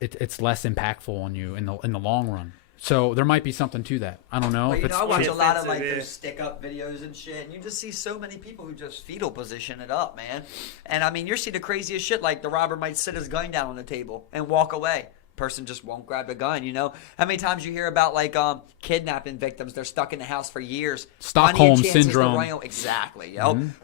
it's less impactful on you in the long run. So there might be something to that. I don't know. Well, I watch a lot of like those stick-up videos and shit, and you just see so many people who just fetal position it up, man. And I mean, you see the craziest shit. Like the robber might sit his gun down on the table and walk away. Person just won't grab the gun, you know? How many times you hear about like kidnapping victims? They're stuck in the house for years. Stockholm syndrome. Exactly, yo.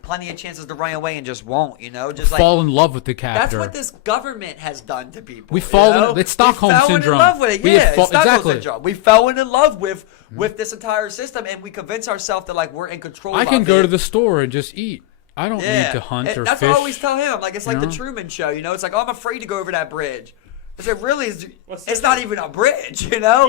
Plenty of chances to run away and just won't, you know? Just fall in love with the captor. That's what this government has done to people. We fall in. It's Stockholm syndrome. We fell in love with it. Yeah, it's Stockholm syndrome. We fell in love with this entire system, and we convince ourselves that like we're in control. I can go to the store and just eat. I don't need to hunt or that's fish. What I always tell him. I'm like, it's like the Truman Show, you know? It's like, oh, I'm afraid to go over that bridge. I said, really? It's not even a bridge, you know?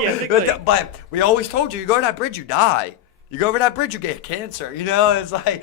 Yeah, but we always told you go to that bridge, you die. You go over that bridge, you get cancer. You know, it's like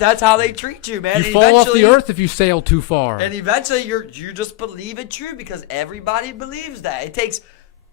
that's how they treat you, man. You fall off the earth if you sail too far. And eventually, you just believe it true because everybody believes that. It takes.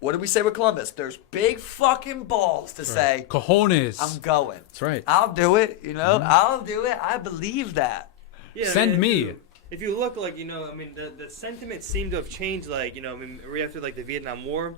What did we say with Columbus? There's big fucking balls to say. Cojones. I'm going. That's right. I'll do it. You know, I'll do it. I believe that. Yeah, Send me. If you look, like, you know, I mean, the sentiment seemed to have changed, like, you know, I mean, right after, like, the Vietnam War,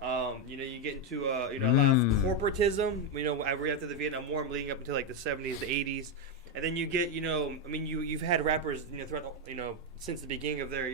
you know, you get into, a lot of corporatism, you know, right after the Vietnam War, leading up into, like, the 70s, the 80s, And then you get, you've had rappers, throughout, since the beginning of their,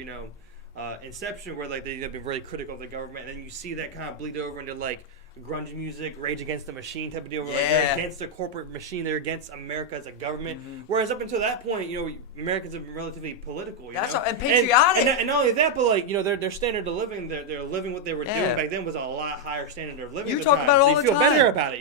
inception, where like they've been very critical of the government, and then you see that kind of bleed over into like grunge music, Rage Against the Machine type of deal, where like, they're against the corporate machine, they're against America as a government. Whereas up until that point, Americans have been relatively political. And patriotic. And not only that, but like their standard of living, they're living what they were doing back then was a lot higher standard of living. You talk about it all the time. You feel better about it,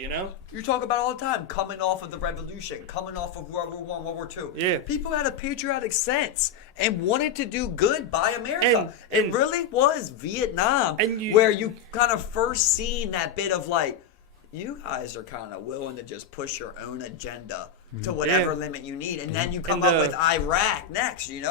You talk about it all the time. Coming off of the Revolution, coming off of World War I, World War II. Yeah. People had a patriotic sense and wanted to do good by America. And it really was Vietnam, where you kind of first seen that bit of like, you guys are kind of willing to just push your own agenda to whatever limit you need, and then you come up with Iraq next, And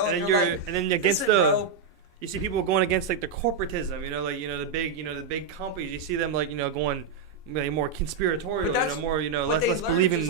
then against you see people going against like the corporatism, the big companies. You see them like going more conspiratorial, more less believing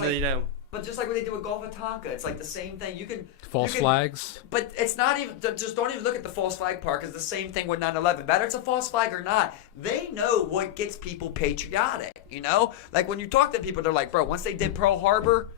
But just like what they do with Gulf of Tonka, it's like the same thing. You can false flags. But it's not even. Just don't even look at the false flag part, because the same thing with 9/11. Whether it's a false flag or not, they know what gets people patriotic. Like when you talk to people, they're like, "Bro, once they did Pearl Harbor,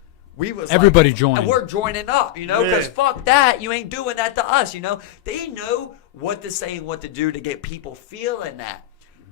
everybody joined, and we're joining up." Because fuck that, you ain't doing that to us. They know what to say and what to do to get people feeling that.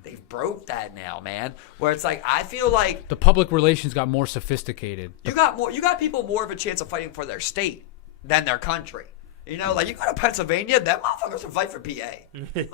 They've broke that now, man. Where it's like, I feel like the public relations got more sophisticated. You got people more of a chance of fighting for their state than their country. Like you go to Pennsylvania, that motherfuckers will fight for PA.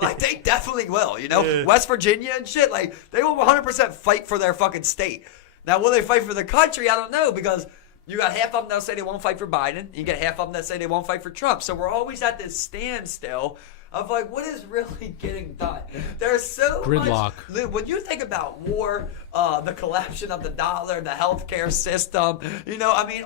Like they definitely will. West Virginia and shit. Like they will 100% fight for their fucking state. Now, will they fight for the country? I don't know, because you got half of them that'll say they won't fight for Biden. You get half of them that say they won't fight for Trump. So we're always at this standstill of like, what is really getting done? There's so gridlock. When you think about war, the collapsion of the dollar, the healthcare system, on and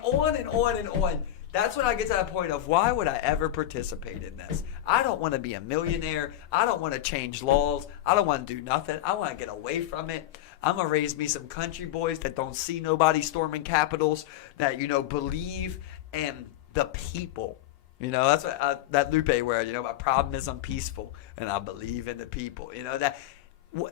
on and on. That's when I get to that point of, why would I ever participate in this? I don't want to be a millionaire. I don't want to change laws. I don't want to do nothing. I want to get away from it. I'm going to raise me some country boys that don't see nobody storming capitals, that, believe in the people. That's what, that Lupe word, my problem is I'm peaceful and I believe in the people. That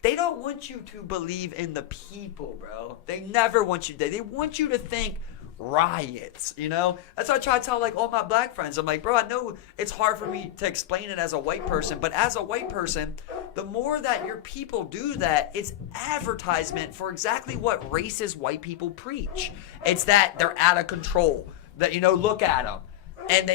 they don't want you to believe in the people, bro. They never want you to. They want you to think riots, That's what I try to tell like all my black friends. I'm like, bro, I know it's hard for me to explain it as a white person, but as a white person, the more that your people do that, it's advertisement for exactly what racist white people preach. It's that they're out of control. That, look at them. And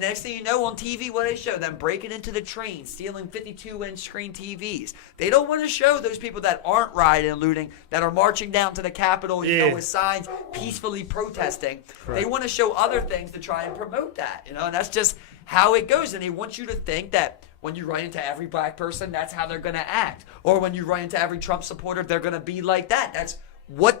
next thing you know, on TV, what they show them breaking into the train, stealing 52-inch screen TVs. They don't want to show those people that aren't rioting and looting, that are marching down to the Capitol, with signs, peacefully protesting. Correct. They want to show other things to try and promote that, and that's just how it goes. And they want you to think that when you run into every black person, that's how they're going to act. Or when you run into every Trump supporter, they're going to be like that. That's what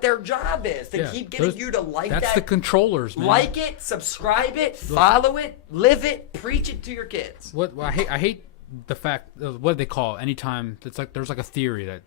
their job is, to keep getting you to like that. That's the controllers, man. Like it, subscribe it, follow it, live it, preach it to your kids. I hate the fact, what do they call it? Anytime, it's like there's like a theory that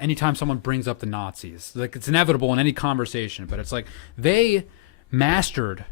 anytime someone brings up the Nazis, like it's inevitable in any conversation, but it's like they mastered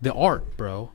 the art, bro,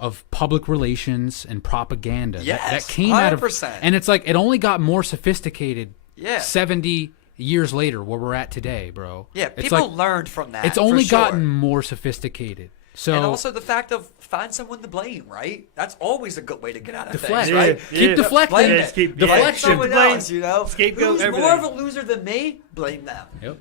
of public relations and propaganda. Yes, that came 100%. Out of, and it's like it only got more sophisticated 70 years later, where we're at today, bro. Yeah, people learned from that. It's only gotten more sophisticated. So, and also the fact of find someone to blame, right? That's always a good way to get out of deflect, things, right? Keep deflecting. Deflection. Someone else, Scapegoat. Who's everything. more of a loser than me? Blame them. Yep.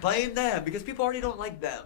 Blame them, because people already don't like them.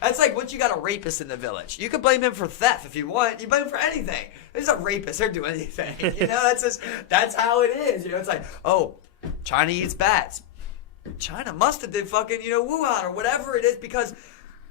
That's like once you got a rapist in the village. You can blame him for theft if you want. You blame him for anything. He's a rapist. He'll do anything. That's how it is. It's like, oh, China eats bats. China must have did fucking, Wuhan or whatever it is, because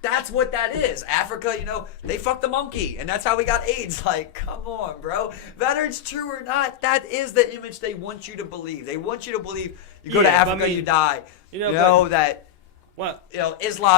that's what that is. Africa, they fucked the monkey, and that's how we got AIDS. Like, come on, bro. Whether it's true or not, that is the image they want you to believe. They want you to believe you go to Africa, you die. Islam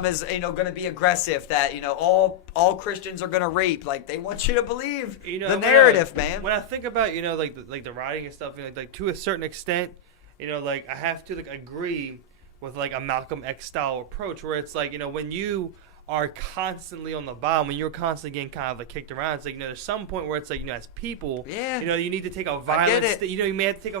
is, going to be aggressive, that, all Christians are going to rape. Like, they want you to believe the narrative, man. When I think about, the rioting and stuff, like to a certain extent, I have to agree with a Malcolm X style approach, where it's like, when you are constantly on the bottom, when you're constantly getting kind of kicked around, it's like, there's some point where it's like, as people, you need to take a violent, you may have to take a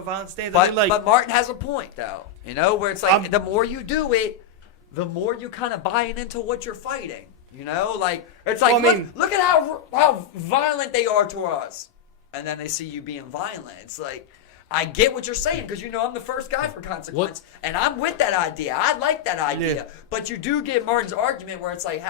violent stance. But Martin has a point though, where it's like the more you do it, the more you kind of buying into what you're fighting. You know, like it's like Well, I mean- look at how violent they are to us, and then they see you being violent. It's like I get what you're saying because I'm the first guy for consequence, and I'm with that idea. I like that idea, Yeah. but you do get Martin's argument where it's like,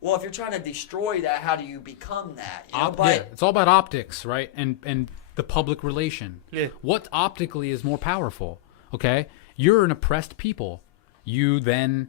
well, if you're trying to destroy that, how do you become that? You know, but it's all about optics, right? And the public relation. Yeah. What optically is more powerful? Okay, you're an oppressed people. You then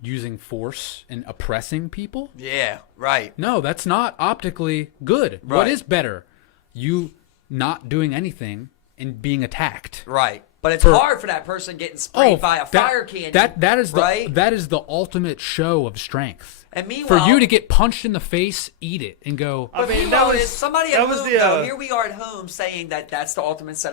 using force and oppressing people? yeah, right. No, that's not optically good. What Right. is better? You not doing anything and being attacked. Right. But it's For- hard for that person getting sprayed by a fire cannon. That is right? that is the ultimate show of strength. And meanwhile, For you to get punched in the face, eat it and go. But I mean, meanwhile, that was- is somebody at that was home, the, though, here we are at home saying that that's the ultimate set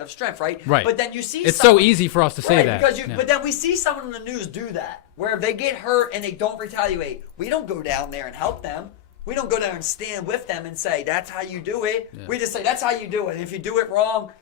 of strength, right? Right. But then you see It's someone, so easy for us to say right, that. because Yeah. but then we see someone in the news do that, where if they get hurt and they don't retaliate, we don't go down there and help them. We don't go down and stand with them and say, that's how you do it. Yeah. We just say, that's how you do it. If you do it wrong,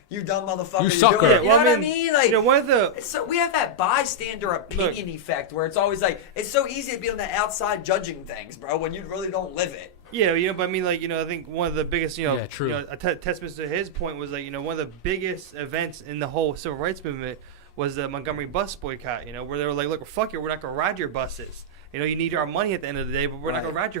you dumb motherfucker. You you're sucker. doing it. You Well, know I what I mean, mean? Like, one of the so we have that bystander opinion effect where it's always like, it's so easy to be on the outside judging things, bro, when you really don't live it. Yeah, but I mean, like, I think one of the biggest, Yeah, true. a testament to his point was like, one of the biggest events in the whole civil rights movement was the Montgomery bus boycott, where they were like, look, fuck you, we're not going to ride your buses. You need our money at the end of the day, but we're not Right. going to ride your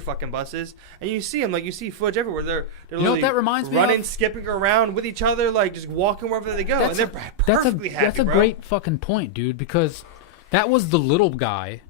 fucking buses. And you see them, like, you see footage everywhere. They're You know what literally that reminds me running, of? skipping around with each other, like, just walking wherever they go. And they're perfectly happy, That's a bro. great fucking point, dude, because that was the little guy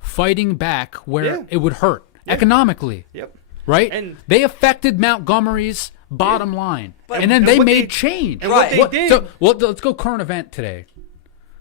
fighting back where Yeah. it would hurt Yeah. economically, Yep. right? And- they affected Montgomery's bottom line, But- and then and they what made they- change. and what they did- So, let's go current event today,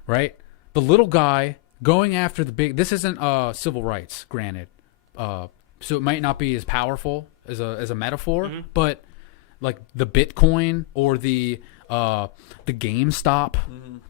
right? The little guy going after the big. This isn't civil rights, granted, so it might not be as powerful as a metaphor, Mm-hmm. but like the Bitcoin or the GameStop,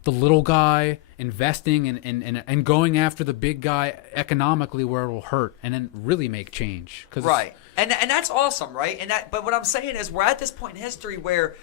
the little guy investing and going after the big guy economically where it'll hurt and then really make change. Right. And that's awesome, right? But what I'm saying is we're at this point in history where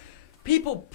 people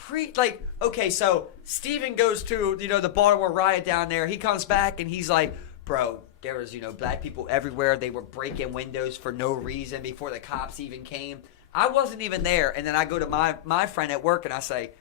okay, so Steven goes to, the Baltimore riot down there. He comes back and he's like, bro, there was, black people everywhere. They were breaking windows for no reason before the cops even came. I wasn't even there. And then I go to my friend at work and I say,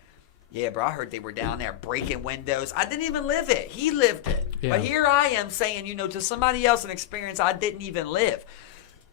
yeah, bro, I heard they were down there breaking windows. I didn't even live it. He lived it. Yeah. But here I am saying, to somebody else an experience I didn't even live.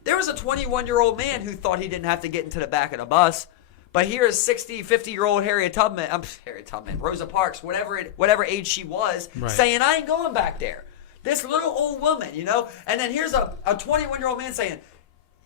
There was a 21-year-old man who thought he didn't have to get into the back of the bus. But here is 60, 50-year-old Harriet Tubman, Rosa Parks, whatever age she was, Right. saying, I ain't going back there. This little old woman, And then here's a 21-year-old man saying,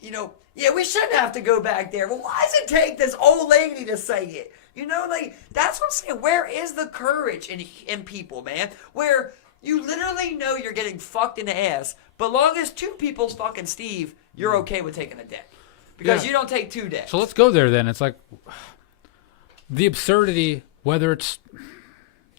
yeah, we shouldn't have to go back there. Well, why does it take this old lady to say it? That's what I'm saying. Where is the courage in people, man? Where you literally know you're getting fucked in the ass, but long as two people's fucking Steve, you're okay with taking a dick. Because Yeah. you don't take two dicks. So let's go there then. It's like the absurdity, whether it's,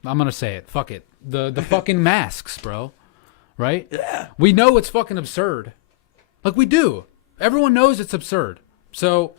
I'm going to say it, fuck it, the fucking masks, bro, right? Yeah. We know it's fucking absurd. Like we do. Everyone knows it's absurd. So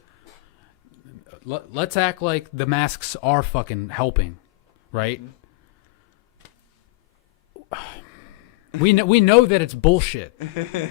let's act like the masks are fucking helping, right? We know that it's bullshit.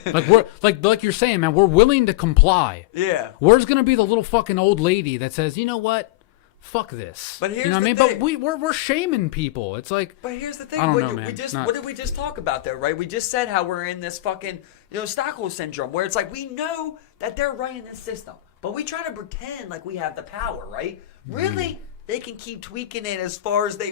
Like we're like you're saying, man, we're willing to comply. Yeah. Where's gonna be the little fucking old lady that says, you know what, fuck this? But here's you know what I the mean? thing. But we're shaming people. It's like, But here's the thing. I don't What know, you- man. What did we just talk about though, right? We just said how we're in this fucking, Stockholm syndrome where it's like we know that they're running this system, but we try to pretend like we have the power, right? Really, they can keep tweaking it as far as they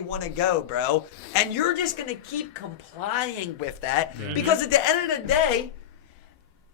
want to go, bro. And you're just going to keep complying with that because at the end of the day,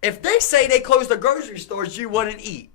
if they say they closed the grocery stores, you wouldn't eat.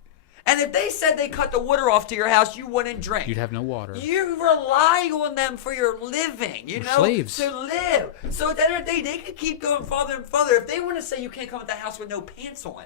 And if they said they cut the water off to your house, you wouldn't drink. you'd have no water. You rely on them for your living, We're slaves. to live. So at the end of the day, they could keep going farther and farther. If they want to say you can't come at the house with no pants on,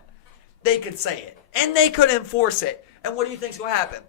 they could say it. And they could enforce it. And what do you think's going to happen?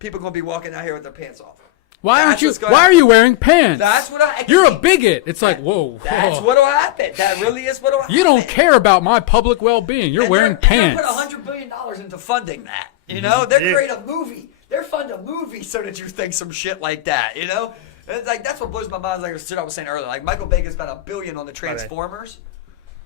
People going to be walking out here with their pants off. Why That's what's gonna Why are happen. you wearing pants? That's what You're a bigot. It's like, whoa. That's whoa. what'll happen. That really is what'll happen. You don't care about my public well-being. You're And wearing they're pants. put $100 billion into funding that. They're Yeah. creating a movie. They're funding a movie so that you think some shit like that. It's like that's what blows my mind. Like I was saying earlier, like Michael Bay spent $1 billion on the Transformers.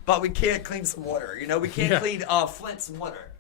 but we can't clean some water. You know, we can't clean Flint some water.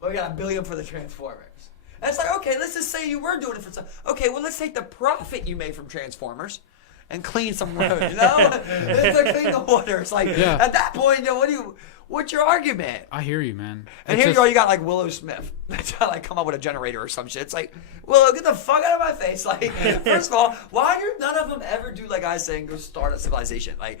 But we got $1 billion for the Transformers. And it's like, okay, let's just say you were doing it for some. Okay, well, let's take the profit you made from Transformers and clean some water. You know, let's clean the water. It's like at that point, you know, what's your argument? I hear you, man. And here you got like Willow Smith. That's how like come up with a generator or some shit. It's like, Willow, get the fuck out of my face. Like, first of all, why do none of them ever do like I was saying, go start a civilization? Like,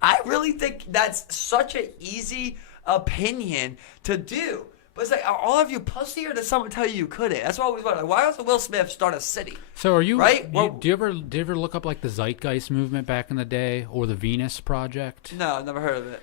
I really think that's such an easy opinion to do. But it's like, are all of you pussy, or does someone tell you couldn't? That's what I always wonder. Like, why doesn't Will Smith start a city? So are you right? Do you ever look up like the Zeitgeist movement back in the day, or the Venus Project? No, I've never heard of it.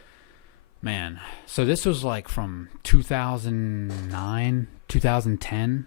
Man, so this was like from 2009, 2010.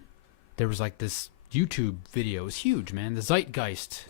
There was like this YouTube video. It was huge, man. The Zeitgeist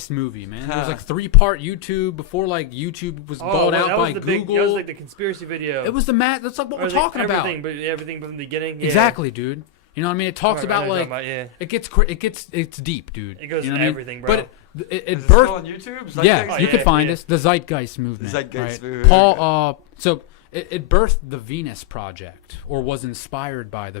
movie, man. It was like 3-part YouTube before like YouTube was bought out by Google. That was like the conspiracy video. It was that's like what we're talking about. Everything from the beginning. Yeah. Exactly, dude. You know what I mean? It talks about like it's deep, dude. It goes into everything, bro. But it Is birthed. it still on YouTube? Zeitgeist? You could find us. The Zeitgeist movement. Zeitgeist right? movement. Paul. So it birthed the Venus Project, or was inspired by the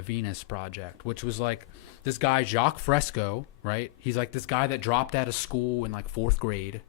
Venus Project, which was like this guy Jacques Fresco, right? He's like this guy that dropped out of school in like 4th grade,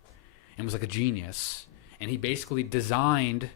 and was like a genius, and he basically designed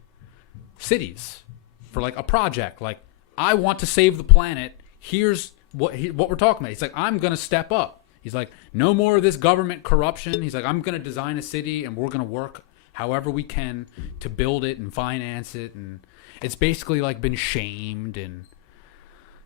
cities for like a project. Like, I want to save the planet. Here's what we're talking about. He's like, I'm gonna step up. He's like, no more of this government corruption. He's like, I'm going to design a city, and we're going to work however we can to build it and finance it. And it's basically like been shamed, and,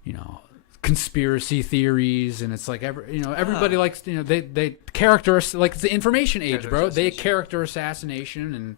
you know, conspiracy theories. And it's like, everybody likes, you know, they character, like it's the information age, bro. They character assassination. And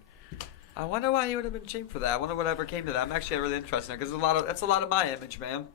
I wonder why he would have been shamed for that. I wonder whatever came to that. I'm actually really interested because that's a lot of my image, man.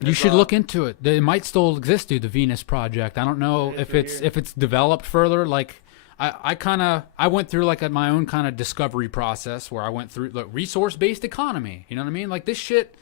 You should look into it. It might still exist, dude. The Venus Project. I don't know if it's developed further. Like, I went through like my own kind of discovery process where I went through like resource-based economy. You know what I mean? Like this shit.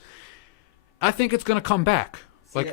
I think it's gonna come back.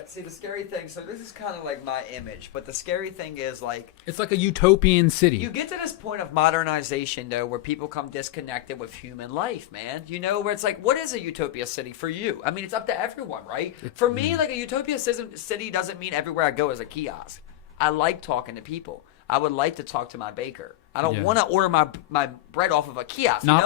See, the scary thing. So this is kind of like my image, but the scary thing is like it's like a utopian city. You get to this point of modernization though, where people come disconnected with human life, man. You know, where it's like, what is a utopia city for you? I mean, it's up to everyone, right? For me, like a utopia city doesn't mean everywhere I go is a kiosk. I like talking to people. I would like to talk to my baker. I don't want to order my bread off of a kiosk. Not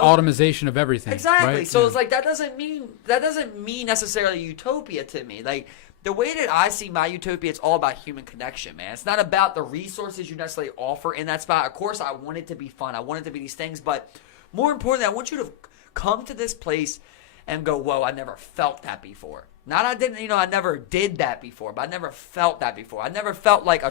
automation of everything. Exactly. Right? So it's like that doesn't mean necessarily utopia to me. Like the way that I see my utopia, it's all about human connection, man. It's not about the resources you necessarily offer in that spot. Of course, I want it to be fun. I want it to be these things, but more importantly, I want you to come to this place and go, whoa, I never felt that before. Not I never did that before, but I never felt that before. I never felt like a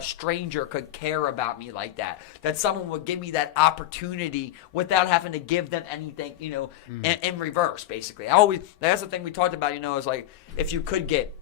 stranger could care about me like that. That someone would give me that opportunity without having to give them anything, you know, in reverse, basically. That's the thing we talked about, you know, is like if you could get,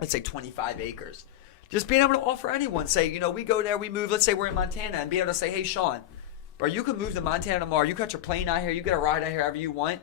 let's say 25 acres, just being able to offer anyone, say, you know, we go there, we move, let's say we're in Montana, and be able to say, hey, Sean, bro, you can move to Montana tomorrow. You got your plane out here. You get a ride out here however you want.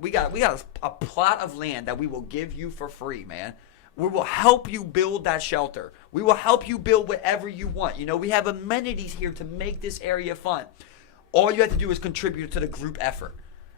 We got a plot of land that we will give you for free, man. We will help you build that shelter. We will help you build whatever you want. You know, we have amenities here to make this area fun. All you have to do is contribute to the group effort.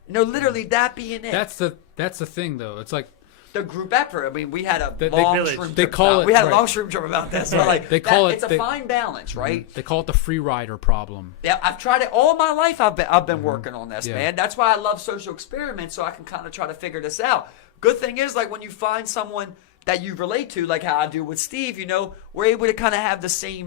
You know, literally that being it. That's the thing, though. It's like the group effort. I mean, we had a long shroom trip. We had a long shroom trip about this. But like, it's a fine balance, right? They call it the free rider problem. Yeah, I've tried it all my life. I've been working on this, man. That's why I love social experiments, so I can kind of try to figure this out. Good thing is, like, when you find someone that you relate to, like how I do with Steve, you know, we're able to kind of have the same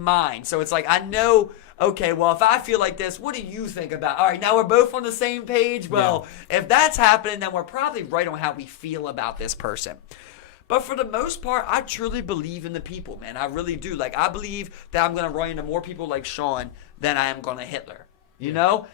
mind. So it's like, I know, okay, well, if I feel like this, what do you think about? All right, now we're both on the same page. Well, if that's happening, then we're probably right on how we feel about this person. But for the most part, I truly believe in the people, man. I really do. Like, I believe that I'm going to run into more people like Sean than I am going to Hitler. You know?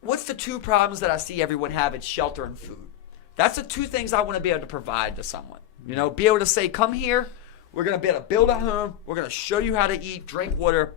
What's the two problems that I see everyone have? It's shelter and food. That's the two things I want to be able to provide to someone. You know, be able to say, come here. We're going to be able to build a home. We're going to show you how to eat, drink water.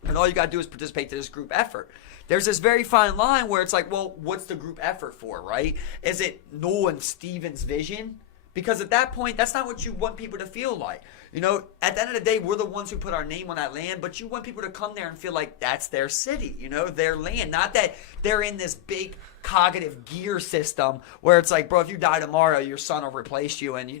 And all you got to do is participate to this group effort. There's this very fine line where it's like, well, what's the group effort for, right? Is it Noel and Steven's vision? Because at that point, that's not what you want people to feel like. You know, at the end of the day, we're the ones who put our name on that land, but you want people to come there and feel like that's their city, you know, their land. Not that they're in this big cognitive gear system where it's like, bro, if you die tomorrow, your son will replace you and, you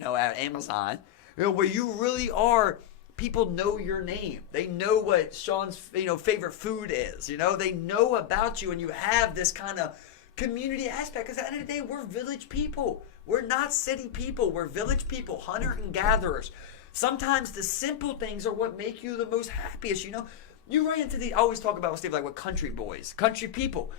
know, at Amazon. You know, where you really are, people know your name. They know what Sean's, you know, favorite food is. You know, they know about you, and you have this kind of community aspect. Because at the end of the day, we're village people. We're not city people. We're village people, hunter and gatherers. Sometimes the simple things are what make you the most happiest. You know, you run into I always talk about with Steve, like with country boys, country people.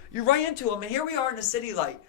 You run into them, and here we are in the city, like,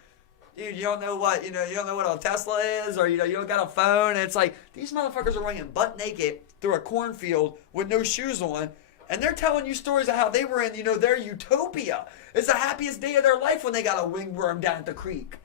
dude, you don't know what, you know, you don't know what a Tesla is, or, you know, you don't got a phone. And it's like, these motherfuckers are running butt naked through a cornfield with no shoes on, and they're telling you stories of how they were in, you know, their utopia. It's the happiest day of their life when they got a wingworm down at the creek.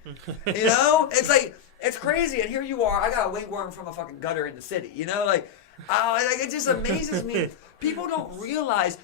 You know? It's like, it's crazy. And here you are, I got a wingworm from a fucking gutter in the city. You know? Like it just amazes me. People don't realize,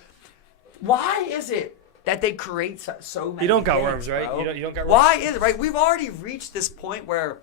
why is it that they create so many You don't got things, worms, right? bro? You don't got worms. Why is it, right? We've already reached this point where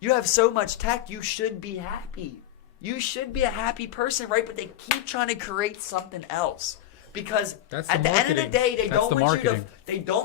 you have so much tech, you should be happy. You should be a happy person, right? But they keep trying to create something else. Because at the end of the day, they don't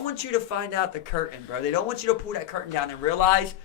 want you to find out the curtain, bro. They don't want you to pull that curtain down and realize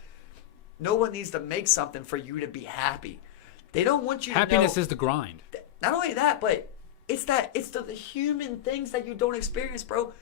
no one needs to make something for you to be happy. They don't want you to know. Happiness is the grind. Not only that, but it's the human things that you don't experience, bro.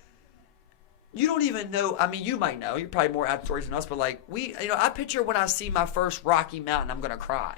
You don't even know. I mean, you might know. You're probably more outdoors than us, but like I picture when I see my first Rocky Mountain, I'm gonna cry.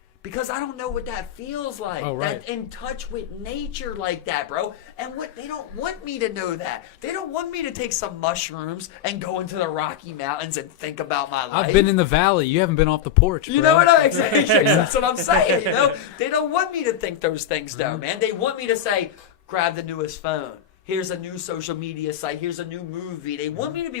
Because I don't know what that feels like. Oh, right. That in touch with nature like that, bro. And what they don't want me to know that. They don't want me to take some mushrooms and go into the Rocky Mountains and think about my life. I've been in the valley. You haven't been off the porch, bro. You know what I'm saying? That's what I'm saying, you know? They don't want me to think those things, though, man. They want me to say, grab the newest phone. Here's a new social media site. Here's a new movie. They want me to be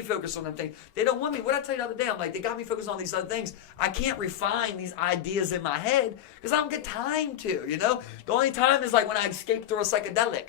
focused on them things. They don't want me. What I tell you the other day, I'm like, they got me focused on these other things. I can't refine these ideas in my head because I don't get time to, you know? The only time is like when I escape through a psychedelic.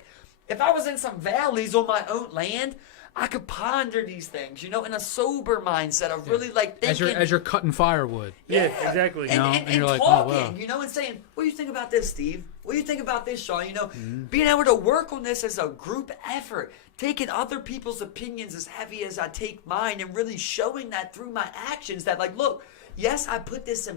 If I was in some valleys on my own land, I could ponder these things, you know, in a sober mindset of really like thinking. As you're cutting firewood. Yeah, exactly. And you're like, talking, oh, wow. you know, and saying, what do you think about this, Steve? What do you think about this, Sean? You know, being able to work on this as a group effort, taking other people's opinions as heavy as I take mine and really showing that through my actions that like, look, yes, I put this in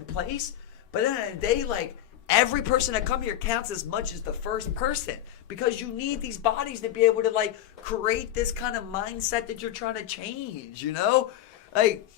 place, but at the end of the day, like, every person that come here counts as much as the first person because you need these bodies to be able to like create this kind of mindset that you're trying to change, you know? Like,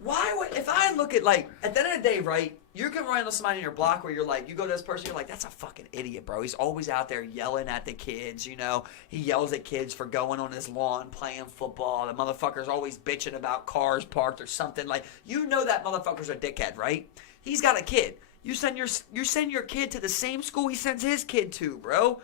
why would, if I look at like, at the end of the day, right, you can run into somebody in your block where you're like, you go to this person, you're like, that's a fucking idiot, bro. He's always out there yelling at the kids, you know? He yells at kids for going on his lawn, playing football. The motherfucker's always bitching about cars parked or something. Like, you know that motherfucker's a dickhead, right? He's got a kid. You send your kid to the same school he sends his kid to, bro.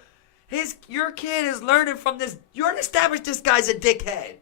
Your kid is learning from this. You're established this guy's a dickhead.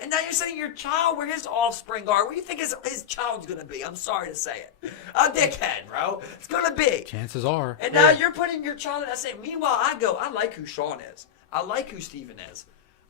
And now you're sending your child where his offspring are. Where do you think his child's going to be? I'm sorry to say it. A dickhead, bro. It's going to be. Chances are. And now you're putting your child in that same. Meanwhile, I like who Sean is. I like who Steven is.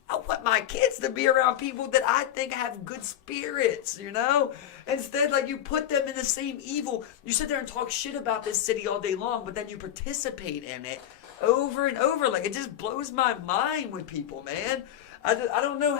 I want my kids to be around people that I think have good spirits, you know? Instead, like, you put them in the same evil. You sit there and talk shit about this city all day long, but then you participate in it over and over. Like, it just blows my mind with people, man. I don't know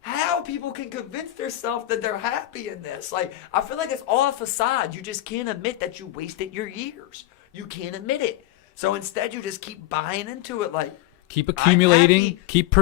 how people can convince themselves that they're happy in this. Like, I feel like it's all a facade. You just can't admit that you wasted your years. You can't admit it. So instead, you just keep buying into it, like, keep accumulating, keep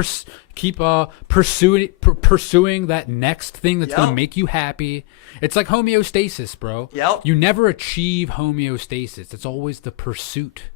pursuing that next thing that's going to make you happy. It's like homeostasis, bro. Yep. You never achieve homeostasis. It's always the pursuit.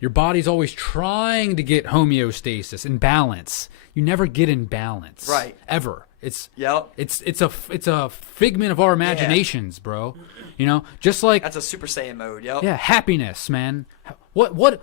Your body's always trying to get homeostasis and balance. You never get in balance. Right. Ever. It's a figment of our imaginations, bro. You know, just like that's a Super Saiyan mode, yo. Yeah, happiness, man. What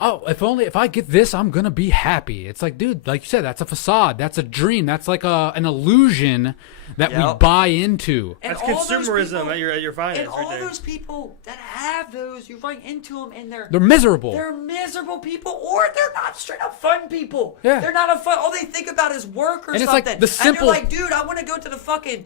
oh, if I get this, I'm gonna be happy. It's like, dude, like you said, that's a facade. That's a dream. That's like an illusion that we buy into. And that's consumerism people, at your finance. And all right there. those people that have those, you run into them and they're miserable. They're miserable people, or they're not straight up fun people. Yeah. They're not a fun. All they think about is work or and something. It's like the simple. And you're like, dude, I want to go to the fucking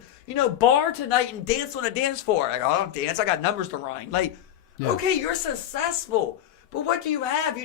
bar tonight and dance on a dance floor. Like, I don't dance. I got numbers to rhyme. Like, okay, you're successful. But what do you have?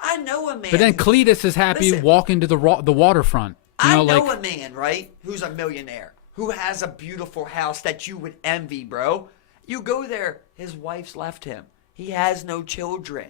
I know a man. But then Cletus is happy walking to the waterfront. I know a man, right, who's a millionaire, who has a beautiful house that you would envy, bro. You go there, his wife's left him. He has no children.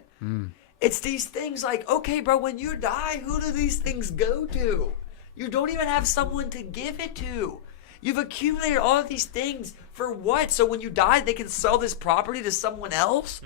It's these things like, okay, bro, when you die, who do these things go to? You don't even have someone to give it to. You've accumulated all of these things for what? So when you die, they can sell this property to someone else?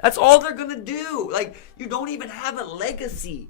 That's all they're going to do. Like, you don't even have a legacy.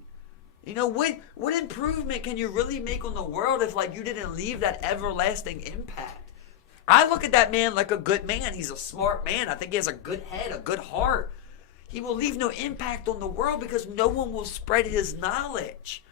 What improvement can you really make on the world if, like, you didn't leave that everlasting impact? I look at that man like a good man. He's a smart man. I think he has a good head, a good heart. He will leave no impact on the world because no one will spread his knowledge.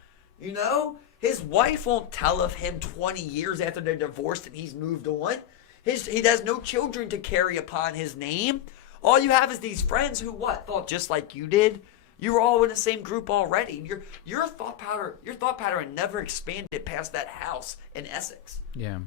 His wife won't tell of him 20 years after they're divorced and he's moved on. He has no children to carry upon his name. All you have is these friends who thought just like you did. You were all in the same group already. Your thought pattern never expanded past that house in Essex. Yeah.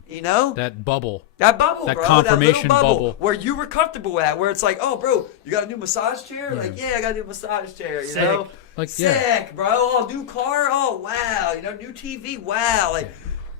That bubble. That bubble, that bro. Confirmation that little bubble where you were comfortable at, where it's like, oh, bro, you got a new massage chair? Yeah. Like, yeah, I got a new massage chair. Sick. Like, sick, bro. Oh, new car. Oh, wow. New TV. Wow. Like,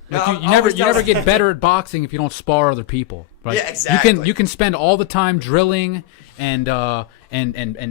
you never get better at boxing if you don't spar other people. Right? Yeah, exactly. You can spend all the time drilling and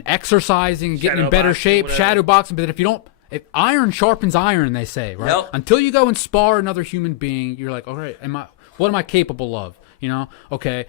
exercising, and getting in better shape, shadow boxing, but if iron sharpens iron, they say, right? Yep. Until you go and spar another human being, you're like, all right, what am I capable of? Okay,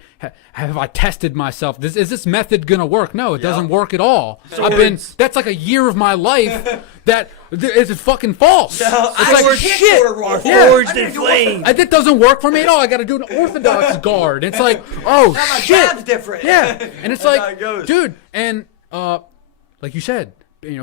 have I tested myself? Is this method gonna work? No, it doesn't work at all. That's like a year of my life that is fucking false. No, it's like shit. Forged in flame. That doesn't work for me at all. I got to do an orthodox guard. It's like, oh now my shit, jab's different. Yeah, and it's That's like, how it goes. dude, and like you said,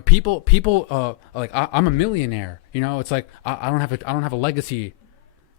people, like I'm a millionaire. It's like I don't have a legacy.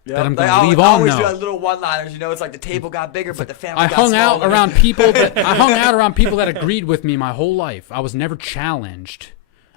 Yep. That I'm Like, going to leave I on always now. do that little one-liners. It's like the table got bigger, but the family I got hung out smaller. around people that agreed with me my whole life. I was never challenged.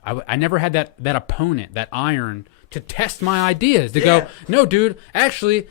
I never had that opponent, that iron, to test my ideas. To go, no, dude, actually,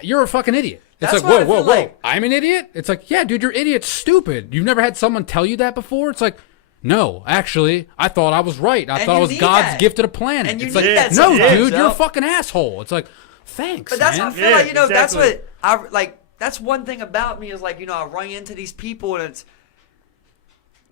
you're a fucking idiot. It's That's like, what I whoa, feel whoa, like. I'm an idiot? It's like, yeah, dude, you're idiot, stupid. You've never had someone tell you that before? It's like, no, actually, I thought I was right. I thought I was God's gift to the planet. And you it's need like, that no, sometimes, dude, though. you're a fucking asshole. It's like, thanks, But that's man. how I feel like, exactly. that's what I like. That's one thing about me is like, I run into these people and it's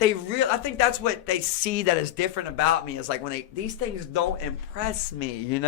I think that's what they see that is different about me is like when these things don't impress me,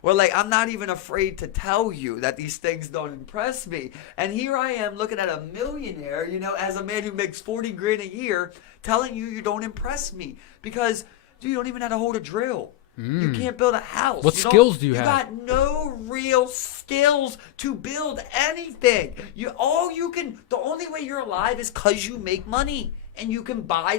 Where like I'm not even afraid to tell you that these things don't impress me. And here I am looking at a millionaire, as a man who makes 40 grand a year, telling you don't impress me because dude, you don't even know how to hold a drill. You can't build a house. What skills do you have? You got no real skills to build anything. The only way you're alive is because you make money and you can buy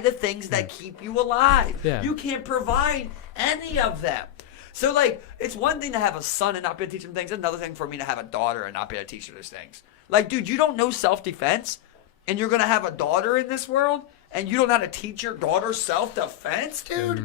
the things that keep you alive. Yeah. You can't provide any of them. So like, it's one thing to have a son and not be able to teach him things. Another thing for me to have a daughter and not be able to teach her those things. Like, dude, you don't know self-defense and you're going to have a daughter in this world and you don't know how to teach your daughter self-defense, dude?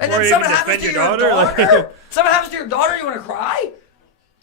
And Or then even something happens defend to your your daughter, daughter. like- Something happens to your daughter, you want to cry?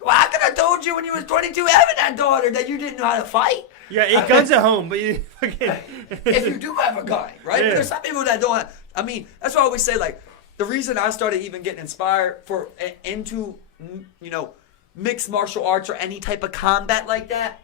Well, I could have told you when you was 22 having that daughter that you didn't know how to fight. Yeah, guns at home, but you fucking. If you do have a gun, right? Yeah. But there's some people that don't have, that's why I always say, like, the reason I started even getting inspired into, mixed martial arts or any type of combat like that,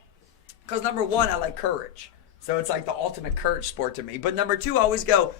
because number one, I like courage. So it's like the ultimate courage sport to me. But number two, I always go,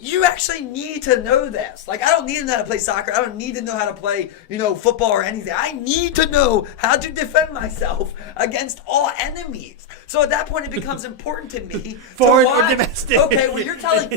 you actually need to know this. Like, I don't need to know how to play soccer. I don't need to know how to play, football or anything. I need to know how to defend myself against all enemies. So at that point, it becomes important to me. Foreign or domestic. Okay, well, you're telling me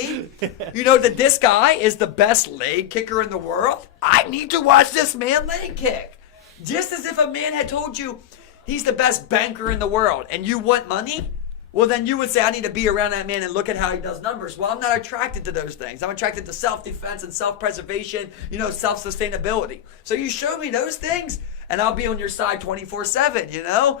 that this guy is the best leg kicker in the world. I need to watch this man leg kick. Just as if a man had told you he's the best banker in the world and you want money, well, then you would say, I need to be around that man and look at how he does numbers. Well, I'm not attracted to those things. I'm attracted to self-defense and self-preservation, self-sustainability. So you show me those things, and I'll be on your side 24/7,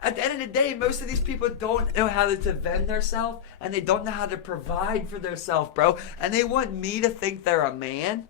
At the end of the day, most of these people don't know how to defend themselves, and they don't know how to provide for themselves, bro. And they want me to think they're a man.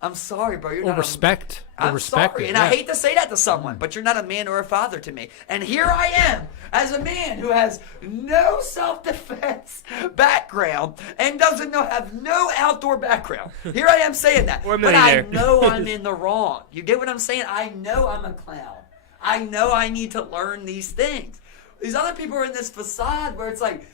I'm sorry, bro. You're Or not respect. I'm respect sorry, it, and yeah. I hate to say that to someone, but you're not a man or a father to me. And here I am, as a man who has no self-defense background and have no outdoor background. Here I am saying that, Or a but I millionaire. know I'm in the wrong. You get what I'm saying? I know I'm a clown. I know I need to learn these things. These other people are in this facade where it's like,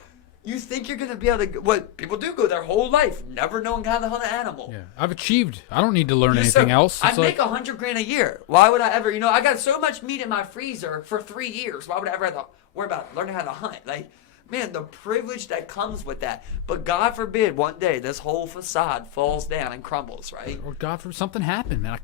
you think you're going to be able to, what people do, go their whole life never knowing how to hunt an animal. Yeah, I've achieved. I don't need to learn Yes, anything sir. else. I It's make like, $100,000 a year. Why would I ever? I got so much meat in my freezer for 3 years. Why would I ever have to worry about learning how to hunt? Like, man, the privilege that comes with that. But God forbid one day this whole facade falls down and crumbles, right? or God forbid something happened, man.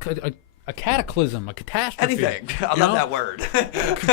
A cataclysm, a catastrophe. Anything. I you love know? that word.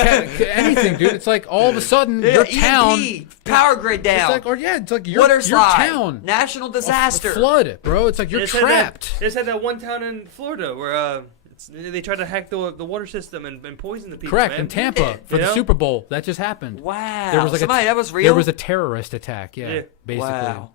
Anything, dude. It's like all of a sudden your town. EMP, power grid down. It's like, it's like your water slide, town. national disaster. Flood, bro. It's like you're trapped. They just had that one town in Florida where they tried to hack the water system and poison the people. Correct, man. in Tampa for You the know? Super Bowl. That just happened. Wow. There was like Somebody, that was real? There was a terrorist attack, Yeah. basically. Wow.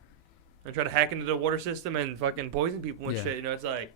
They tried to hack into the water system and fucking poison people and Yeah. shit. It's like,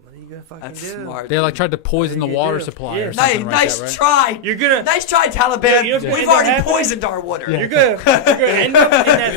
what are you gonna fucking That's do? smart. They like tried to poison the What do you water do? supply Yeah. or something Nice, like that, right? try. You're gonna Nice try, Taliban. Yeah, you know what's We've gonna already happen? poisoned our water. you're gonna end up in that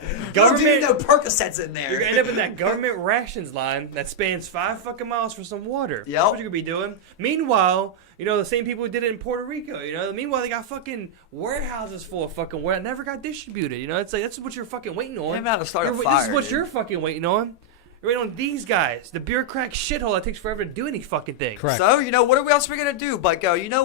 fucking Don't do government. no Percocets in You're there. gonna end up in that government rations line that spans 5 fucking miles for some water. Yep. That's what you're gonna be doing. Meanwhile, the same people who did it in Puerto Rico. Meanwhile they got fucking warehouses full of fucking water that never got distributed. It's like that's what you're fucking waiting on. I'm about to start a This fire, is what dude. you're fucking waiting on. You're waiting on these guys, the bureaucrat shithole that takes forever to do any fucking thing. Correct. So, what else are we going to do but go, you know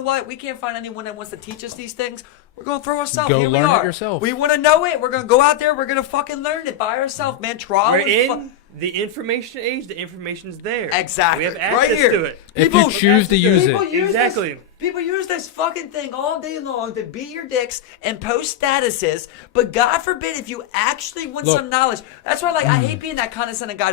what? We can't find anyone that wants to teach us these things. We're going to throw ourselves. Go Here learn we it are. yourself. We want to know it. We're going to go out there. We're going to fucking learn it by ourselves, man. Trial We're and in the information age. The information's there. Exactly. We have Right access here. to it. If you choose to use People it. use Exactly. This, people use this fucking thing all day long to beat your dicks and post statuses. But God forbid if you actually want Look. some knowledge. That's why, I hate being that condescending guy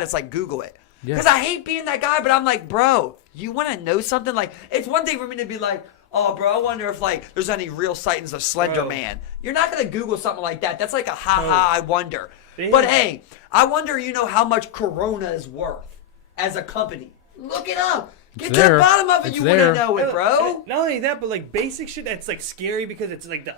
that's like, Google it. Yeah. Because I hate being that guy, but I'm like, bro, you want to know something? Like, it's one thing for me to be like, oh, bro, I wonder if, there's any real sightings of Slender Bro. Man. You're not going to Google something like that. That's like a ha-ha, I wonder. Yeah. But, hey, I wonder, how much Corona is worth as a company. Look it up. Get to the there. bottom of it. It's You want there. to know it, bro. Not only that, but basic shit that's scary because it's the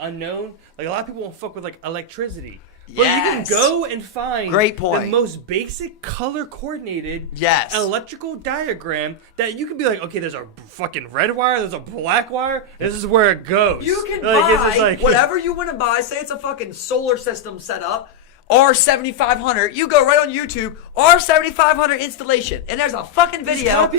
unknown. A lot of people won't fuck with electricity. But you can Yes. go and find Great point. the most basic color coordinated Yes. electrical diagram that you can be like, okay, there's a fucking red wire, there's a black wire, this is where it goes. You can it's just buy whatever you want to buy. Say it's a fucking solar system setup. R7500. You go right on YouTube. R7500 installation, and there's a fucking video copy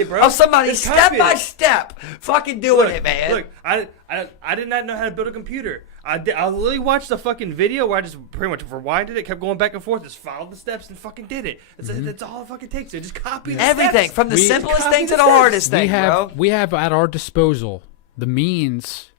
it, bro. of somebody Just step copy it. by step fucking doing it, man. Look, I did not know how to build a computer. I literally watched the fucking video where I just pretty much rewinded it, kept going back and forth, just followed the steps and fucking did it. That's all it fucking takes. Just copy the Everything steps. from the We- simplest Copy thing the to the steps. hardest thing, bro. We have at our disposal the means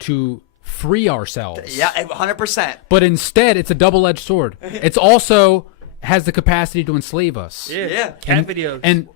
to free ourselves. Yeah, 100%. But instead, it's a double-edged sword. It's also has the capacity to enslave us. Yeah. Cat videos. And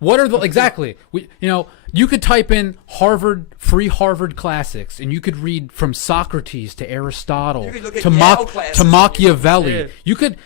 what are the exactly? You could type in free Harvard classics, and you could read from Socrates to Aristotle You could look at to Yale classes. to Machiavelli. Yeah. You could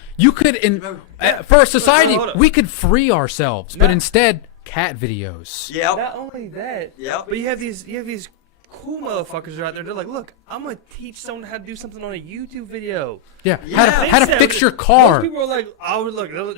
for a society hold up. we could free ourselves, but No. instead cat videos. Yep. Not only that, Yep. but you have these cool motherfuckers who are out there. They're like, look, I'm gonna teach someone how to do something on a YouTube video. Yeah, Yeah. how to fix your car. Most people are like,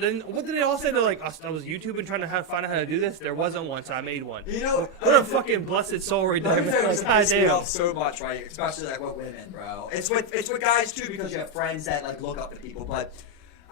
then what did they all say? They're like, I was YouTubing trying to find out how to do this. There wasn't one, so I made one. What a fucking blessed soul right there. Let me tell you what's God pissed me damn. off so much, right? Especially with women, bro. It's with guys too, because you have friends that look up to people. But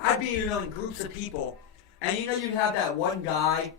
I'd be in groups of people, and you'd have that one guy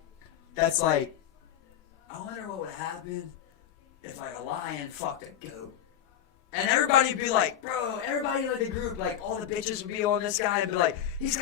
that's like, I wonder what would happen if a lion fucked a goat. And everybody would be like, bro, everybody in the group, all the bitches would be on this guy and be like, he's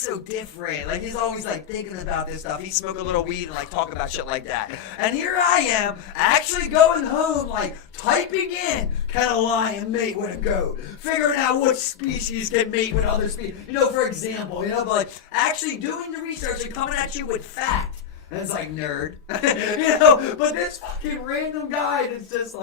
so different. He's always thinking about this stuff. He's smoking a little weed and talking about shit like that. And here I am, actually going home, typing in, can a lion mate with a goat? Figuring out which species can mate with other species. For example, but actually doing the research and coming at you with fact. And it's nerd. But this fucking random guy that's just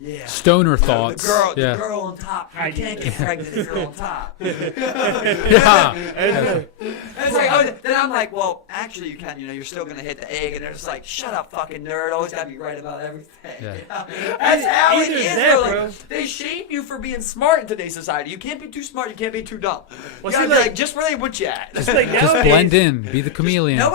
Yeah. Stoner thoughts. The girl on top. You can't get pregnant if you're on top. Yeah. And it's like, oh, then I'm like, well, actually you can. You know, you're still gonna hit the egg, and they're just like, shut up, fucking nerd. Always gotta be right about everything. Yeah. You know? That's how it Either is. that, Like, bro. they shame you for being smart in today's society. You can't be too smart. You can't be too dumb. Well, You see, gotta be like- like just where they put you at. Just like Just nowadays, blend in. Be the chameleon. Know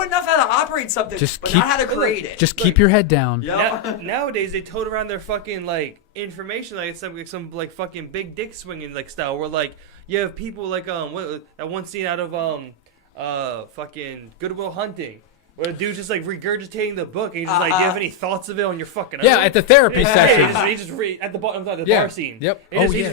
enough how to operate something, Just but keep- not how to create it. Just keep your head down. Yep. Nowadays they tote around their fucking like information like it's some like fucking big dick swinging like style where like you have people like that one scene out of fucking Goodwill Hunting where the dude's just like regurgitating the book and he's just like, do you have any thoughts of it on your fucking Yeah, own? at the therapy session. He just at the bottom of the Yeah. bar scene. Yep. He's Oh, just yeah.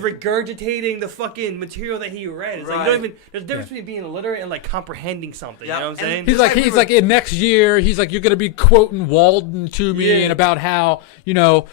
regurgitating the fucking material that he read. It's like you Right. don't even there's a difference between being illiterate and like comprehending something. Yeah. You know what I'm saying? And He's Just like, like we he's were- like, in next year, he's like, you're gonna be quoting Walden to me Yeah. and about how, you know,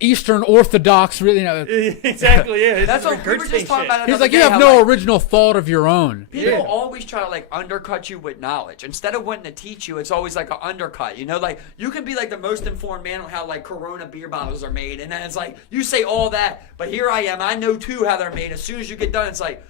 Eastern Orthodox, really, you know. Exactly. Yeah. That's what we were just talking about. He's another like, you day, have how, no like, original thought of your own. People Yeah. always try to like undercut you with knowledge. Instead of wanting to teach you, it's always like an undercut. You know, like you can be like the most informed man on how like Corona beer bottles are made, and then it's like you say all that, but here I am. I know too how they're made. As soon as you get done, it's like,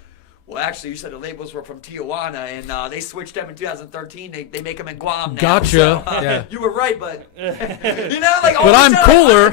well, actually, you said the labels were from Tijuana, and they switched them in 2013. They make them in Guam now. Gotcha. So, Yeah. You were right, but you know, like. But I'm cooler.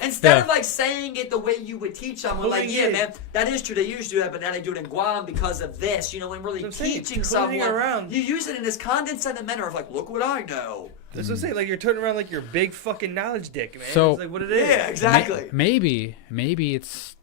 Instead Yeah. of like saying it the way you would teach someone, like, yeah, man, that is true. They used to do that, but now they do it in Guam because of this. You know, when really I'm saying, teaching turning someone, around. you use it in this condescending manner of like, look what I know. That's what I'm saying. Like you're turning around like your big fucking knowledge dick, man. So- it's like what it is. Yeah, exactly. Maybe it's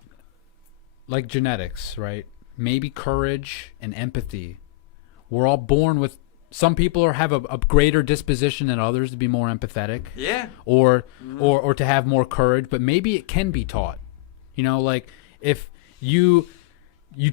like genetics, right? Maybe courage and empathy. We're all born with. Some people have a greater disposition than others to be more empathetic, Yeah. or to have more courage. But maybe it can be taught. You know, like if you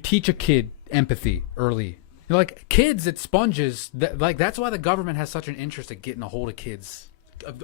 teach a kid empathy early. You know, like kids at sponges. That's why the government has such an interest in getting a hold of kids.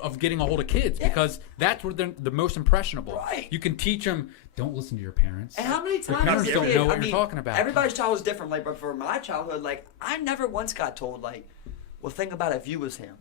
Of getting a hold of kids, because that's where they're the most impressionable. Right. You can teach them, don't listen to your parents. And how many Your times parents as a don't kid, know what I you're talking about. Everybody's childhood is different. Like, but for my childhood, like, I never once got told, like, well, think about if you was him.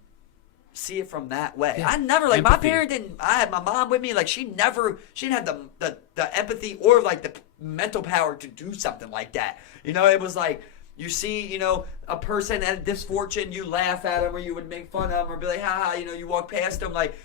See it from that way. Yeah. I never, like, my Empathy. parent didn't. I had my mom with me. Like, she didn't have the empathy or like the mental power to do something like that. You know, it was like. You see, you know, a person at misfortune, you laugh at them or you would make fun of them or be like, ha, you know, you walk past them. Like,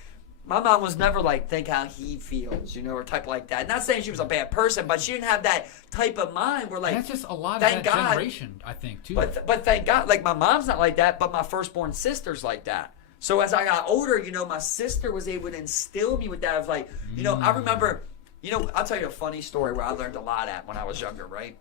my mom was never like, think how he feels, you know, or type like that. Not saying she was a bad person, but she didn't have that type of mind where, like, And that's just a lot of thank that God. generation, I think, too. But thank God, like, my mom's not like that, but my firstborn sister's like that. So as I got older, you know, my sister was able to instill me with that of like, you know, I remember, you know, I'll tell you a funny story where I learned a lot at when I was younger, right?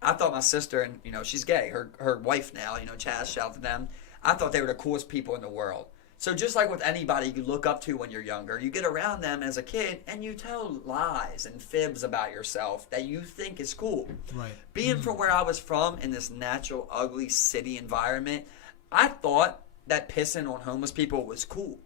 I thought my sister, and you know, she's gay. Her wife now, you know, Chaz, shout out to them. I thought they were the coolest people in the world. So just like with anybody you look up to when you're younger, you get around them as a kid and you tell lies and fibs about yourself that you think is cool. Right. Being from where I was from in this natural, ugly city environment, I thought that pissing on homeless people was cool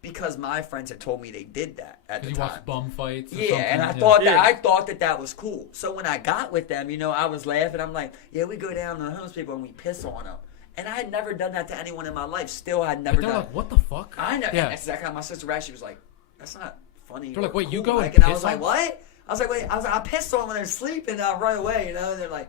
because my friends had told me they did that at the You time. watch bum fights or Yeah, something. and I thought that was cool. So when I got with them, you know, I was laughing. I'm like, yeah, we go down to the homeless people and we piss on them. And I had never done that to anyone in my life. Still, I'd never They're done. like, what the fuck? I know. Yeah. That's exactly how my sister actually was like, that's not funny. They're like, or wait, you cool. go like, and I piss was like, on- what? I was like, wait. I was like, I pissed on them when they're sleeping right away. You know, and they're like,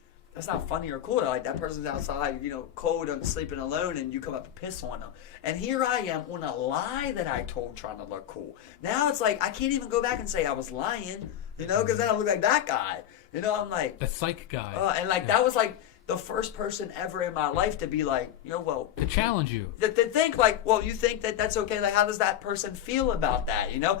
that's not funny or cool. They're like, that person's outside, you know, cold and sleeping alone, and you come up and piss on them. And here I am on a lie that I told, trying to look cool. Now it's like I can't even go back and say I was lying, you know, because then I look like that guy. You know, I'm like, The psych guy. and like that was like the first person ever in my life to be like, you know, well, to challenge you. to think like, well, you think that that's okay? Like, how does that person feel about that? You know,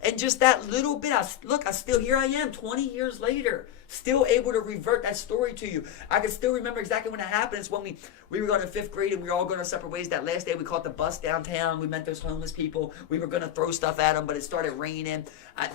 and just that little bit. I still here. I am 20 years later, still able to revert that story to you. I can still remember exactly when it happened. It's when we were going to 5th grade and we were all going our separate ways. That last day, we caught the bus downtown. We met those homeless people. We were going to throw stuff at them, but it started raining.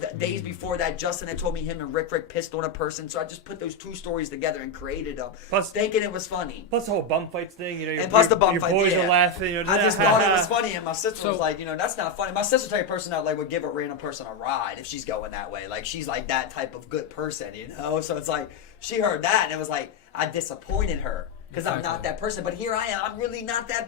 The days before that, Justin had told me him and Rick pissed on a person. So I just put those two stories together and created them, Plus- thinking it was funny. Plus the whole bum fights thing, you know, And plus the bum your fights, boys yeah. are laughing. You know, I just thought it was funny, and my sister So- was like, you know, that's not funny. My sister's the type of person that like would give a random person a ride if she's going that way. Like she's like that type of good person, you know. So it's like she heard that, and it was like I disappointed her. because I'm not Exactly. that person. But here I am. I'm really not that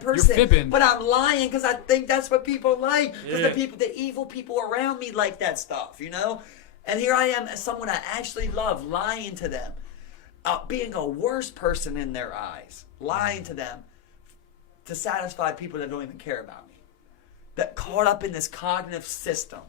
person. fibbing. But I'm lying because I think that's what people like. Because Yeah. the evil people around me like that stuff, And here I am as someone I actually love, lying to them, being a worse person in their eyes, lying to them to satisfy people that don't even care about me. That caught up in this cognitive system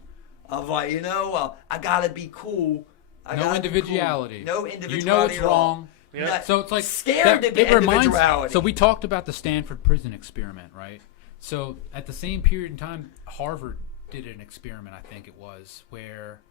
of like, I gotta be cool. No individuality. No individuality. You know it's at all. wrong. Yeah. Not So it's like scared to be it reminds. individuality. So we talked about the Stanford prison experiment, right? So at the same period in time, Harvard did an experiment. I think it was where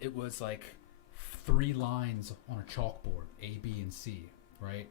it was like 3 lines on a chalkboard, A, B, and C, right?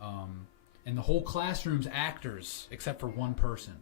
And the whole classroom's actors except for one person.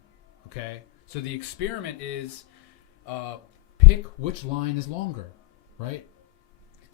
Okay, so the experiment is pick which line is longer, right?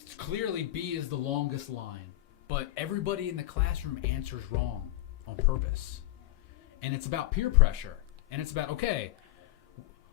It's clearly B is the longest line, but everybody in the classroom answers wrong on purpose. And it's about peer pressure. And it's about, okay,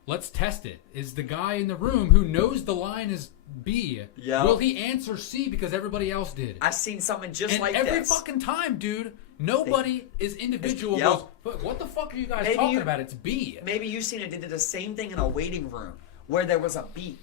let's test it. Is the guy in the room who knows the line is B, will he answer C because everybody else did? I've seen something just And like every this. fucking time, dude, nobody is individual. Yep. Goes, "But what the fuck are you guys Maybe talking you- about? It's B." Maybe you've seen it. They did the same thing in a waiting room where there was a beep,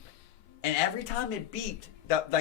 and every time it beeped,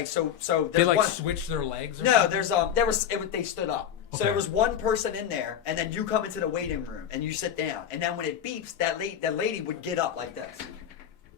so They there's like one. switch their legs or No, something? they stood up. So Okay. there was one person in there, and then you come into the waiting room and you sit down, and then when it beeps, that lady would get up like this,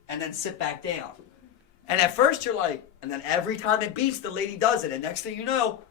and then sit back down. And at first you're like, and then every time it beeps, the lady does it, and next thing you know,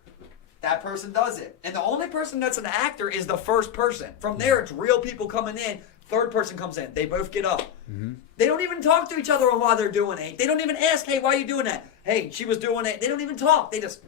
that person does it. And the only person that's an actor is the first person. From there, it's real people coming in. Third person comes in. They both get up. Mm-hmm. They don't even talk to each other on why they're doing it. They don't even ask, hey, why are you doing that? Hey, she was doing it. They don't even talk. They just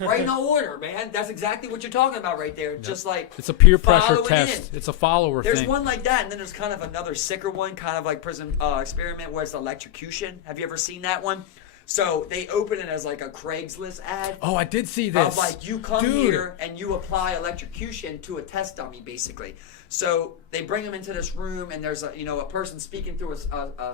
right no order, man. That's exactly what you're talking about right there. Just like It's a peer pressure following test. in. It's a follower There's thing. one like that, and then there's kind of another sicker one, kind of like prison experiment, where it's electrocution. Have you ever seen that one? So they open it as like a Craigslist ad. Oh, I did see this. Of like you come Dude. here and you apply electrocution to a test dummy, basically. So they bring them into this room, and there's a person speaking through a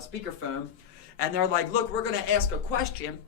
speakerphone, and they're like, "Look, we're gonna ask a question,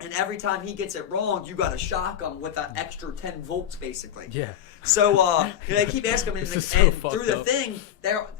and every time he gets it wrong, you got to shock him with an extra 10 volts, basically." Yeah. So they keep asking him, and, This is so and fucked through the up. thing,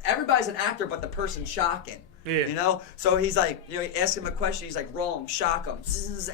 everybody's an actor, but the person's shocking. Yeah. So he's like, he asks him a question, he's like, wrong, shock him,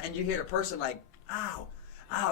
and you hear the person like, ow,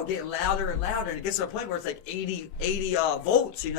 getting louder and louder, and it gets to a point where it's like 80 volts, and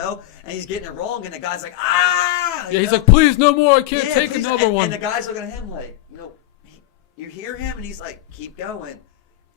he's getting it wrong, and the guy's like, ah! Yeah, he's like, please, no more. I can't take please. another one. And the guy's looking at him like, you hear him, and he's like, keep going.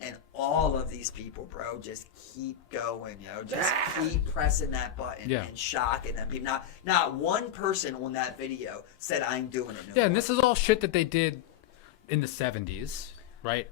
And all of these people, bro, just keep going, just keep pressing that button and shocking them. Not one person on that video said, I ain't doing it no Yeah, and more. this is all shit that they did in the 70s, right?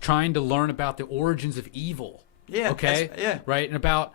Trying to learn about the origins of evil. Yeah. Okay? Yeah. Right? And about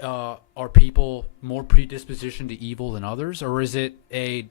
are people more predisposition to evil than others? Or is it a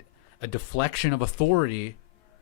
deflection of authority?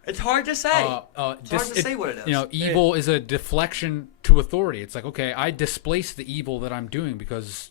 It's hard to say. It's hard to say what it is. Evil is a deflection to authority. It's like, okay, I displace the evil that I'm doing because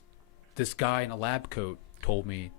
this guy in a lab coat told me.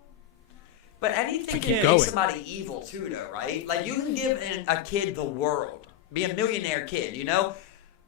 But anything keep can make going. somebody evil too, though, right? Like you can give a kid the world, be a millionaire kid,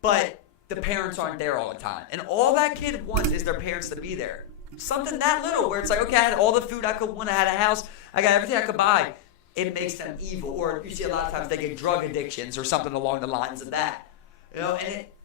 but the parents aren't there all the time, and all that kid wants is their parents to be there. Something that little, where it's like, okay, I had all the food I could want, I had a house, I got everything I could buy. It makes them evil, or you see a lot of times they get drug addictions or something along the lines of that,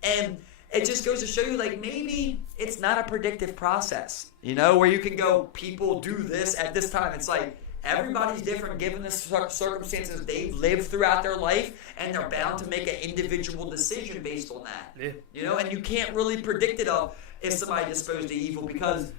and it just goes to show you, like, maybe it's not a predictive process, where you can go, people do this at this time. It's like everybody's different given the circumstances they've lived throughout their life, and they're bound to make an individual decision based on that. Yeah. And you can't really predict it of if somebody disposed to evil, because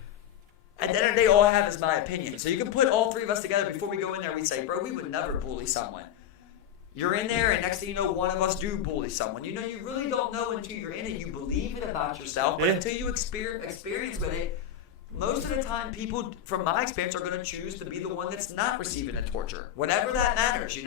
at the end of the day, all I have is my opinion. So you can put all three of us together. Before we go in there, we say, bro, we would never bully someone. You're in there, and next thing you know, one of us do bully someone. You really don't know until you're in it. You believe it about yourself, but until you experience with it, most of the time, people, from my experience, are going to choose to be the one that's not receiving the torture. Whatever that matters,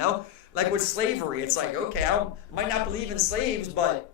Like with slavery, it's like, okay, I might not believe in slaves, but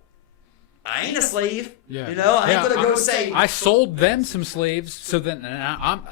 I ain't a slave. Yeah. I ain't gonna go say I sold them some slaves, so then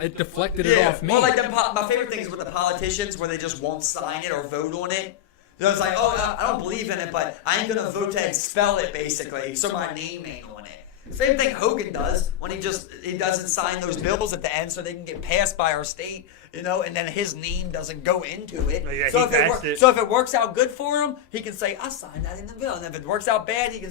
it deflected it off me. Well, like my favorite thing is with the politicians where they just won't sign it or vote on it. It's like, oh, I don't believe in it, but I ain't gonna vote to expel it, basically, so my name ain't on it. Same thing Hogan does when he doesn't sign those bills at the end so they can get passed by our state, you know, and then his name doesn't go into it. Yeah, so, so if it works out good for him, he can say, I signed that in the bill. And if it works out bad, he can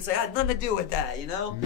say, I had nothing to do with that, you know?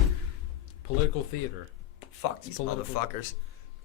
Political theater. Fuck these Political. motherfuckers.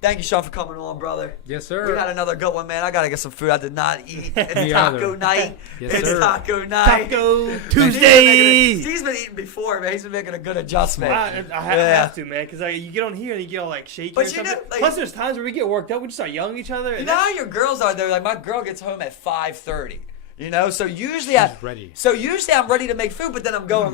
Thank you, Sean, for coming on, brother. Yes, sir. We had another good one, man. I gotta get some food. I did not eat. It's Me taco either. night. Yes, It's sir. taco night. Taco Tuesday. He's been eating before, man. He's been making a good adjustment. I have to, man, because you get on here and you get all like shaky But or you something. know, like- Plus, there's times where we get worked up. We just start yelling at each other. You And know how your girls are? They're like, my girl gets home at 5:30. You know, so usually She's ready. So usually I'm ready to make food, but then I'm going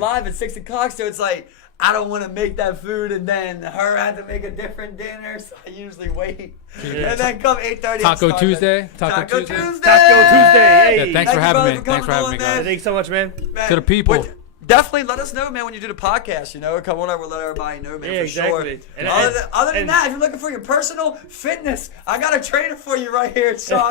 live at 6 o'clock. So it's like I don't want to make that food, and then her had to make a different dinner. So I usually wait, and then come 8:30. Taco Tuesday. Taco Tuesday. Taco Tuesday. Hey. Yeah, thanks for having me. for Thanks for coming having on, me, man. guys. Thanks so much, man. Man, To the people. but definitely let us know, man, when you do the podcast. You know, come on over, let everybody know, man, Yeah, for exactly. sure. And- other than and- that, if you're looking for your personal fitness, I got a trainer for you right here, Sean.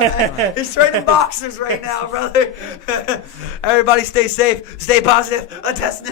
Man. He's training boxers right now, brother. Everybody, stay safe, stay positive. A destiny.